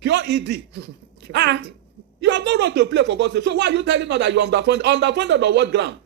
Cure ED. You have no role to play, for God's sake. So why are you telling us that you're underfunded? Underfunded on what ground?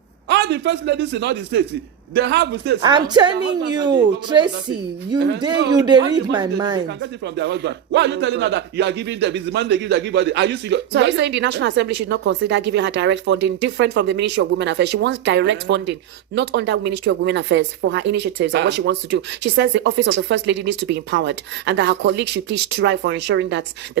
All the first ladies in all the states, they have states. I'm telling you, Tracy, you they read my mind. They can get it from their husband. Why are you telling her that you are giving them? Is the money they give, are you serious? So are you saying the National Assembly should not consider giving her direct funding, different from the Ministry of Women Affairs? She wants direct funding, not under Ministry of Women Affairs, for her initiatives and what she wants to do. She says the office of the First Lady needs to be empowered and that her colleagues should please try for ensuring that the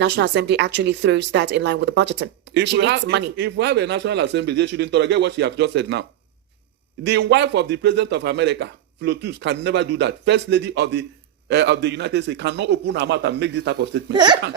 National Assembly actually throws that in line with the budgeting. She needs money. If we have a National Assembly, they should interrogate what she has just said now. The wife of the President of America, Flotus, can never do that. First Lady of the United States cannot open her mouth and make this type of statement. She can't.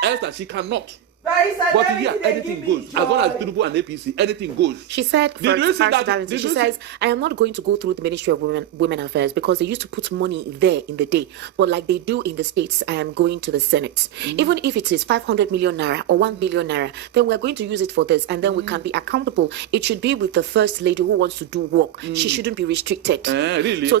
Esther, she cannot. But here, anything goes. As well as Tinubu and APC, anything goes. She said, she says, I am not going to go through the Ministry of Women Affairs because they used to put money there in the day. But like they do in the States, I am going to the Senate. Even if it is 500 million naira or 1 billion naira, then we're going to use it for this. And then we can be accountable. It should be with the First Lady who wants to do work. She shouldn't be restricted. Really? So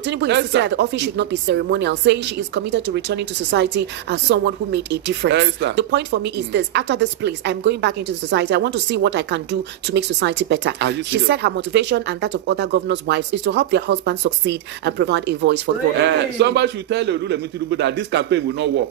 Tinubu insisted that the office should not be ceremonial, saying she is committed to returning to society as someone who made a difference. The point for me is this: after this place, I'm going back into the society. I want to see what I can do to make society better. She said her motivation and that of other governors' wives is to help their husbands succeed and provide a voice for the vulnerable. Somebody should tell Tinubu that this campaign will not work.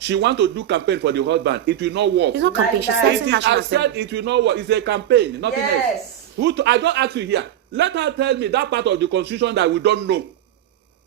She wants to do campaign for the husband. It will not work. It's not campaign. She says I said it will not work. It's a campaign, nothing else. I don't ask you here. Let her tell me that part of the constitution that we don't know.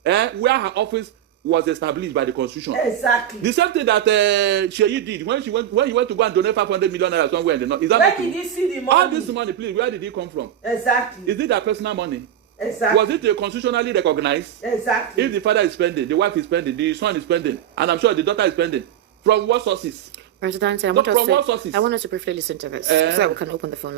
Where her office was established by the constitution. Exactly. The same thing that Sheyi did when he went to go and donate 500 million naira somewhere in the north. Is that where did he see the money? All this money, please, where did it come from? Exactly. Is it their personal money? Exactly. Was it constitutionally recognized? Exactly. If the father is spending, the wife is spending, the son is spending, and I'm sure the daughter is spending, from what sources? President, I want us to briefly listen to this so that we can open the phone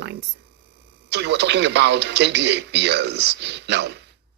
lines. So you were talking about ADA. Yes. Now,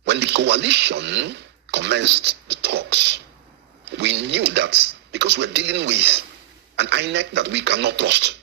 when the coalition commenced the talks, we knew that because we're dealing with an INEC that we cannot trust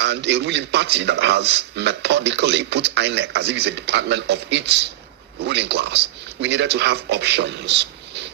and a ruling party that has methodically put INEC as if it's a department of its ruling class, we needed to have options.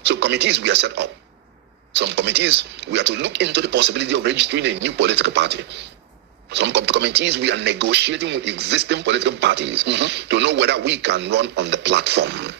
So committees were set up. Some committees we are to look into the possibility of registering a new political party. Some committees we are negotiating with existing political parties to know whether we can run on the platform.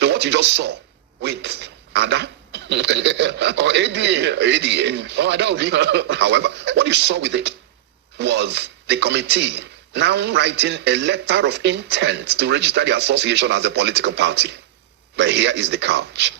So what you just saw with ADA or ADA. Oh, that would be. However, what you saw with it was the committee now writing a letter of intent to register the association as a political party. But here is the catch.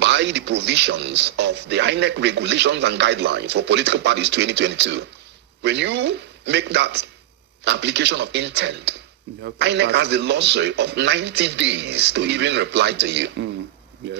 By the provisions of the INEC regulations and guidelines for political parties 2022, when you make that application of intent, INEC has the luxury of 90 days to even reply to you.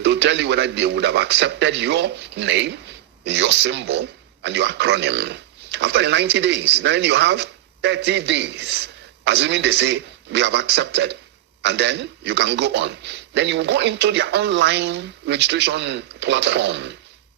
To tell you whether they would have accepted your name, your symbol, and your acronym. After the 90 days, then you have 30 days, assuming they say, we have accepted. And then you can go on. Then you will go into their online registration platform.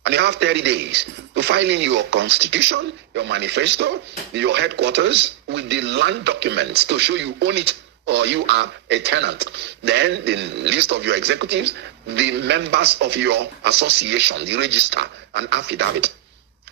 And you have 30 days to file in your constitution, your manifesto, your headquarters, with the land documents to show you own it or you are a tenant. Then the list of your executives, the members of your association, the register, and affidavit.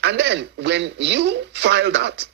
And then when you file that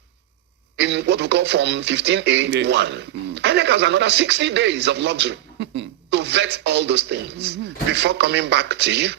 in what we call Form 15A1, INEC has another 60 days of luxury to vet all those things before coming back to you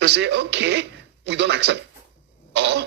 to say, okay, we don't accept. Or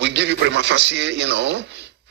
we give you prima facie,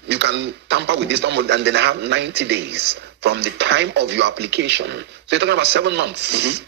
you can tamper with this number, and then have 90 days from the time of your application. So you're talking about 7 months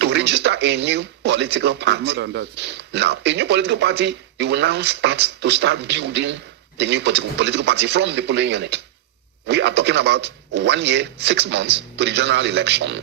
to register a new political party. More than that. Now, a new political party, you will now start building the new political party from the polling unit. We are talking about 1 year, 6 months to the general election.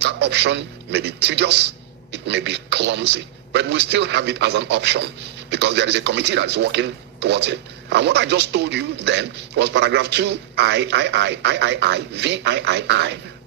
That option may be tedious, it may be clumsy, but we still have it as an option because there is a committee that is working towards it. And what I just told you then was paragraph 2 VIII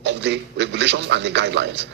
of the regulations and the guidelines.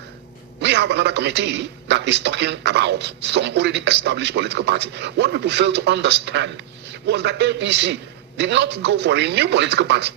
We have another committee that is talking about some already established political party. What people fail to understand was that APC did not go for a new political party.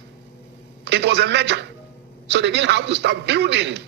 It was a merger. So they didn't have to start building.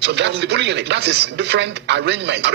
So that's the bullying unit. That is different arrangement.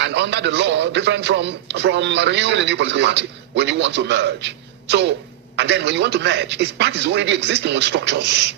And under the law, different from a new political party when you want to merge. So, and then when you want to merge, its parties already existing with structures.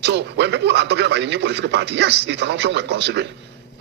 So when people are talking about a new political party, yes, it's an option we're considering.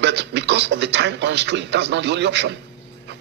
But because of the time constraint, that's not the only option.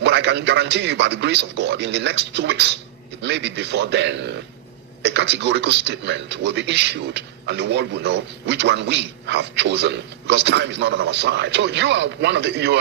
But I can guarantee you, by the grace of God, in the next 2 weeks, it may be before then, a categorical statement will be issued and the world will know which one we have chosen, because time is not on our side. So you are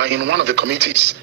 in one of the committees.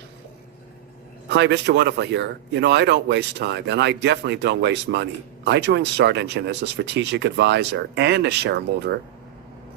Hi, Mr. Wonderful here. You know, I don't waste time, and I definitely don't waste money. I joined Start Engine as a strategic advisor and a shareholder.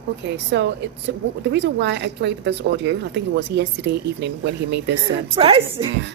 Okay, so it's the reason why I played this audio. I think it was yesterday evening when he made this statement,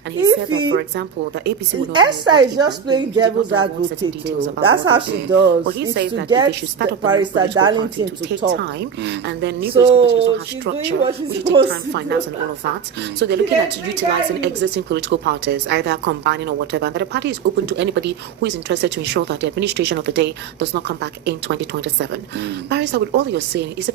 and he said that, for example, the APC would not. Esther is just playing devil's advocate. That's how she does. But he is says to that get they should start up Barrister Darlington to take talk. time, and then new political parties also have structure, which take time, finance, and all of that. So they're looking at utilizing existing political parties, either combining or whatever. And the party is open to anybody who is interested to ensure that the administration of the day does not come back in 2027. Barrister, with all you're saying, is it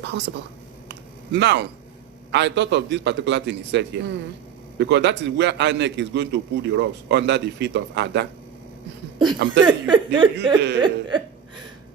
possible? Now, I thought of this particular thing he said here, because that is where INEC is going to pull the rocks under the feet of Ada. I'm telling you, they will use the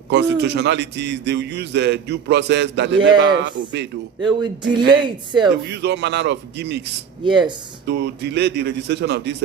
constitutionalities, they will use the due process that they never obeyed. They will delay itself. They will use all manner of gimmicks. Yes. To delay the registration of this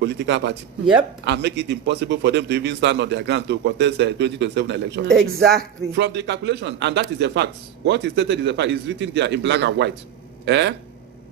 political party. Yep. And make it impossible for them to even stand on their ground to contest 2027 election. Exactly. From the calculation, and that is a fact. What is stated is a fact. It's written there in black and white.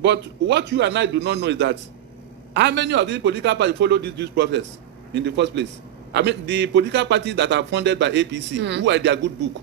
But what you and I do not know is that how many of these political parties follow this process in the first place? I mean, the political parties that are funded by APC, who are their good book,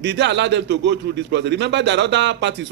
did they allow them to go through this process? Remember, there are other parties,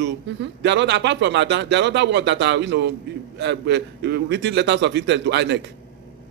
there are other, apart from Ada, there are other ones that are, written letters of intent to INEC.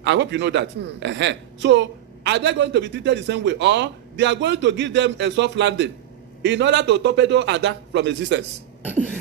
I hope you know that. So, are they going to be treated the same way, or they are going to give them a soft landing in order to torpedo Ada from existence?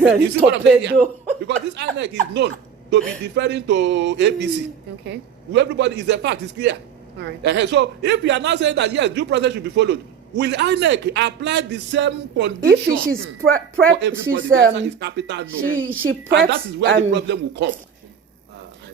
You see what I'm saying here? Because this INEC is known to be deferring to APC. Okay. Everybody is a fact, it's clear. All right. So if you are now saying that yes, due process should be followed, will INEC apply the same condition? If she's prep, she's capital no. she preps, and that is where the problem will come.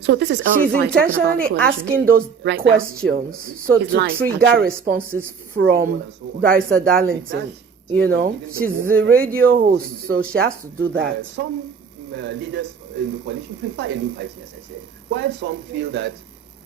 So this is she's intentionally asking those questions so to trigger responses from Barrister Darlington. You know, she's the radio host, so she has to do that. Some leaders in the coalition prefer a new party, as I said, while some feel that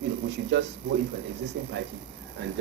we should just go into an existing party and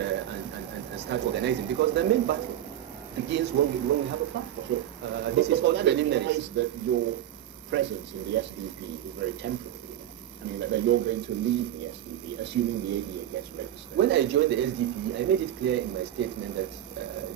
start organizing, because the main battle begins when we have a platform. Sure. This is called preliminaries. That your presence in the SDP is very temporary. I mean, that you're going to leave the SDP, assuming the ADA gets registered. When I joined the SDP, I made it clear in my statement that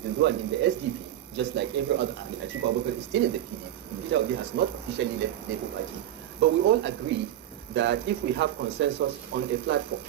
though I'm in the SDP, just like every other, Atiku Abubakar is still in the PDP. Peter Obi has not officially left the Labour Party. But we all agreed that if we have consensus on a platform,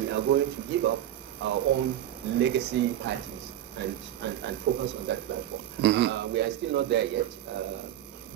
we are going to give up our own legacy parties and focus on that platform. We are still not there yet.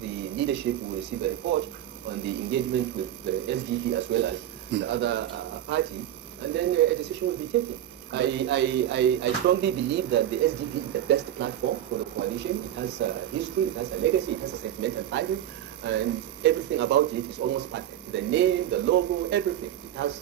The leadership will receive a report on the engagement with the SDP as well as the other party, and then a decision will be taken. I strongly believe that the SDP is the best platform for the coalition. It has a history, it has a legacy, it has a sentimental value, and everything about it is almost perfect. The name, the logo, everything. It has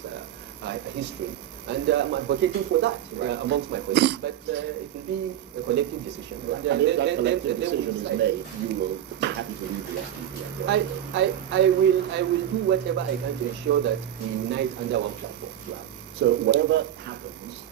a history. And I'm advocating for that amongst my colleagues. But it will be a collective decision. And if that collective decision is made, you will be happy to leave the SDP? I will do whatever I can to ensure that we unite under one platform. Right. So whatever happens,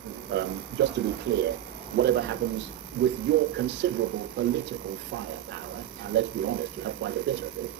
just to be clear, whatever happens with your considerable political firepower, and let's be honest, you have quite a bit of it,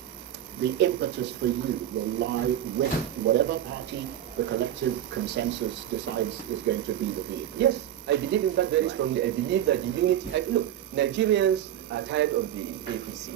the impetus for you will lie with whatever party the collective consensus decides is going to be the vehicle. Yes, I believe in that very strongly. I believe that the unity... look, Nigerians are tired of the APC.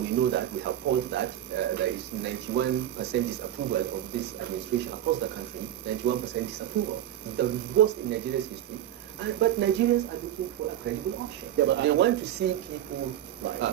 We know that, we have polled that. There is 91% disapproval of this administration across the country, 91% disapproval. The worst in Nigeria's history. But Nigerians are looking for a credible option. Yeah, but they want to see people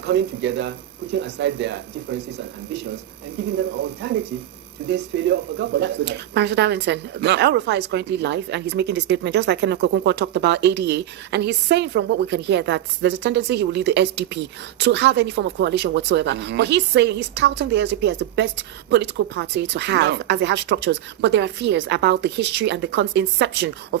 coming together, putting aside their differences and ambitions, and giving them an alternative to this failure of a government. Marshal Darlington, El Rufai is currently live and he's making the statement just like Kenneth Kokunkwo talked about ADA, and he's saying from what we can hear that there's a tendency he will leave the SDP to have any form of coalition whatsoever. But he's saying, he's touting the SDP as the best political party to have as they have structures, but there are fears about the history and the inception of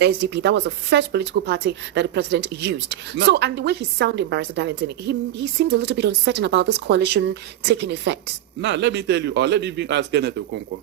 the SDP. That was the first political party that the president used. So, and the way he's sounding, Barrister Darlington, he seems a little bit uncertain about this coalition taking effect. Now, let me tell you, or let me even ask Kenneth Okonkwo.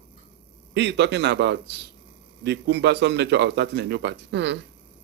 He is talking about the cumbersome nature of starting a new party.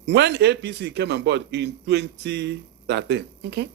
When APC came on board in 2013. Okay.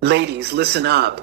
Ladies, listen up.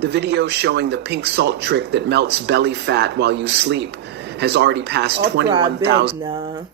The video showing the pink salt trick that melts belly fat while you sleep has already passed 21,000.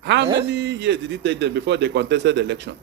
How many years did it take them before they contested the election?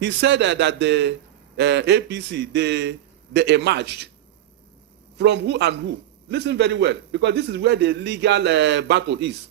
He said that the APC, they emerged from who and who. Listen very well, because this is where the legal battle is.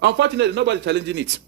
Unfortunately, nobody challenging it.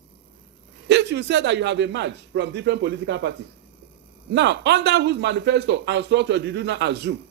If you say that you have emerged from different political parties, now, under whose manifesto and structure did you not assume?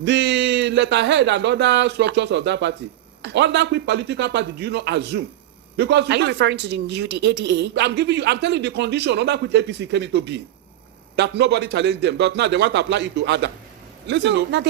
The letterhead and other structures of that party, under which political party do you not assume? Because are you referring to the ADA? I'm telling you the condition under which APC came into being. That nobody challenged them, but now they want to apply it to other. Listen, now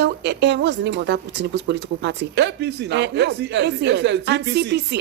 what's the name of that Tinubu's political party? APC now, ACS, and CPC.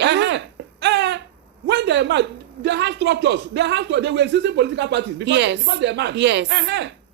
When they emerged, they have structures. They were existing political parties before they emerged. Yes.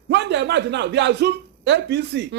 When they emerged now, they assume APC.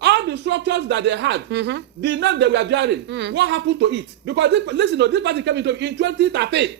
All the structures that they had, the name they were bearing, what happened to it? Because this party came into in 2013,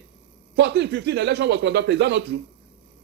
14-15 election was conducted. Is that not true?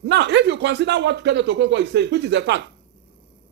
Now, if you consider what Kenneth Okonkwo is saying, which is a fact,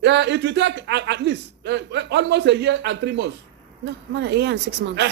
it will take at least almost a year and 3 months. No, more than a year and 6 months. For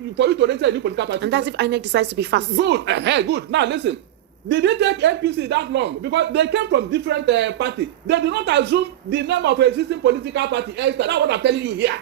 you to enter a new political party. And that's if INEC decides to be fast. Good, good. Now listen, did it take APC that long? Because they came from different parties. They do not assume the name of an existing political party. That's what I'm telling you here.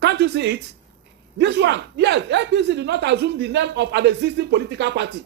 Can't you see it? This one, yes, APC did not assume the name of an existing political party.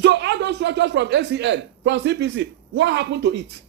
So all those structures from ACN, from CPC, what happened to it?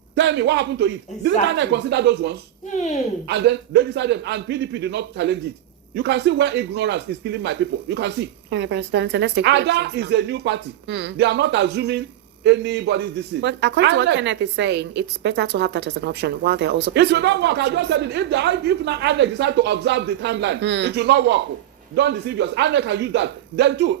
Tell me what happened to it. Exactly. Didn't I consider those ones? And then they decided, and PDP did not challenge it. You can see where ignorance is killing my people. You can see. All right, President, so let's take ADA is a new party. They are not assuming anybody's decision. But according to what Kenneth is saying, it's better to have that as an option while they're also. It will not work. I just said it. If now INEC decide to observe the timeline, it will not work. Don't deceive yourself. INEC can use that. Then too,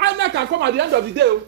INEC can come at the end of the day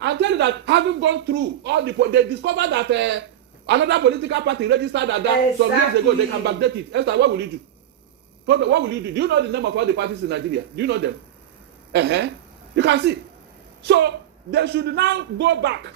and tell you that having gone through all they discovered that another political party registered at that some years ago. They can backdate it. Esther, what will you do? What will you do? Do you know the name of all the parties in Nigeria? Do you know them? You can see. So they should now go back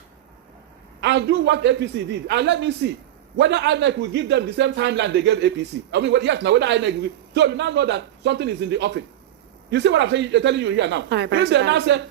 and do what APC did, and let me see whether INEC will give them the same timeline they gave APC. I mean, yes, now whether INEC will. So you now know that something is in the offing. You see what I'm telling you here now? Right, if they now say,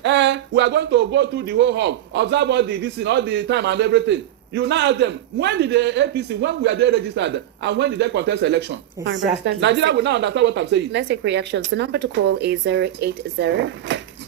we are going to go through the whole hog, observe all the time and everything, you now ask them, when did the APC, when were they registered, and when did they contest election? Exactly. Nigeria will now understand what I'm saying. Let's take reactions. The number to call is 080.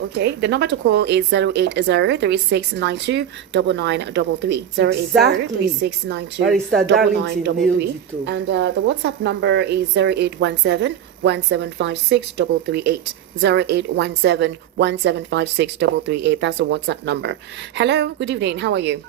Okay, the number to call is 080-3692-9933. 080-3692-9933. And the WhatsApp number is 0817-1756-338. 0817-1756-338. That's the WhatsApp number. Hello, good evening. How are you?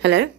Hello?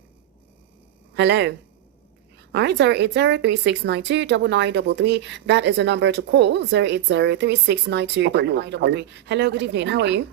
All right, 080-3692-9933. That is a number to call, 080-3692-9933. Hello, good evening. How are you?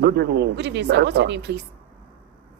Good evening. Good evening, sir. What's your name, please?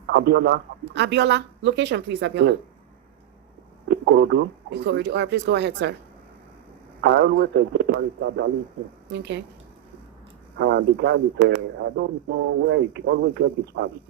Abiola. Abiola. Location, please, Abiola. Ikorodu. Ikorodu. All right, please go ahead, sir. I always say Barrister Darlington. Okay. And the guy is, I don't know where he always gets his party.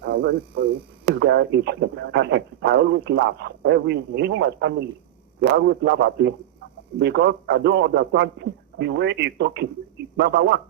I'm very sorry. This guy is, I always laugh. Even my family, they always laugh at him. Because I don't understand the way he's talking. Number one,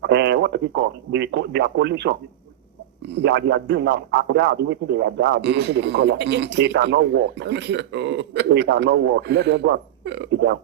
what is it called? Their coalition. They are doing now. They are doing everything they are doing everything they call it. They cannot work. They cannot work. Let them go and sit down.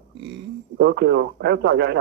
Okay. I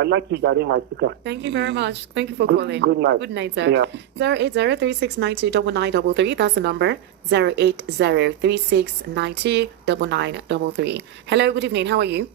like you, Daddy, my speaker. Thank you very much. Thank you for calling. Good night. Good night, sir. Yeah. 08036929933. That's the number. 08036929933. Hello, good evening. How are you?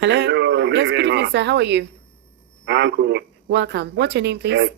Hello? Hello, Yes, good evening, sir. How are you? I'm cool. Welcome. What's your name, please?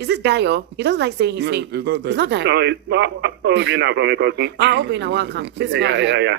Is it Dio? He doesn't like saying his name. It's not Dio. No, it's not Obina from Ikosun. Obina, welcome. Please go ahead. Yeah.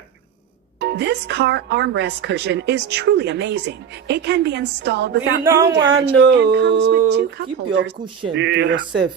This car armrest cushion is truly amazing. It can be installed without You don't any damage want and comes with 2 cup keep holders. your cushion to yourself.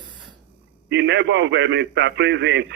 The neighbor of Mr. President,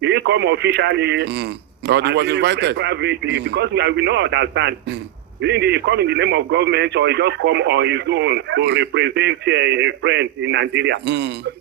he come officially. Or he was invited. Privately, because we don't understand. Didn't he come in the name of government, or he just come on his own to represent a friend in Nigeria?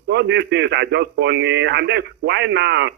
All these things are just funny. And then, why now?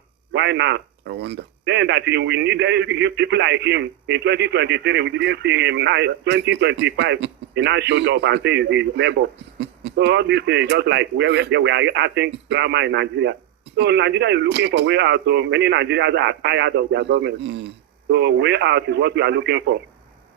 I wonder. Then that we needed people like him in 2023. We didn't see him. Now, 2025, he now showed up and said he's his neighbor. So all these things, just like we are acting drama in Nigeria. So Nigeria is looking for way out. So many Nigerians are tired of their government. So way out is what we are looking for.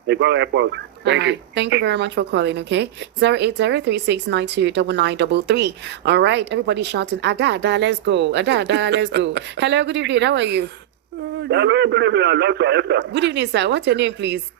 May God help us. Thank you. Thank you very much for calling, okay? 08036929933. All right, everybody shouting, Ada, let's go. Ada, let's go. Hello, good evening. How are you? Hello, good evening, Doctor. Good evening, sir. What's your name, please?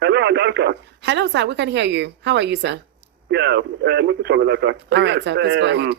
Hello, Doctor. Hello, sir. We can hear you. How are you, sir? Yeah, Mr. Doctor. All right, sir. Please go ahead.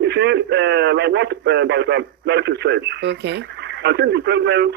You see, like what Dr. Larry said. Okay. I think the president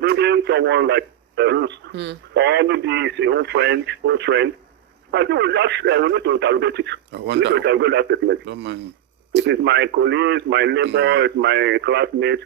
bringing someone like Bruce, or maybe his own friend, I think we need to interrogate it. I wonder. We need to interrogate that statement. Don't mind. It is my colleagues, my neighbor, it's my classmates.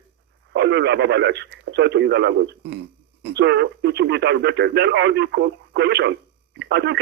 All those are babalash. I'm sorry to use that language. So it should be interrogated. Then on the coalition, I think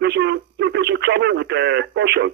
we should travel with caution.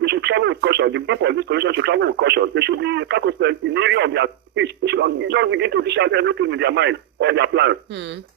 We should travel with caution. The group of this coalition should travel with caution. They should be circumspect in the area of their speech. They should not just begin to dish out everything in their mind or their plans.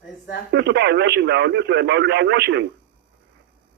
Exactly. These people are watching now. They are watching.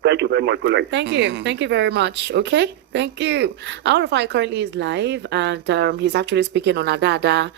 Thank you very much. Good night. Thank you. Thank you very much. Okay. Thank you. Our fight currently is live, and he's actually speaking on Adada,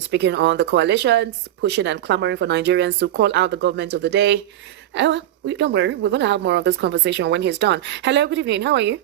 speaking on the coalitions, pushing and clamoring for Nigerians to call out the government of the day. Don't worry. We're going to have more of this conversation when he's done. Hello. Good evening. How are you?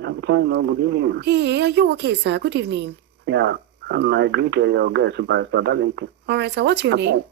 I'm fine. Good evening. Hey, are you okay, sir? Good evening. Yeah, and I greet your guest, Pastor Darlington. All right, sir. What's your name?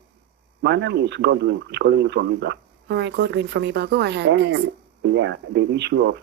My name is Godwin, calling from Iba. All right, Godwin from Iba. Go ahead, please. Yeah, the issue of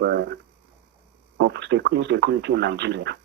insecurity in Nigeria.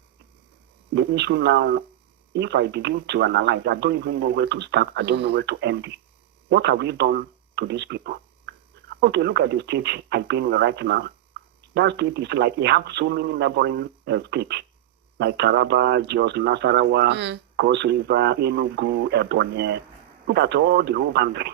The issue now, if I begin to analyze, I don't even know where to start. I don't know where to end it. What have we done to these people? Okay, look at the state I'm being right now. That state is like, it have so many neighboring states, like Taraba, Jos, Nasarawa, Cross River, Enugu, Ebonyi. Look at all the whole boundary.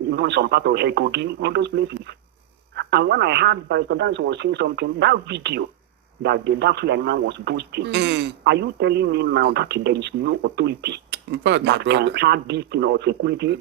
Even some part of Hekogi, all those places. And when I heard Pastor Dance was saying something, that video that the Fulani man was boasting, are you telling me now that there is no authority that can have this thing or security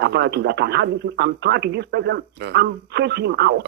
apparatus that can have this and track this person and face him out?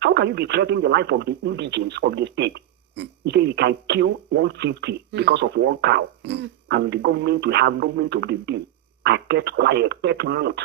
How can you be threatening the life of the indigents of the state? You say you can kill 150 because of one cow, and the government will have government of the day. I get quiet, get mute.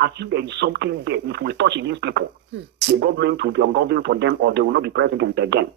As if there is something there. If we touch these people, the government will be ungoverned for them, or they will not be president again.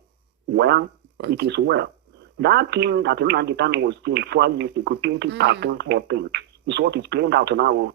Well, it is well. That thing that Nnamdi Kanu was saying 4 years ago, 2013, 14, is what is playing out now.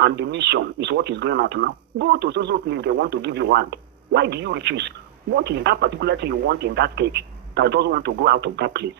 And the mission is what is going out now. Go to social place, they want to give you land. Why do you refuse? What is that particular thing you want in that state that doesn't want to go out of that place?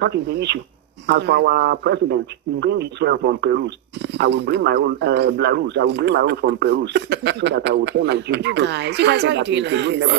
That is the issue. As for our president, he brings his friend from Peru. I will bring my own Belarus. I will bring my own from Peru so that I will tell Nigeria. You guys, why are you doing this?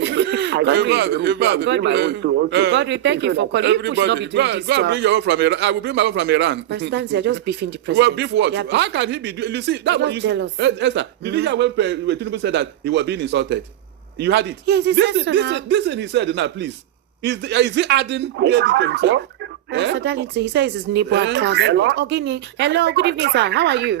Godwin, thank you for calling. You should not be doing this. Go and bring your own from Iran. I will bring my own from Iran. President, you're just beefing the president. Well, beef what? How can he be doing? You see, that's what you say. Esther, did you hear when Tinubu said that he was being insulted? You had it. Yes, he said so now. This thing he said now, please. Is he adding credit to himself? Mr. Darlington, he says his neighbor class. Hello, good evening, sir. How are you?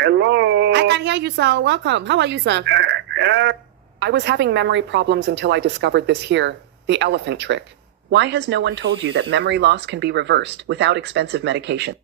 Hello. I can hear you, sir. Welcome. How are you, sir? I was having memory problems until I discovered this here, the elephant trick. Why has no one told you that memory loss can be reversed without expensive medication?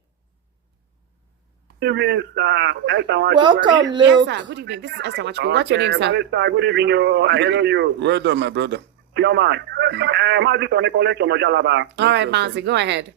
Welcome, Luke. Yes, sir. Good evening. This is Esther Wachko. What's your name, sir? Good evening. I hello you. Well done, my brother. Your man. Mazi Tony Coaltion Talks. All right, Mazi, go ahead.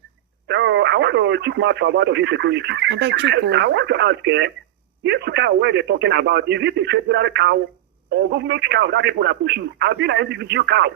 So I want to check my about of insecurity. I beg you. I want to ask, this cow where they're talking about, is it a federal cow or government cow that people are pushing? I've been an individual cow.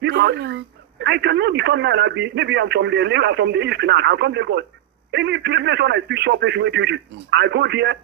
Because I cannot become now, maybe I'm from the east now, I'll come to Lagos. Any place when I speak shop is way duty. I go there,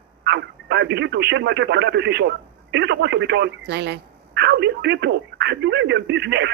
I begin to shade my tape for another person's shop. Is it supposed to be done? How these people are doing their business?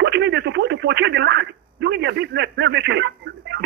What mean they're supposed to purchase the land, doing their business, everything.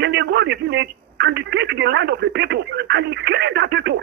Then they go to the village and they take the land of the people and they kill that people.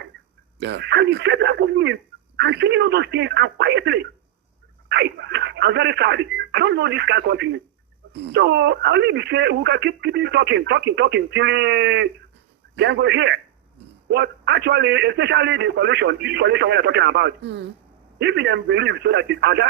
Yeah. And the federal government and saying all those things and quietly. I'm very sad. I don't know this can continue. So I'll only say we can keep talking till then go here. But actually, especially this coalition we're talking about. If they believe so that it's Ada,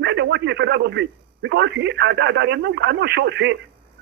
let them watch the federal government. Because I'm not sure say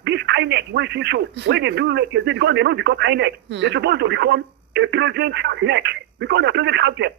this INEC will see show when they do it because they don't become INEC. They're supposed to become a president NEC because the president out there.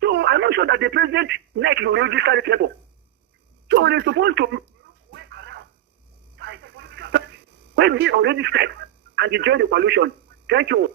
So I'm not sure that the president NEC will register the people. So they're supposed to when they already set and they join the coalition. Thank you.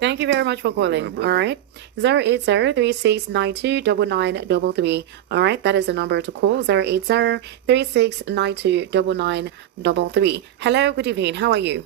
Thank you very much for calling. All right. 080-3692-9933. All right. That is the number to call. 080-3692-9933. Hello. Good evening. How are you?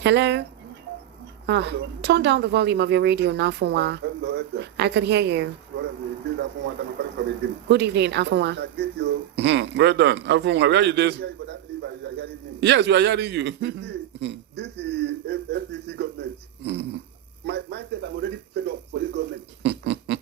Hello. Turn down the volume of your radio now, Afunwa. I can hear you. Good evening, Afunwa. Well done. Afunwa, where are you this? Yes, we are hearing you. This is FPC government. Myself, I'm already fed up for this government.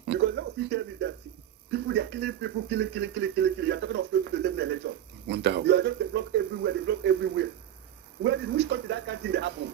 Because now if you tell me that people, they are killing people, killing. You are talking of 2027 election. You are just block everywhere, they block everywhere. Which country that can't see the apple?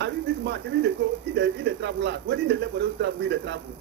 I mean, this march, even they go in the travel out. When in the level, those travel in the travel.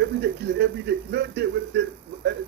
Every day killing, every day. No day when they,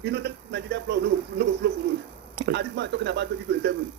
the Nigeria flow, no flow for road. And this man talking about 2027.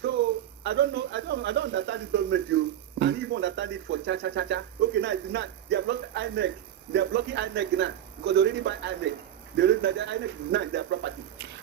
So I don't know. I don't understand this government, you. I don't even understand it for cha. Okay, now it's not. They are blocking INEC. They are blocking INEC now because they already buy INEC. The INEC is not their property.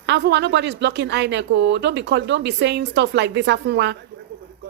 Afunwa, nobody is blocking INEC. Oh, don't be saying stuff like this, Afunwa.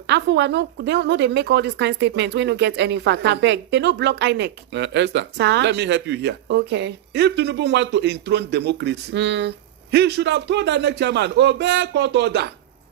Afunwa, they make all these kind of statements when you get any fact. I beg, they no block INEC. Esther, let me help you here. Okay. If Tinubu want to enthrone democracy, he should have told the next chairman, obey court order.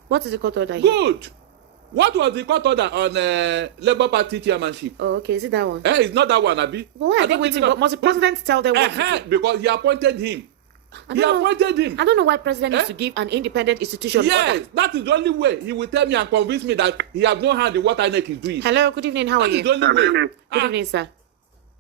What is the court order here? Good. What was the court order on Labour Party chairmanship? Oh, okay. Is it that one? It's not that one, Abi. Well, why are they waiting? Must the president tell them what to do? Because he appointed him. I don't know why president needs to give an independent institution. Yes, that is the only way he will tell me and convince me that he has no hand in what INEC is doing. Hello, good evening. How are you? That is the only way. Good evening, sir.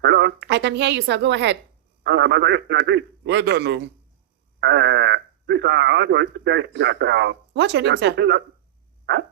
Hello. I can hear you, sir. Go ahead. Well done, no. Please, I want to tell you that. What's your name, sir? Okay,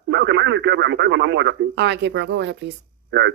my name is Gabriel. I'm calling from my mother. All right, Gabriel, go ahead, please. Yes.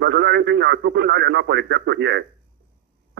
But so anything you have spoken loud enough for the executive here.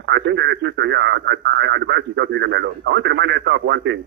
I think the refused to hear. I advise you just leave them alone. I want to remind yourself of one thing.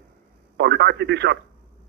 Of the 30 bishops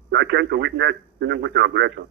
that came to witness Tinubu's inauguration.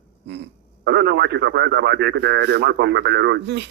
I don't know why she's surprised about the man from Belarus.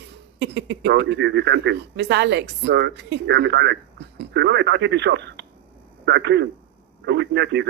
So it's the same thing. Mr. Alex. So, yeah, Mr. Alex. So remember 30 bishops that came to witness his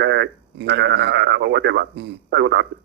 whatever. That's what happened.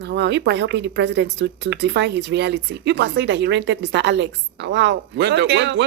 Oh, wow, you are helping the president to define his reality. You are saying that he rented Mr. Alex. Oh, wow. When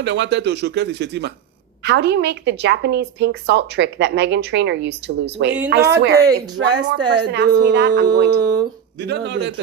they wanted to showcase the Shetima. How do you make the Japanese pink salt trick that Meghan Trainor used to lose weight? I swear, if one more person asks me that, I'm going to... Did they not let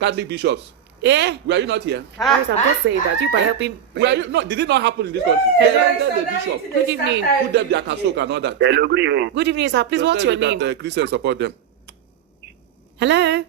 Catholic bishops? Yeah. Were you not here? Yes, I'm just saying that. You are helping... Did it not happen in this country? They rented the bishop. Good evening. Put them their cassock and all that. Hello, good evening. Good evening, sir. Please, what's your name? That Christians support them. Hello?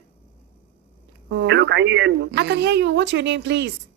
Oh. Hello, can you hear me? I can hear you. What's your name, please?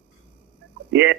Yes.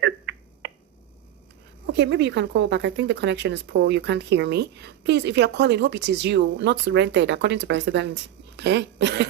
Okay, maybe you can call back. I think the connection is poor. You can't hear me. Please, if you are calling, hope it is you, not rented, according to President. Eh? Hello?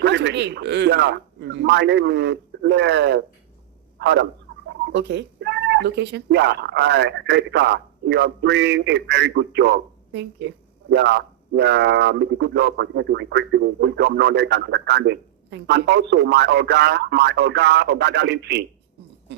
Good evening. Yeah, my name is Adams. Okay. Location? Yeah, Hector, you are doing a very good job. Thank you. Yeah, may the good Lord continue to increase the wisdom, knowledge, and understanding. Thank and you. Also, my Oga Darlington.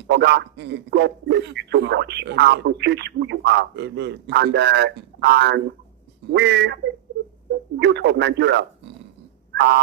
Oga, God bless you so much. Amen. I appreciate who you are. Amen. And we, youth of Nigeria,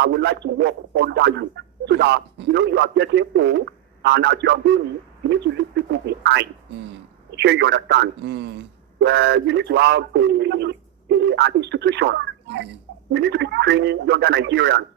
would like to work under you so that you are getting old, and as you are going, you need to leave people behind. Sure, you understand. You need to have an institution. You need to be training younger Nigerians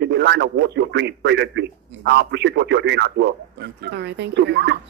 in the line of what you're doing presently. I appreciate what you're doing as well. Thank you. All right, thank you very much.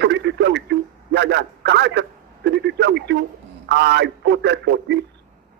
To be sincere with you, Can I just to be sincere with you? I voted for this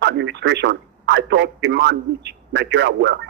administration. I thought the man reached Nigeria well.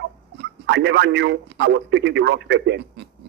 I never knew I was taking the wrong step then.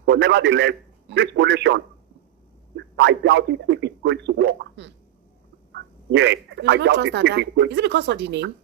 But nevertheless, this coalition, I doubt if it's going to work. Yes, I doubt if it's going to work. Is it because of the name?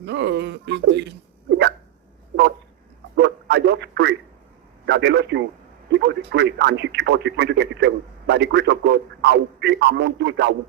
No, yeah, but I just pray that the Lord will give us the grace and He keep us to 2027. By the grace of God, I will be among those that will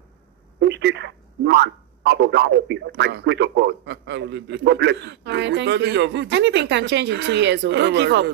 push this man out of that office. By the grace of God. God bless you. All right, thank you. Anything can change in 2 years. So don't give up.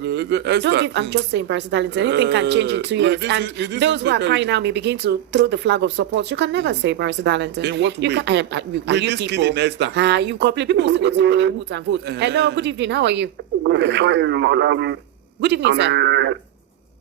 Don't give. I'm just saying, personality. Anything can change in 2 years. And those who are crying now may begin to throw the flag of support. You can never say personality. In what way? Are you people? You complain. People will go to polling booth and vote. Hello, good evening. How are you? Fine, madam. Good evening, sir.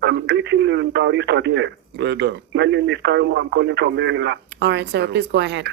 I'm greeting Barista there. Well done. My name is Karimo. I'm calling from Maryland. All right, sir. Please go ahead.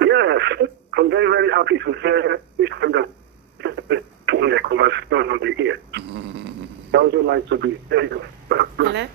Yes, I'm very, very happy to hear this kind of conversation on the air. I also like to be there. Hello?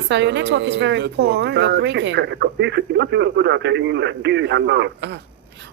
Sir, your network is very poor. You're breaking. It's not even good at in this and now.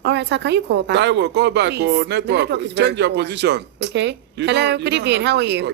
All right, sir, can you call back? I will call back. Please. Network. Change your position. Okay. Hello, good evening. How are you?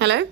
Hello?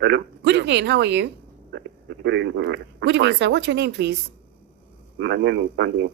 Hello? Good evening. How are you? Good evening. Good evening, sir. What's your name, please? My name is Sunday.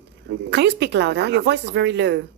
Can you speak louder? Your voice is very low.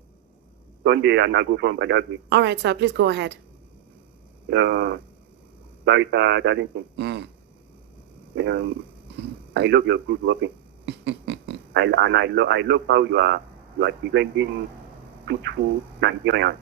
Sunday and I go from Badagry. All right, sir. Please go ahead. Barista Darlington. I love your good working. I love how you are defending truthful Nigerians.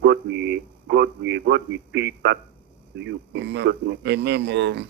God will pay back to you. Amen.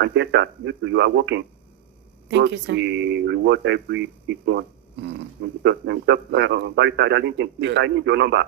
And just that you are working. Thank you, sir. We reward every one. Barista Darlington, please, I need your number.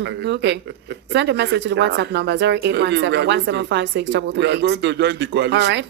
Okay. Send a message to the WhatsApp number 0817 1756 338. We are going to join the coalition. All right.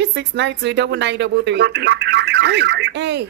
0836929933. Hey.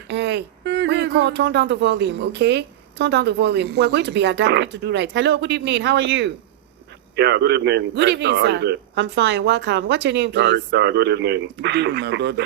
When you call, turn down the volume, okay? Turn down the volume. We're going to be adapted to do right. Hello, good evening. How are you? Yeah, good evening. Good evening, sir. I'm fine. Welcome. What's your name, please? Good evening. Good evening, my brother.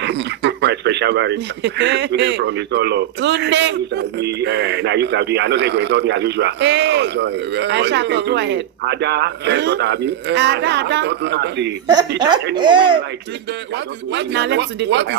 My special barrister. Tunde from Isolo. Tunde. I used to be. I know they go insult me as usual. Hey. Aisha, go ahead. Ada. Don't I'm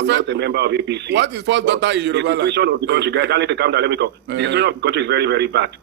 not a member of APC. What is first daughter in Yoruba land? The situation of the country, guys, I need to calm down. Let me talk. The situation of the country is very, very bad.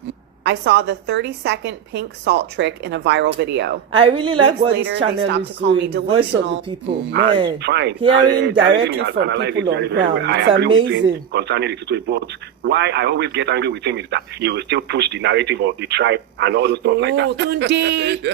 I saw the 30-second pink salt trick in a viral video. I really like Weeks what later, this channel is doing. Voice of the people. Man, Fine. hearing directly from people on ground. It's amazing. Concerning the situation, but why I always get angry with him is that he will still push the narrative of the tribe and all those stuff like that. Oh, Tunde.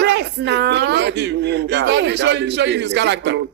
Rest now. He's only showing his character.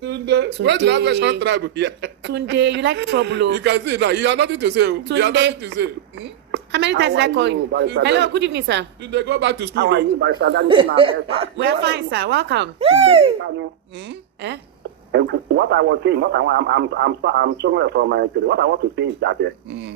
Tunde. Where did I mention tribe here? Tunde, you like trouble. You can see now. You have nothing to say. You have nothing to say. How many times did I call you? Hello, good evening, sir. Tunde, go back to school. How are you, Barista? We are fine, sir. Welcome. Eh? What I was saying, I'm struggling from my what I want to say is that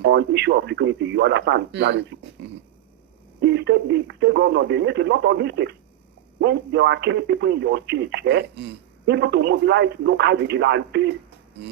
on the issue of security, you understand that is the state governor, they make a lot of mistakes when they are killing people in your state. People to mobilize local vigilante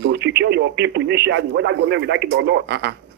to secure your people initially, whether government will like it or not.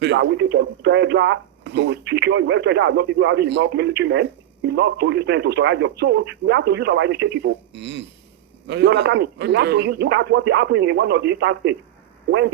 You are waiting for federal to secure. When federal has not people having enough military men, enough policemen to surround you. So we have to use our initiative. You understand me? We have to use. Look at what happened in one of the eastern states when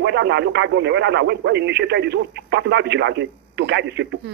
whether now local government, whether now when initiated his own personal vigilante. to guide his people. So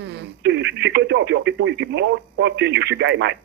the security of your people is the most important thing you should bear in mind.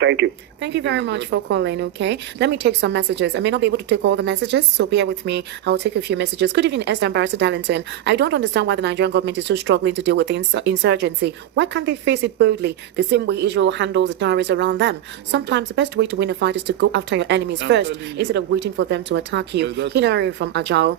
Thank you. Thank you very much for calling, okay? Let me take some messages. I may not be able to take all the messages, so bear with me. I'll take a few messages. Good evening, Esther and Barrister Darlington. I don't understand why the Nigerian government is so struggling to deal with insurgency. Why can't they face it boldly, the same way Israel handles the terrorists around them? Sometimes the best way to win a fight is to go after your enemies first, instead of waiting for them to attack you. Hilary from Ajao.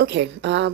Okay,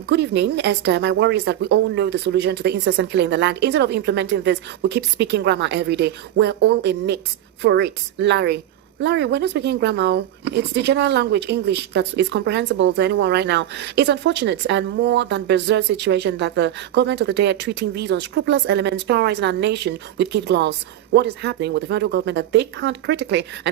good evening, Esther. My worry is that we all know the solution to the incessant killing in the land. Instead of implementing this, we keep speaking grammar every day. We're all in it for it. Larry, we're not speaking grammar. It's the general language, English, that is comprehensible to anyone right now. It's unfortunate and more than berserk situation that the government of the day are treating these unscrupulous elements terrorizing our nation with kid gloves. What is happening with the federal government that they can't critically and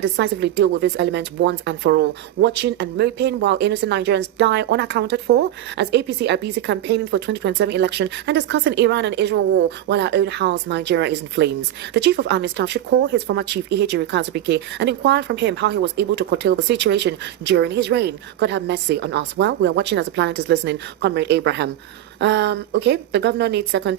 decisively deal with these elements once and for all? Watching and moping while innocent Nigerians die unaccounted for, as APC are busy campaigning for 2027 election and discussing Iran and Israel war while our own house, Nigeria, is in flames. The Chief of Army Staff should call his former chief, Ihejiri Kazubike, and inquire from him how he was able to curtail the situation during his reign. God have mercy on us. Well, we are watching as the planet is listening, Comrade Abraham. Okay, the governor needs second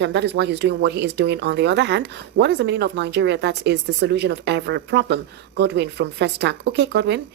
term. That is why he's doing what he is doing. On the other hand, what is the meaning of Nigeria? That is the solution of every problem. Godwin from Festac. Okay, Godwin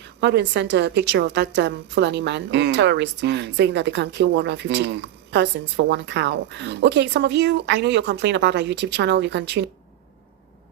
sent a picture of that Fulani man or terrorist saying that they can kill 150 persons for one cow. Okay, some of you, I know you're complaining about our YouTube channel. You can tune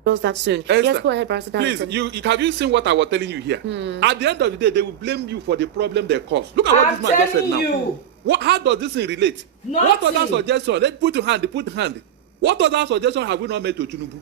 close that soon. Esther, yes, go ahead, Barrister Please, Darlington. have you seen what I was telling you here? At the end of the day, they will blame you for the problem they caused. Look at what this man just said now. How does this thing relate? What other suggestion? Let's put your hand. What other suggestion have we not made to Tinubu?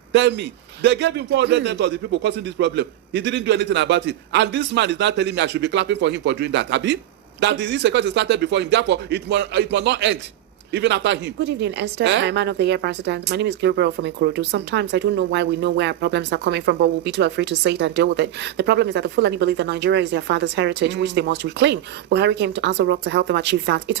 Tell me. They gave him 400 names of the people causing this problem. He didn't do anything about it. And this man is now telling me I should be clapping for him for doing that. Abi? That the security started before him. Therefore, it will not end. Even after him. Good evening, Esther. My man of the year, President. My name is Gabriel from Ikorodu. Sometimes I don't know why we know where our problems are coming from, but we'll be too afraid to say it and deal with it. The problem is that the Fulani believe that Nigeria is their father's heritage, which they must reclaim. Buhari came to Aso Rock to help them achieve that. It's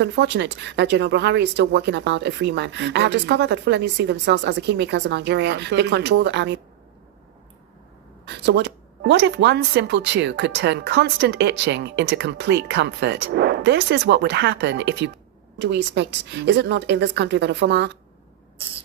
unfortunate that General Buhari is still working about a free man. I have discovered that Fulani see themselves as the kingmakers in Nigeria. They control the army. So What if one simple chew could turn constant itching into complete comfort? This is what would happen if you... do we expect? Is it not in this country that a former,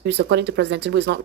who's according to President Tinubu, is not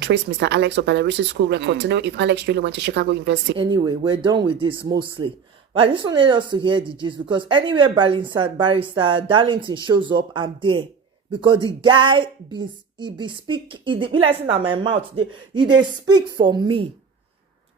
trace Mr. Alex or Belarus's school record to know if Alex really went to Chicago University? Anyway, we're done with this mostly. But I just wanted us to hear the gist, because anywhere Barrister Darlington shows up, I'm there. Because the guy be like saying at my mouth, they speak for me.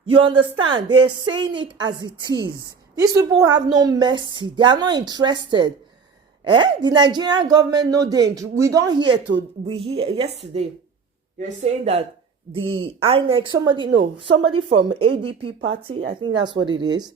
You understand? They're saying it as it is. These people have no mercy. They are not interested. The Nigerian government know they. We hear yesterday. They're saying that the INEC, somebody from ADP party, I think that's what it is.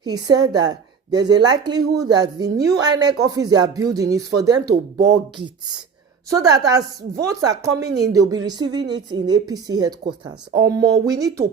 He said that there's a likelihood that the new INEC office they are building is for them to bug it, so that as votes are coming in, they'll be receiving it in APC headquarters. Or more, we need to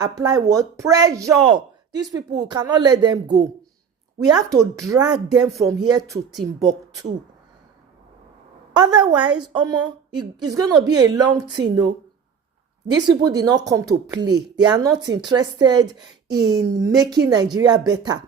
apply pressure. These people, we cannot let them go. We have to drag them from here to Timbuktu. Otherwise, it's going to be a long thing, no? These people did not come to play. They are not interested in making Nigeria better.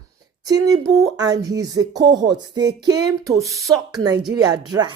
Tinubu and his cohorts, they came to suck Nigeria dry.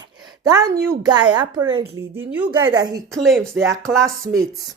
That new guy, apparently, the new guy that he claims they are classmates.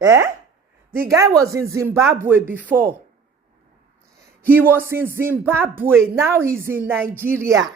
The guy was in Zimbabwe before. He was in Zimbabwe. Now he's in Nigeria.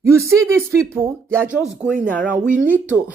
You see these people, they are just going around. We need to...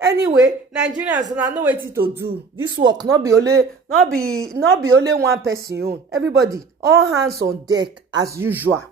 Anyway, Nigerians don't know what to do. This work not be only one person own. Everybody, all hands on deck as usual.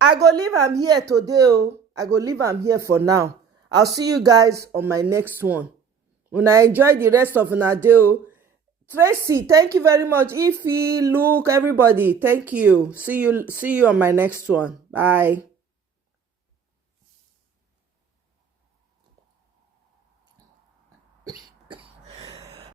I go leave am here today. I go leave am here for now. I'll see you guys on my next one. When I enjoy the rest of una day. Tracy, thank you very much. Ify, Luke, everybody, thank you. See you on my next one. Bye.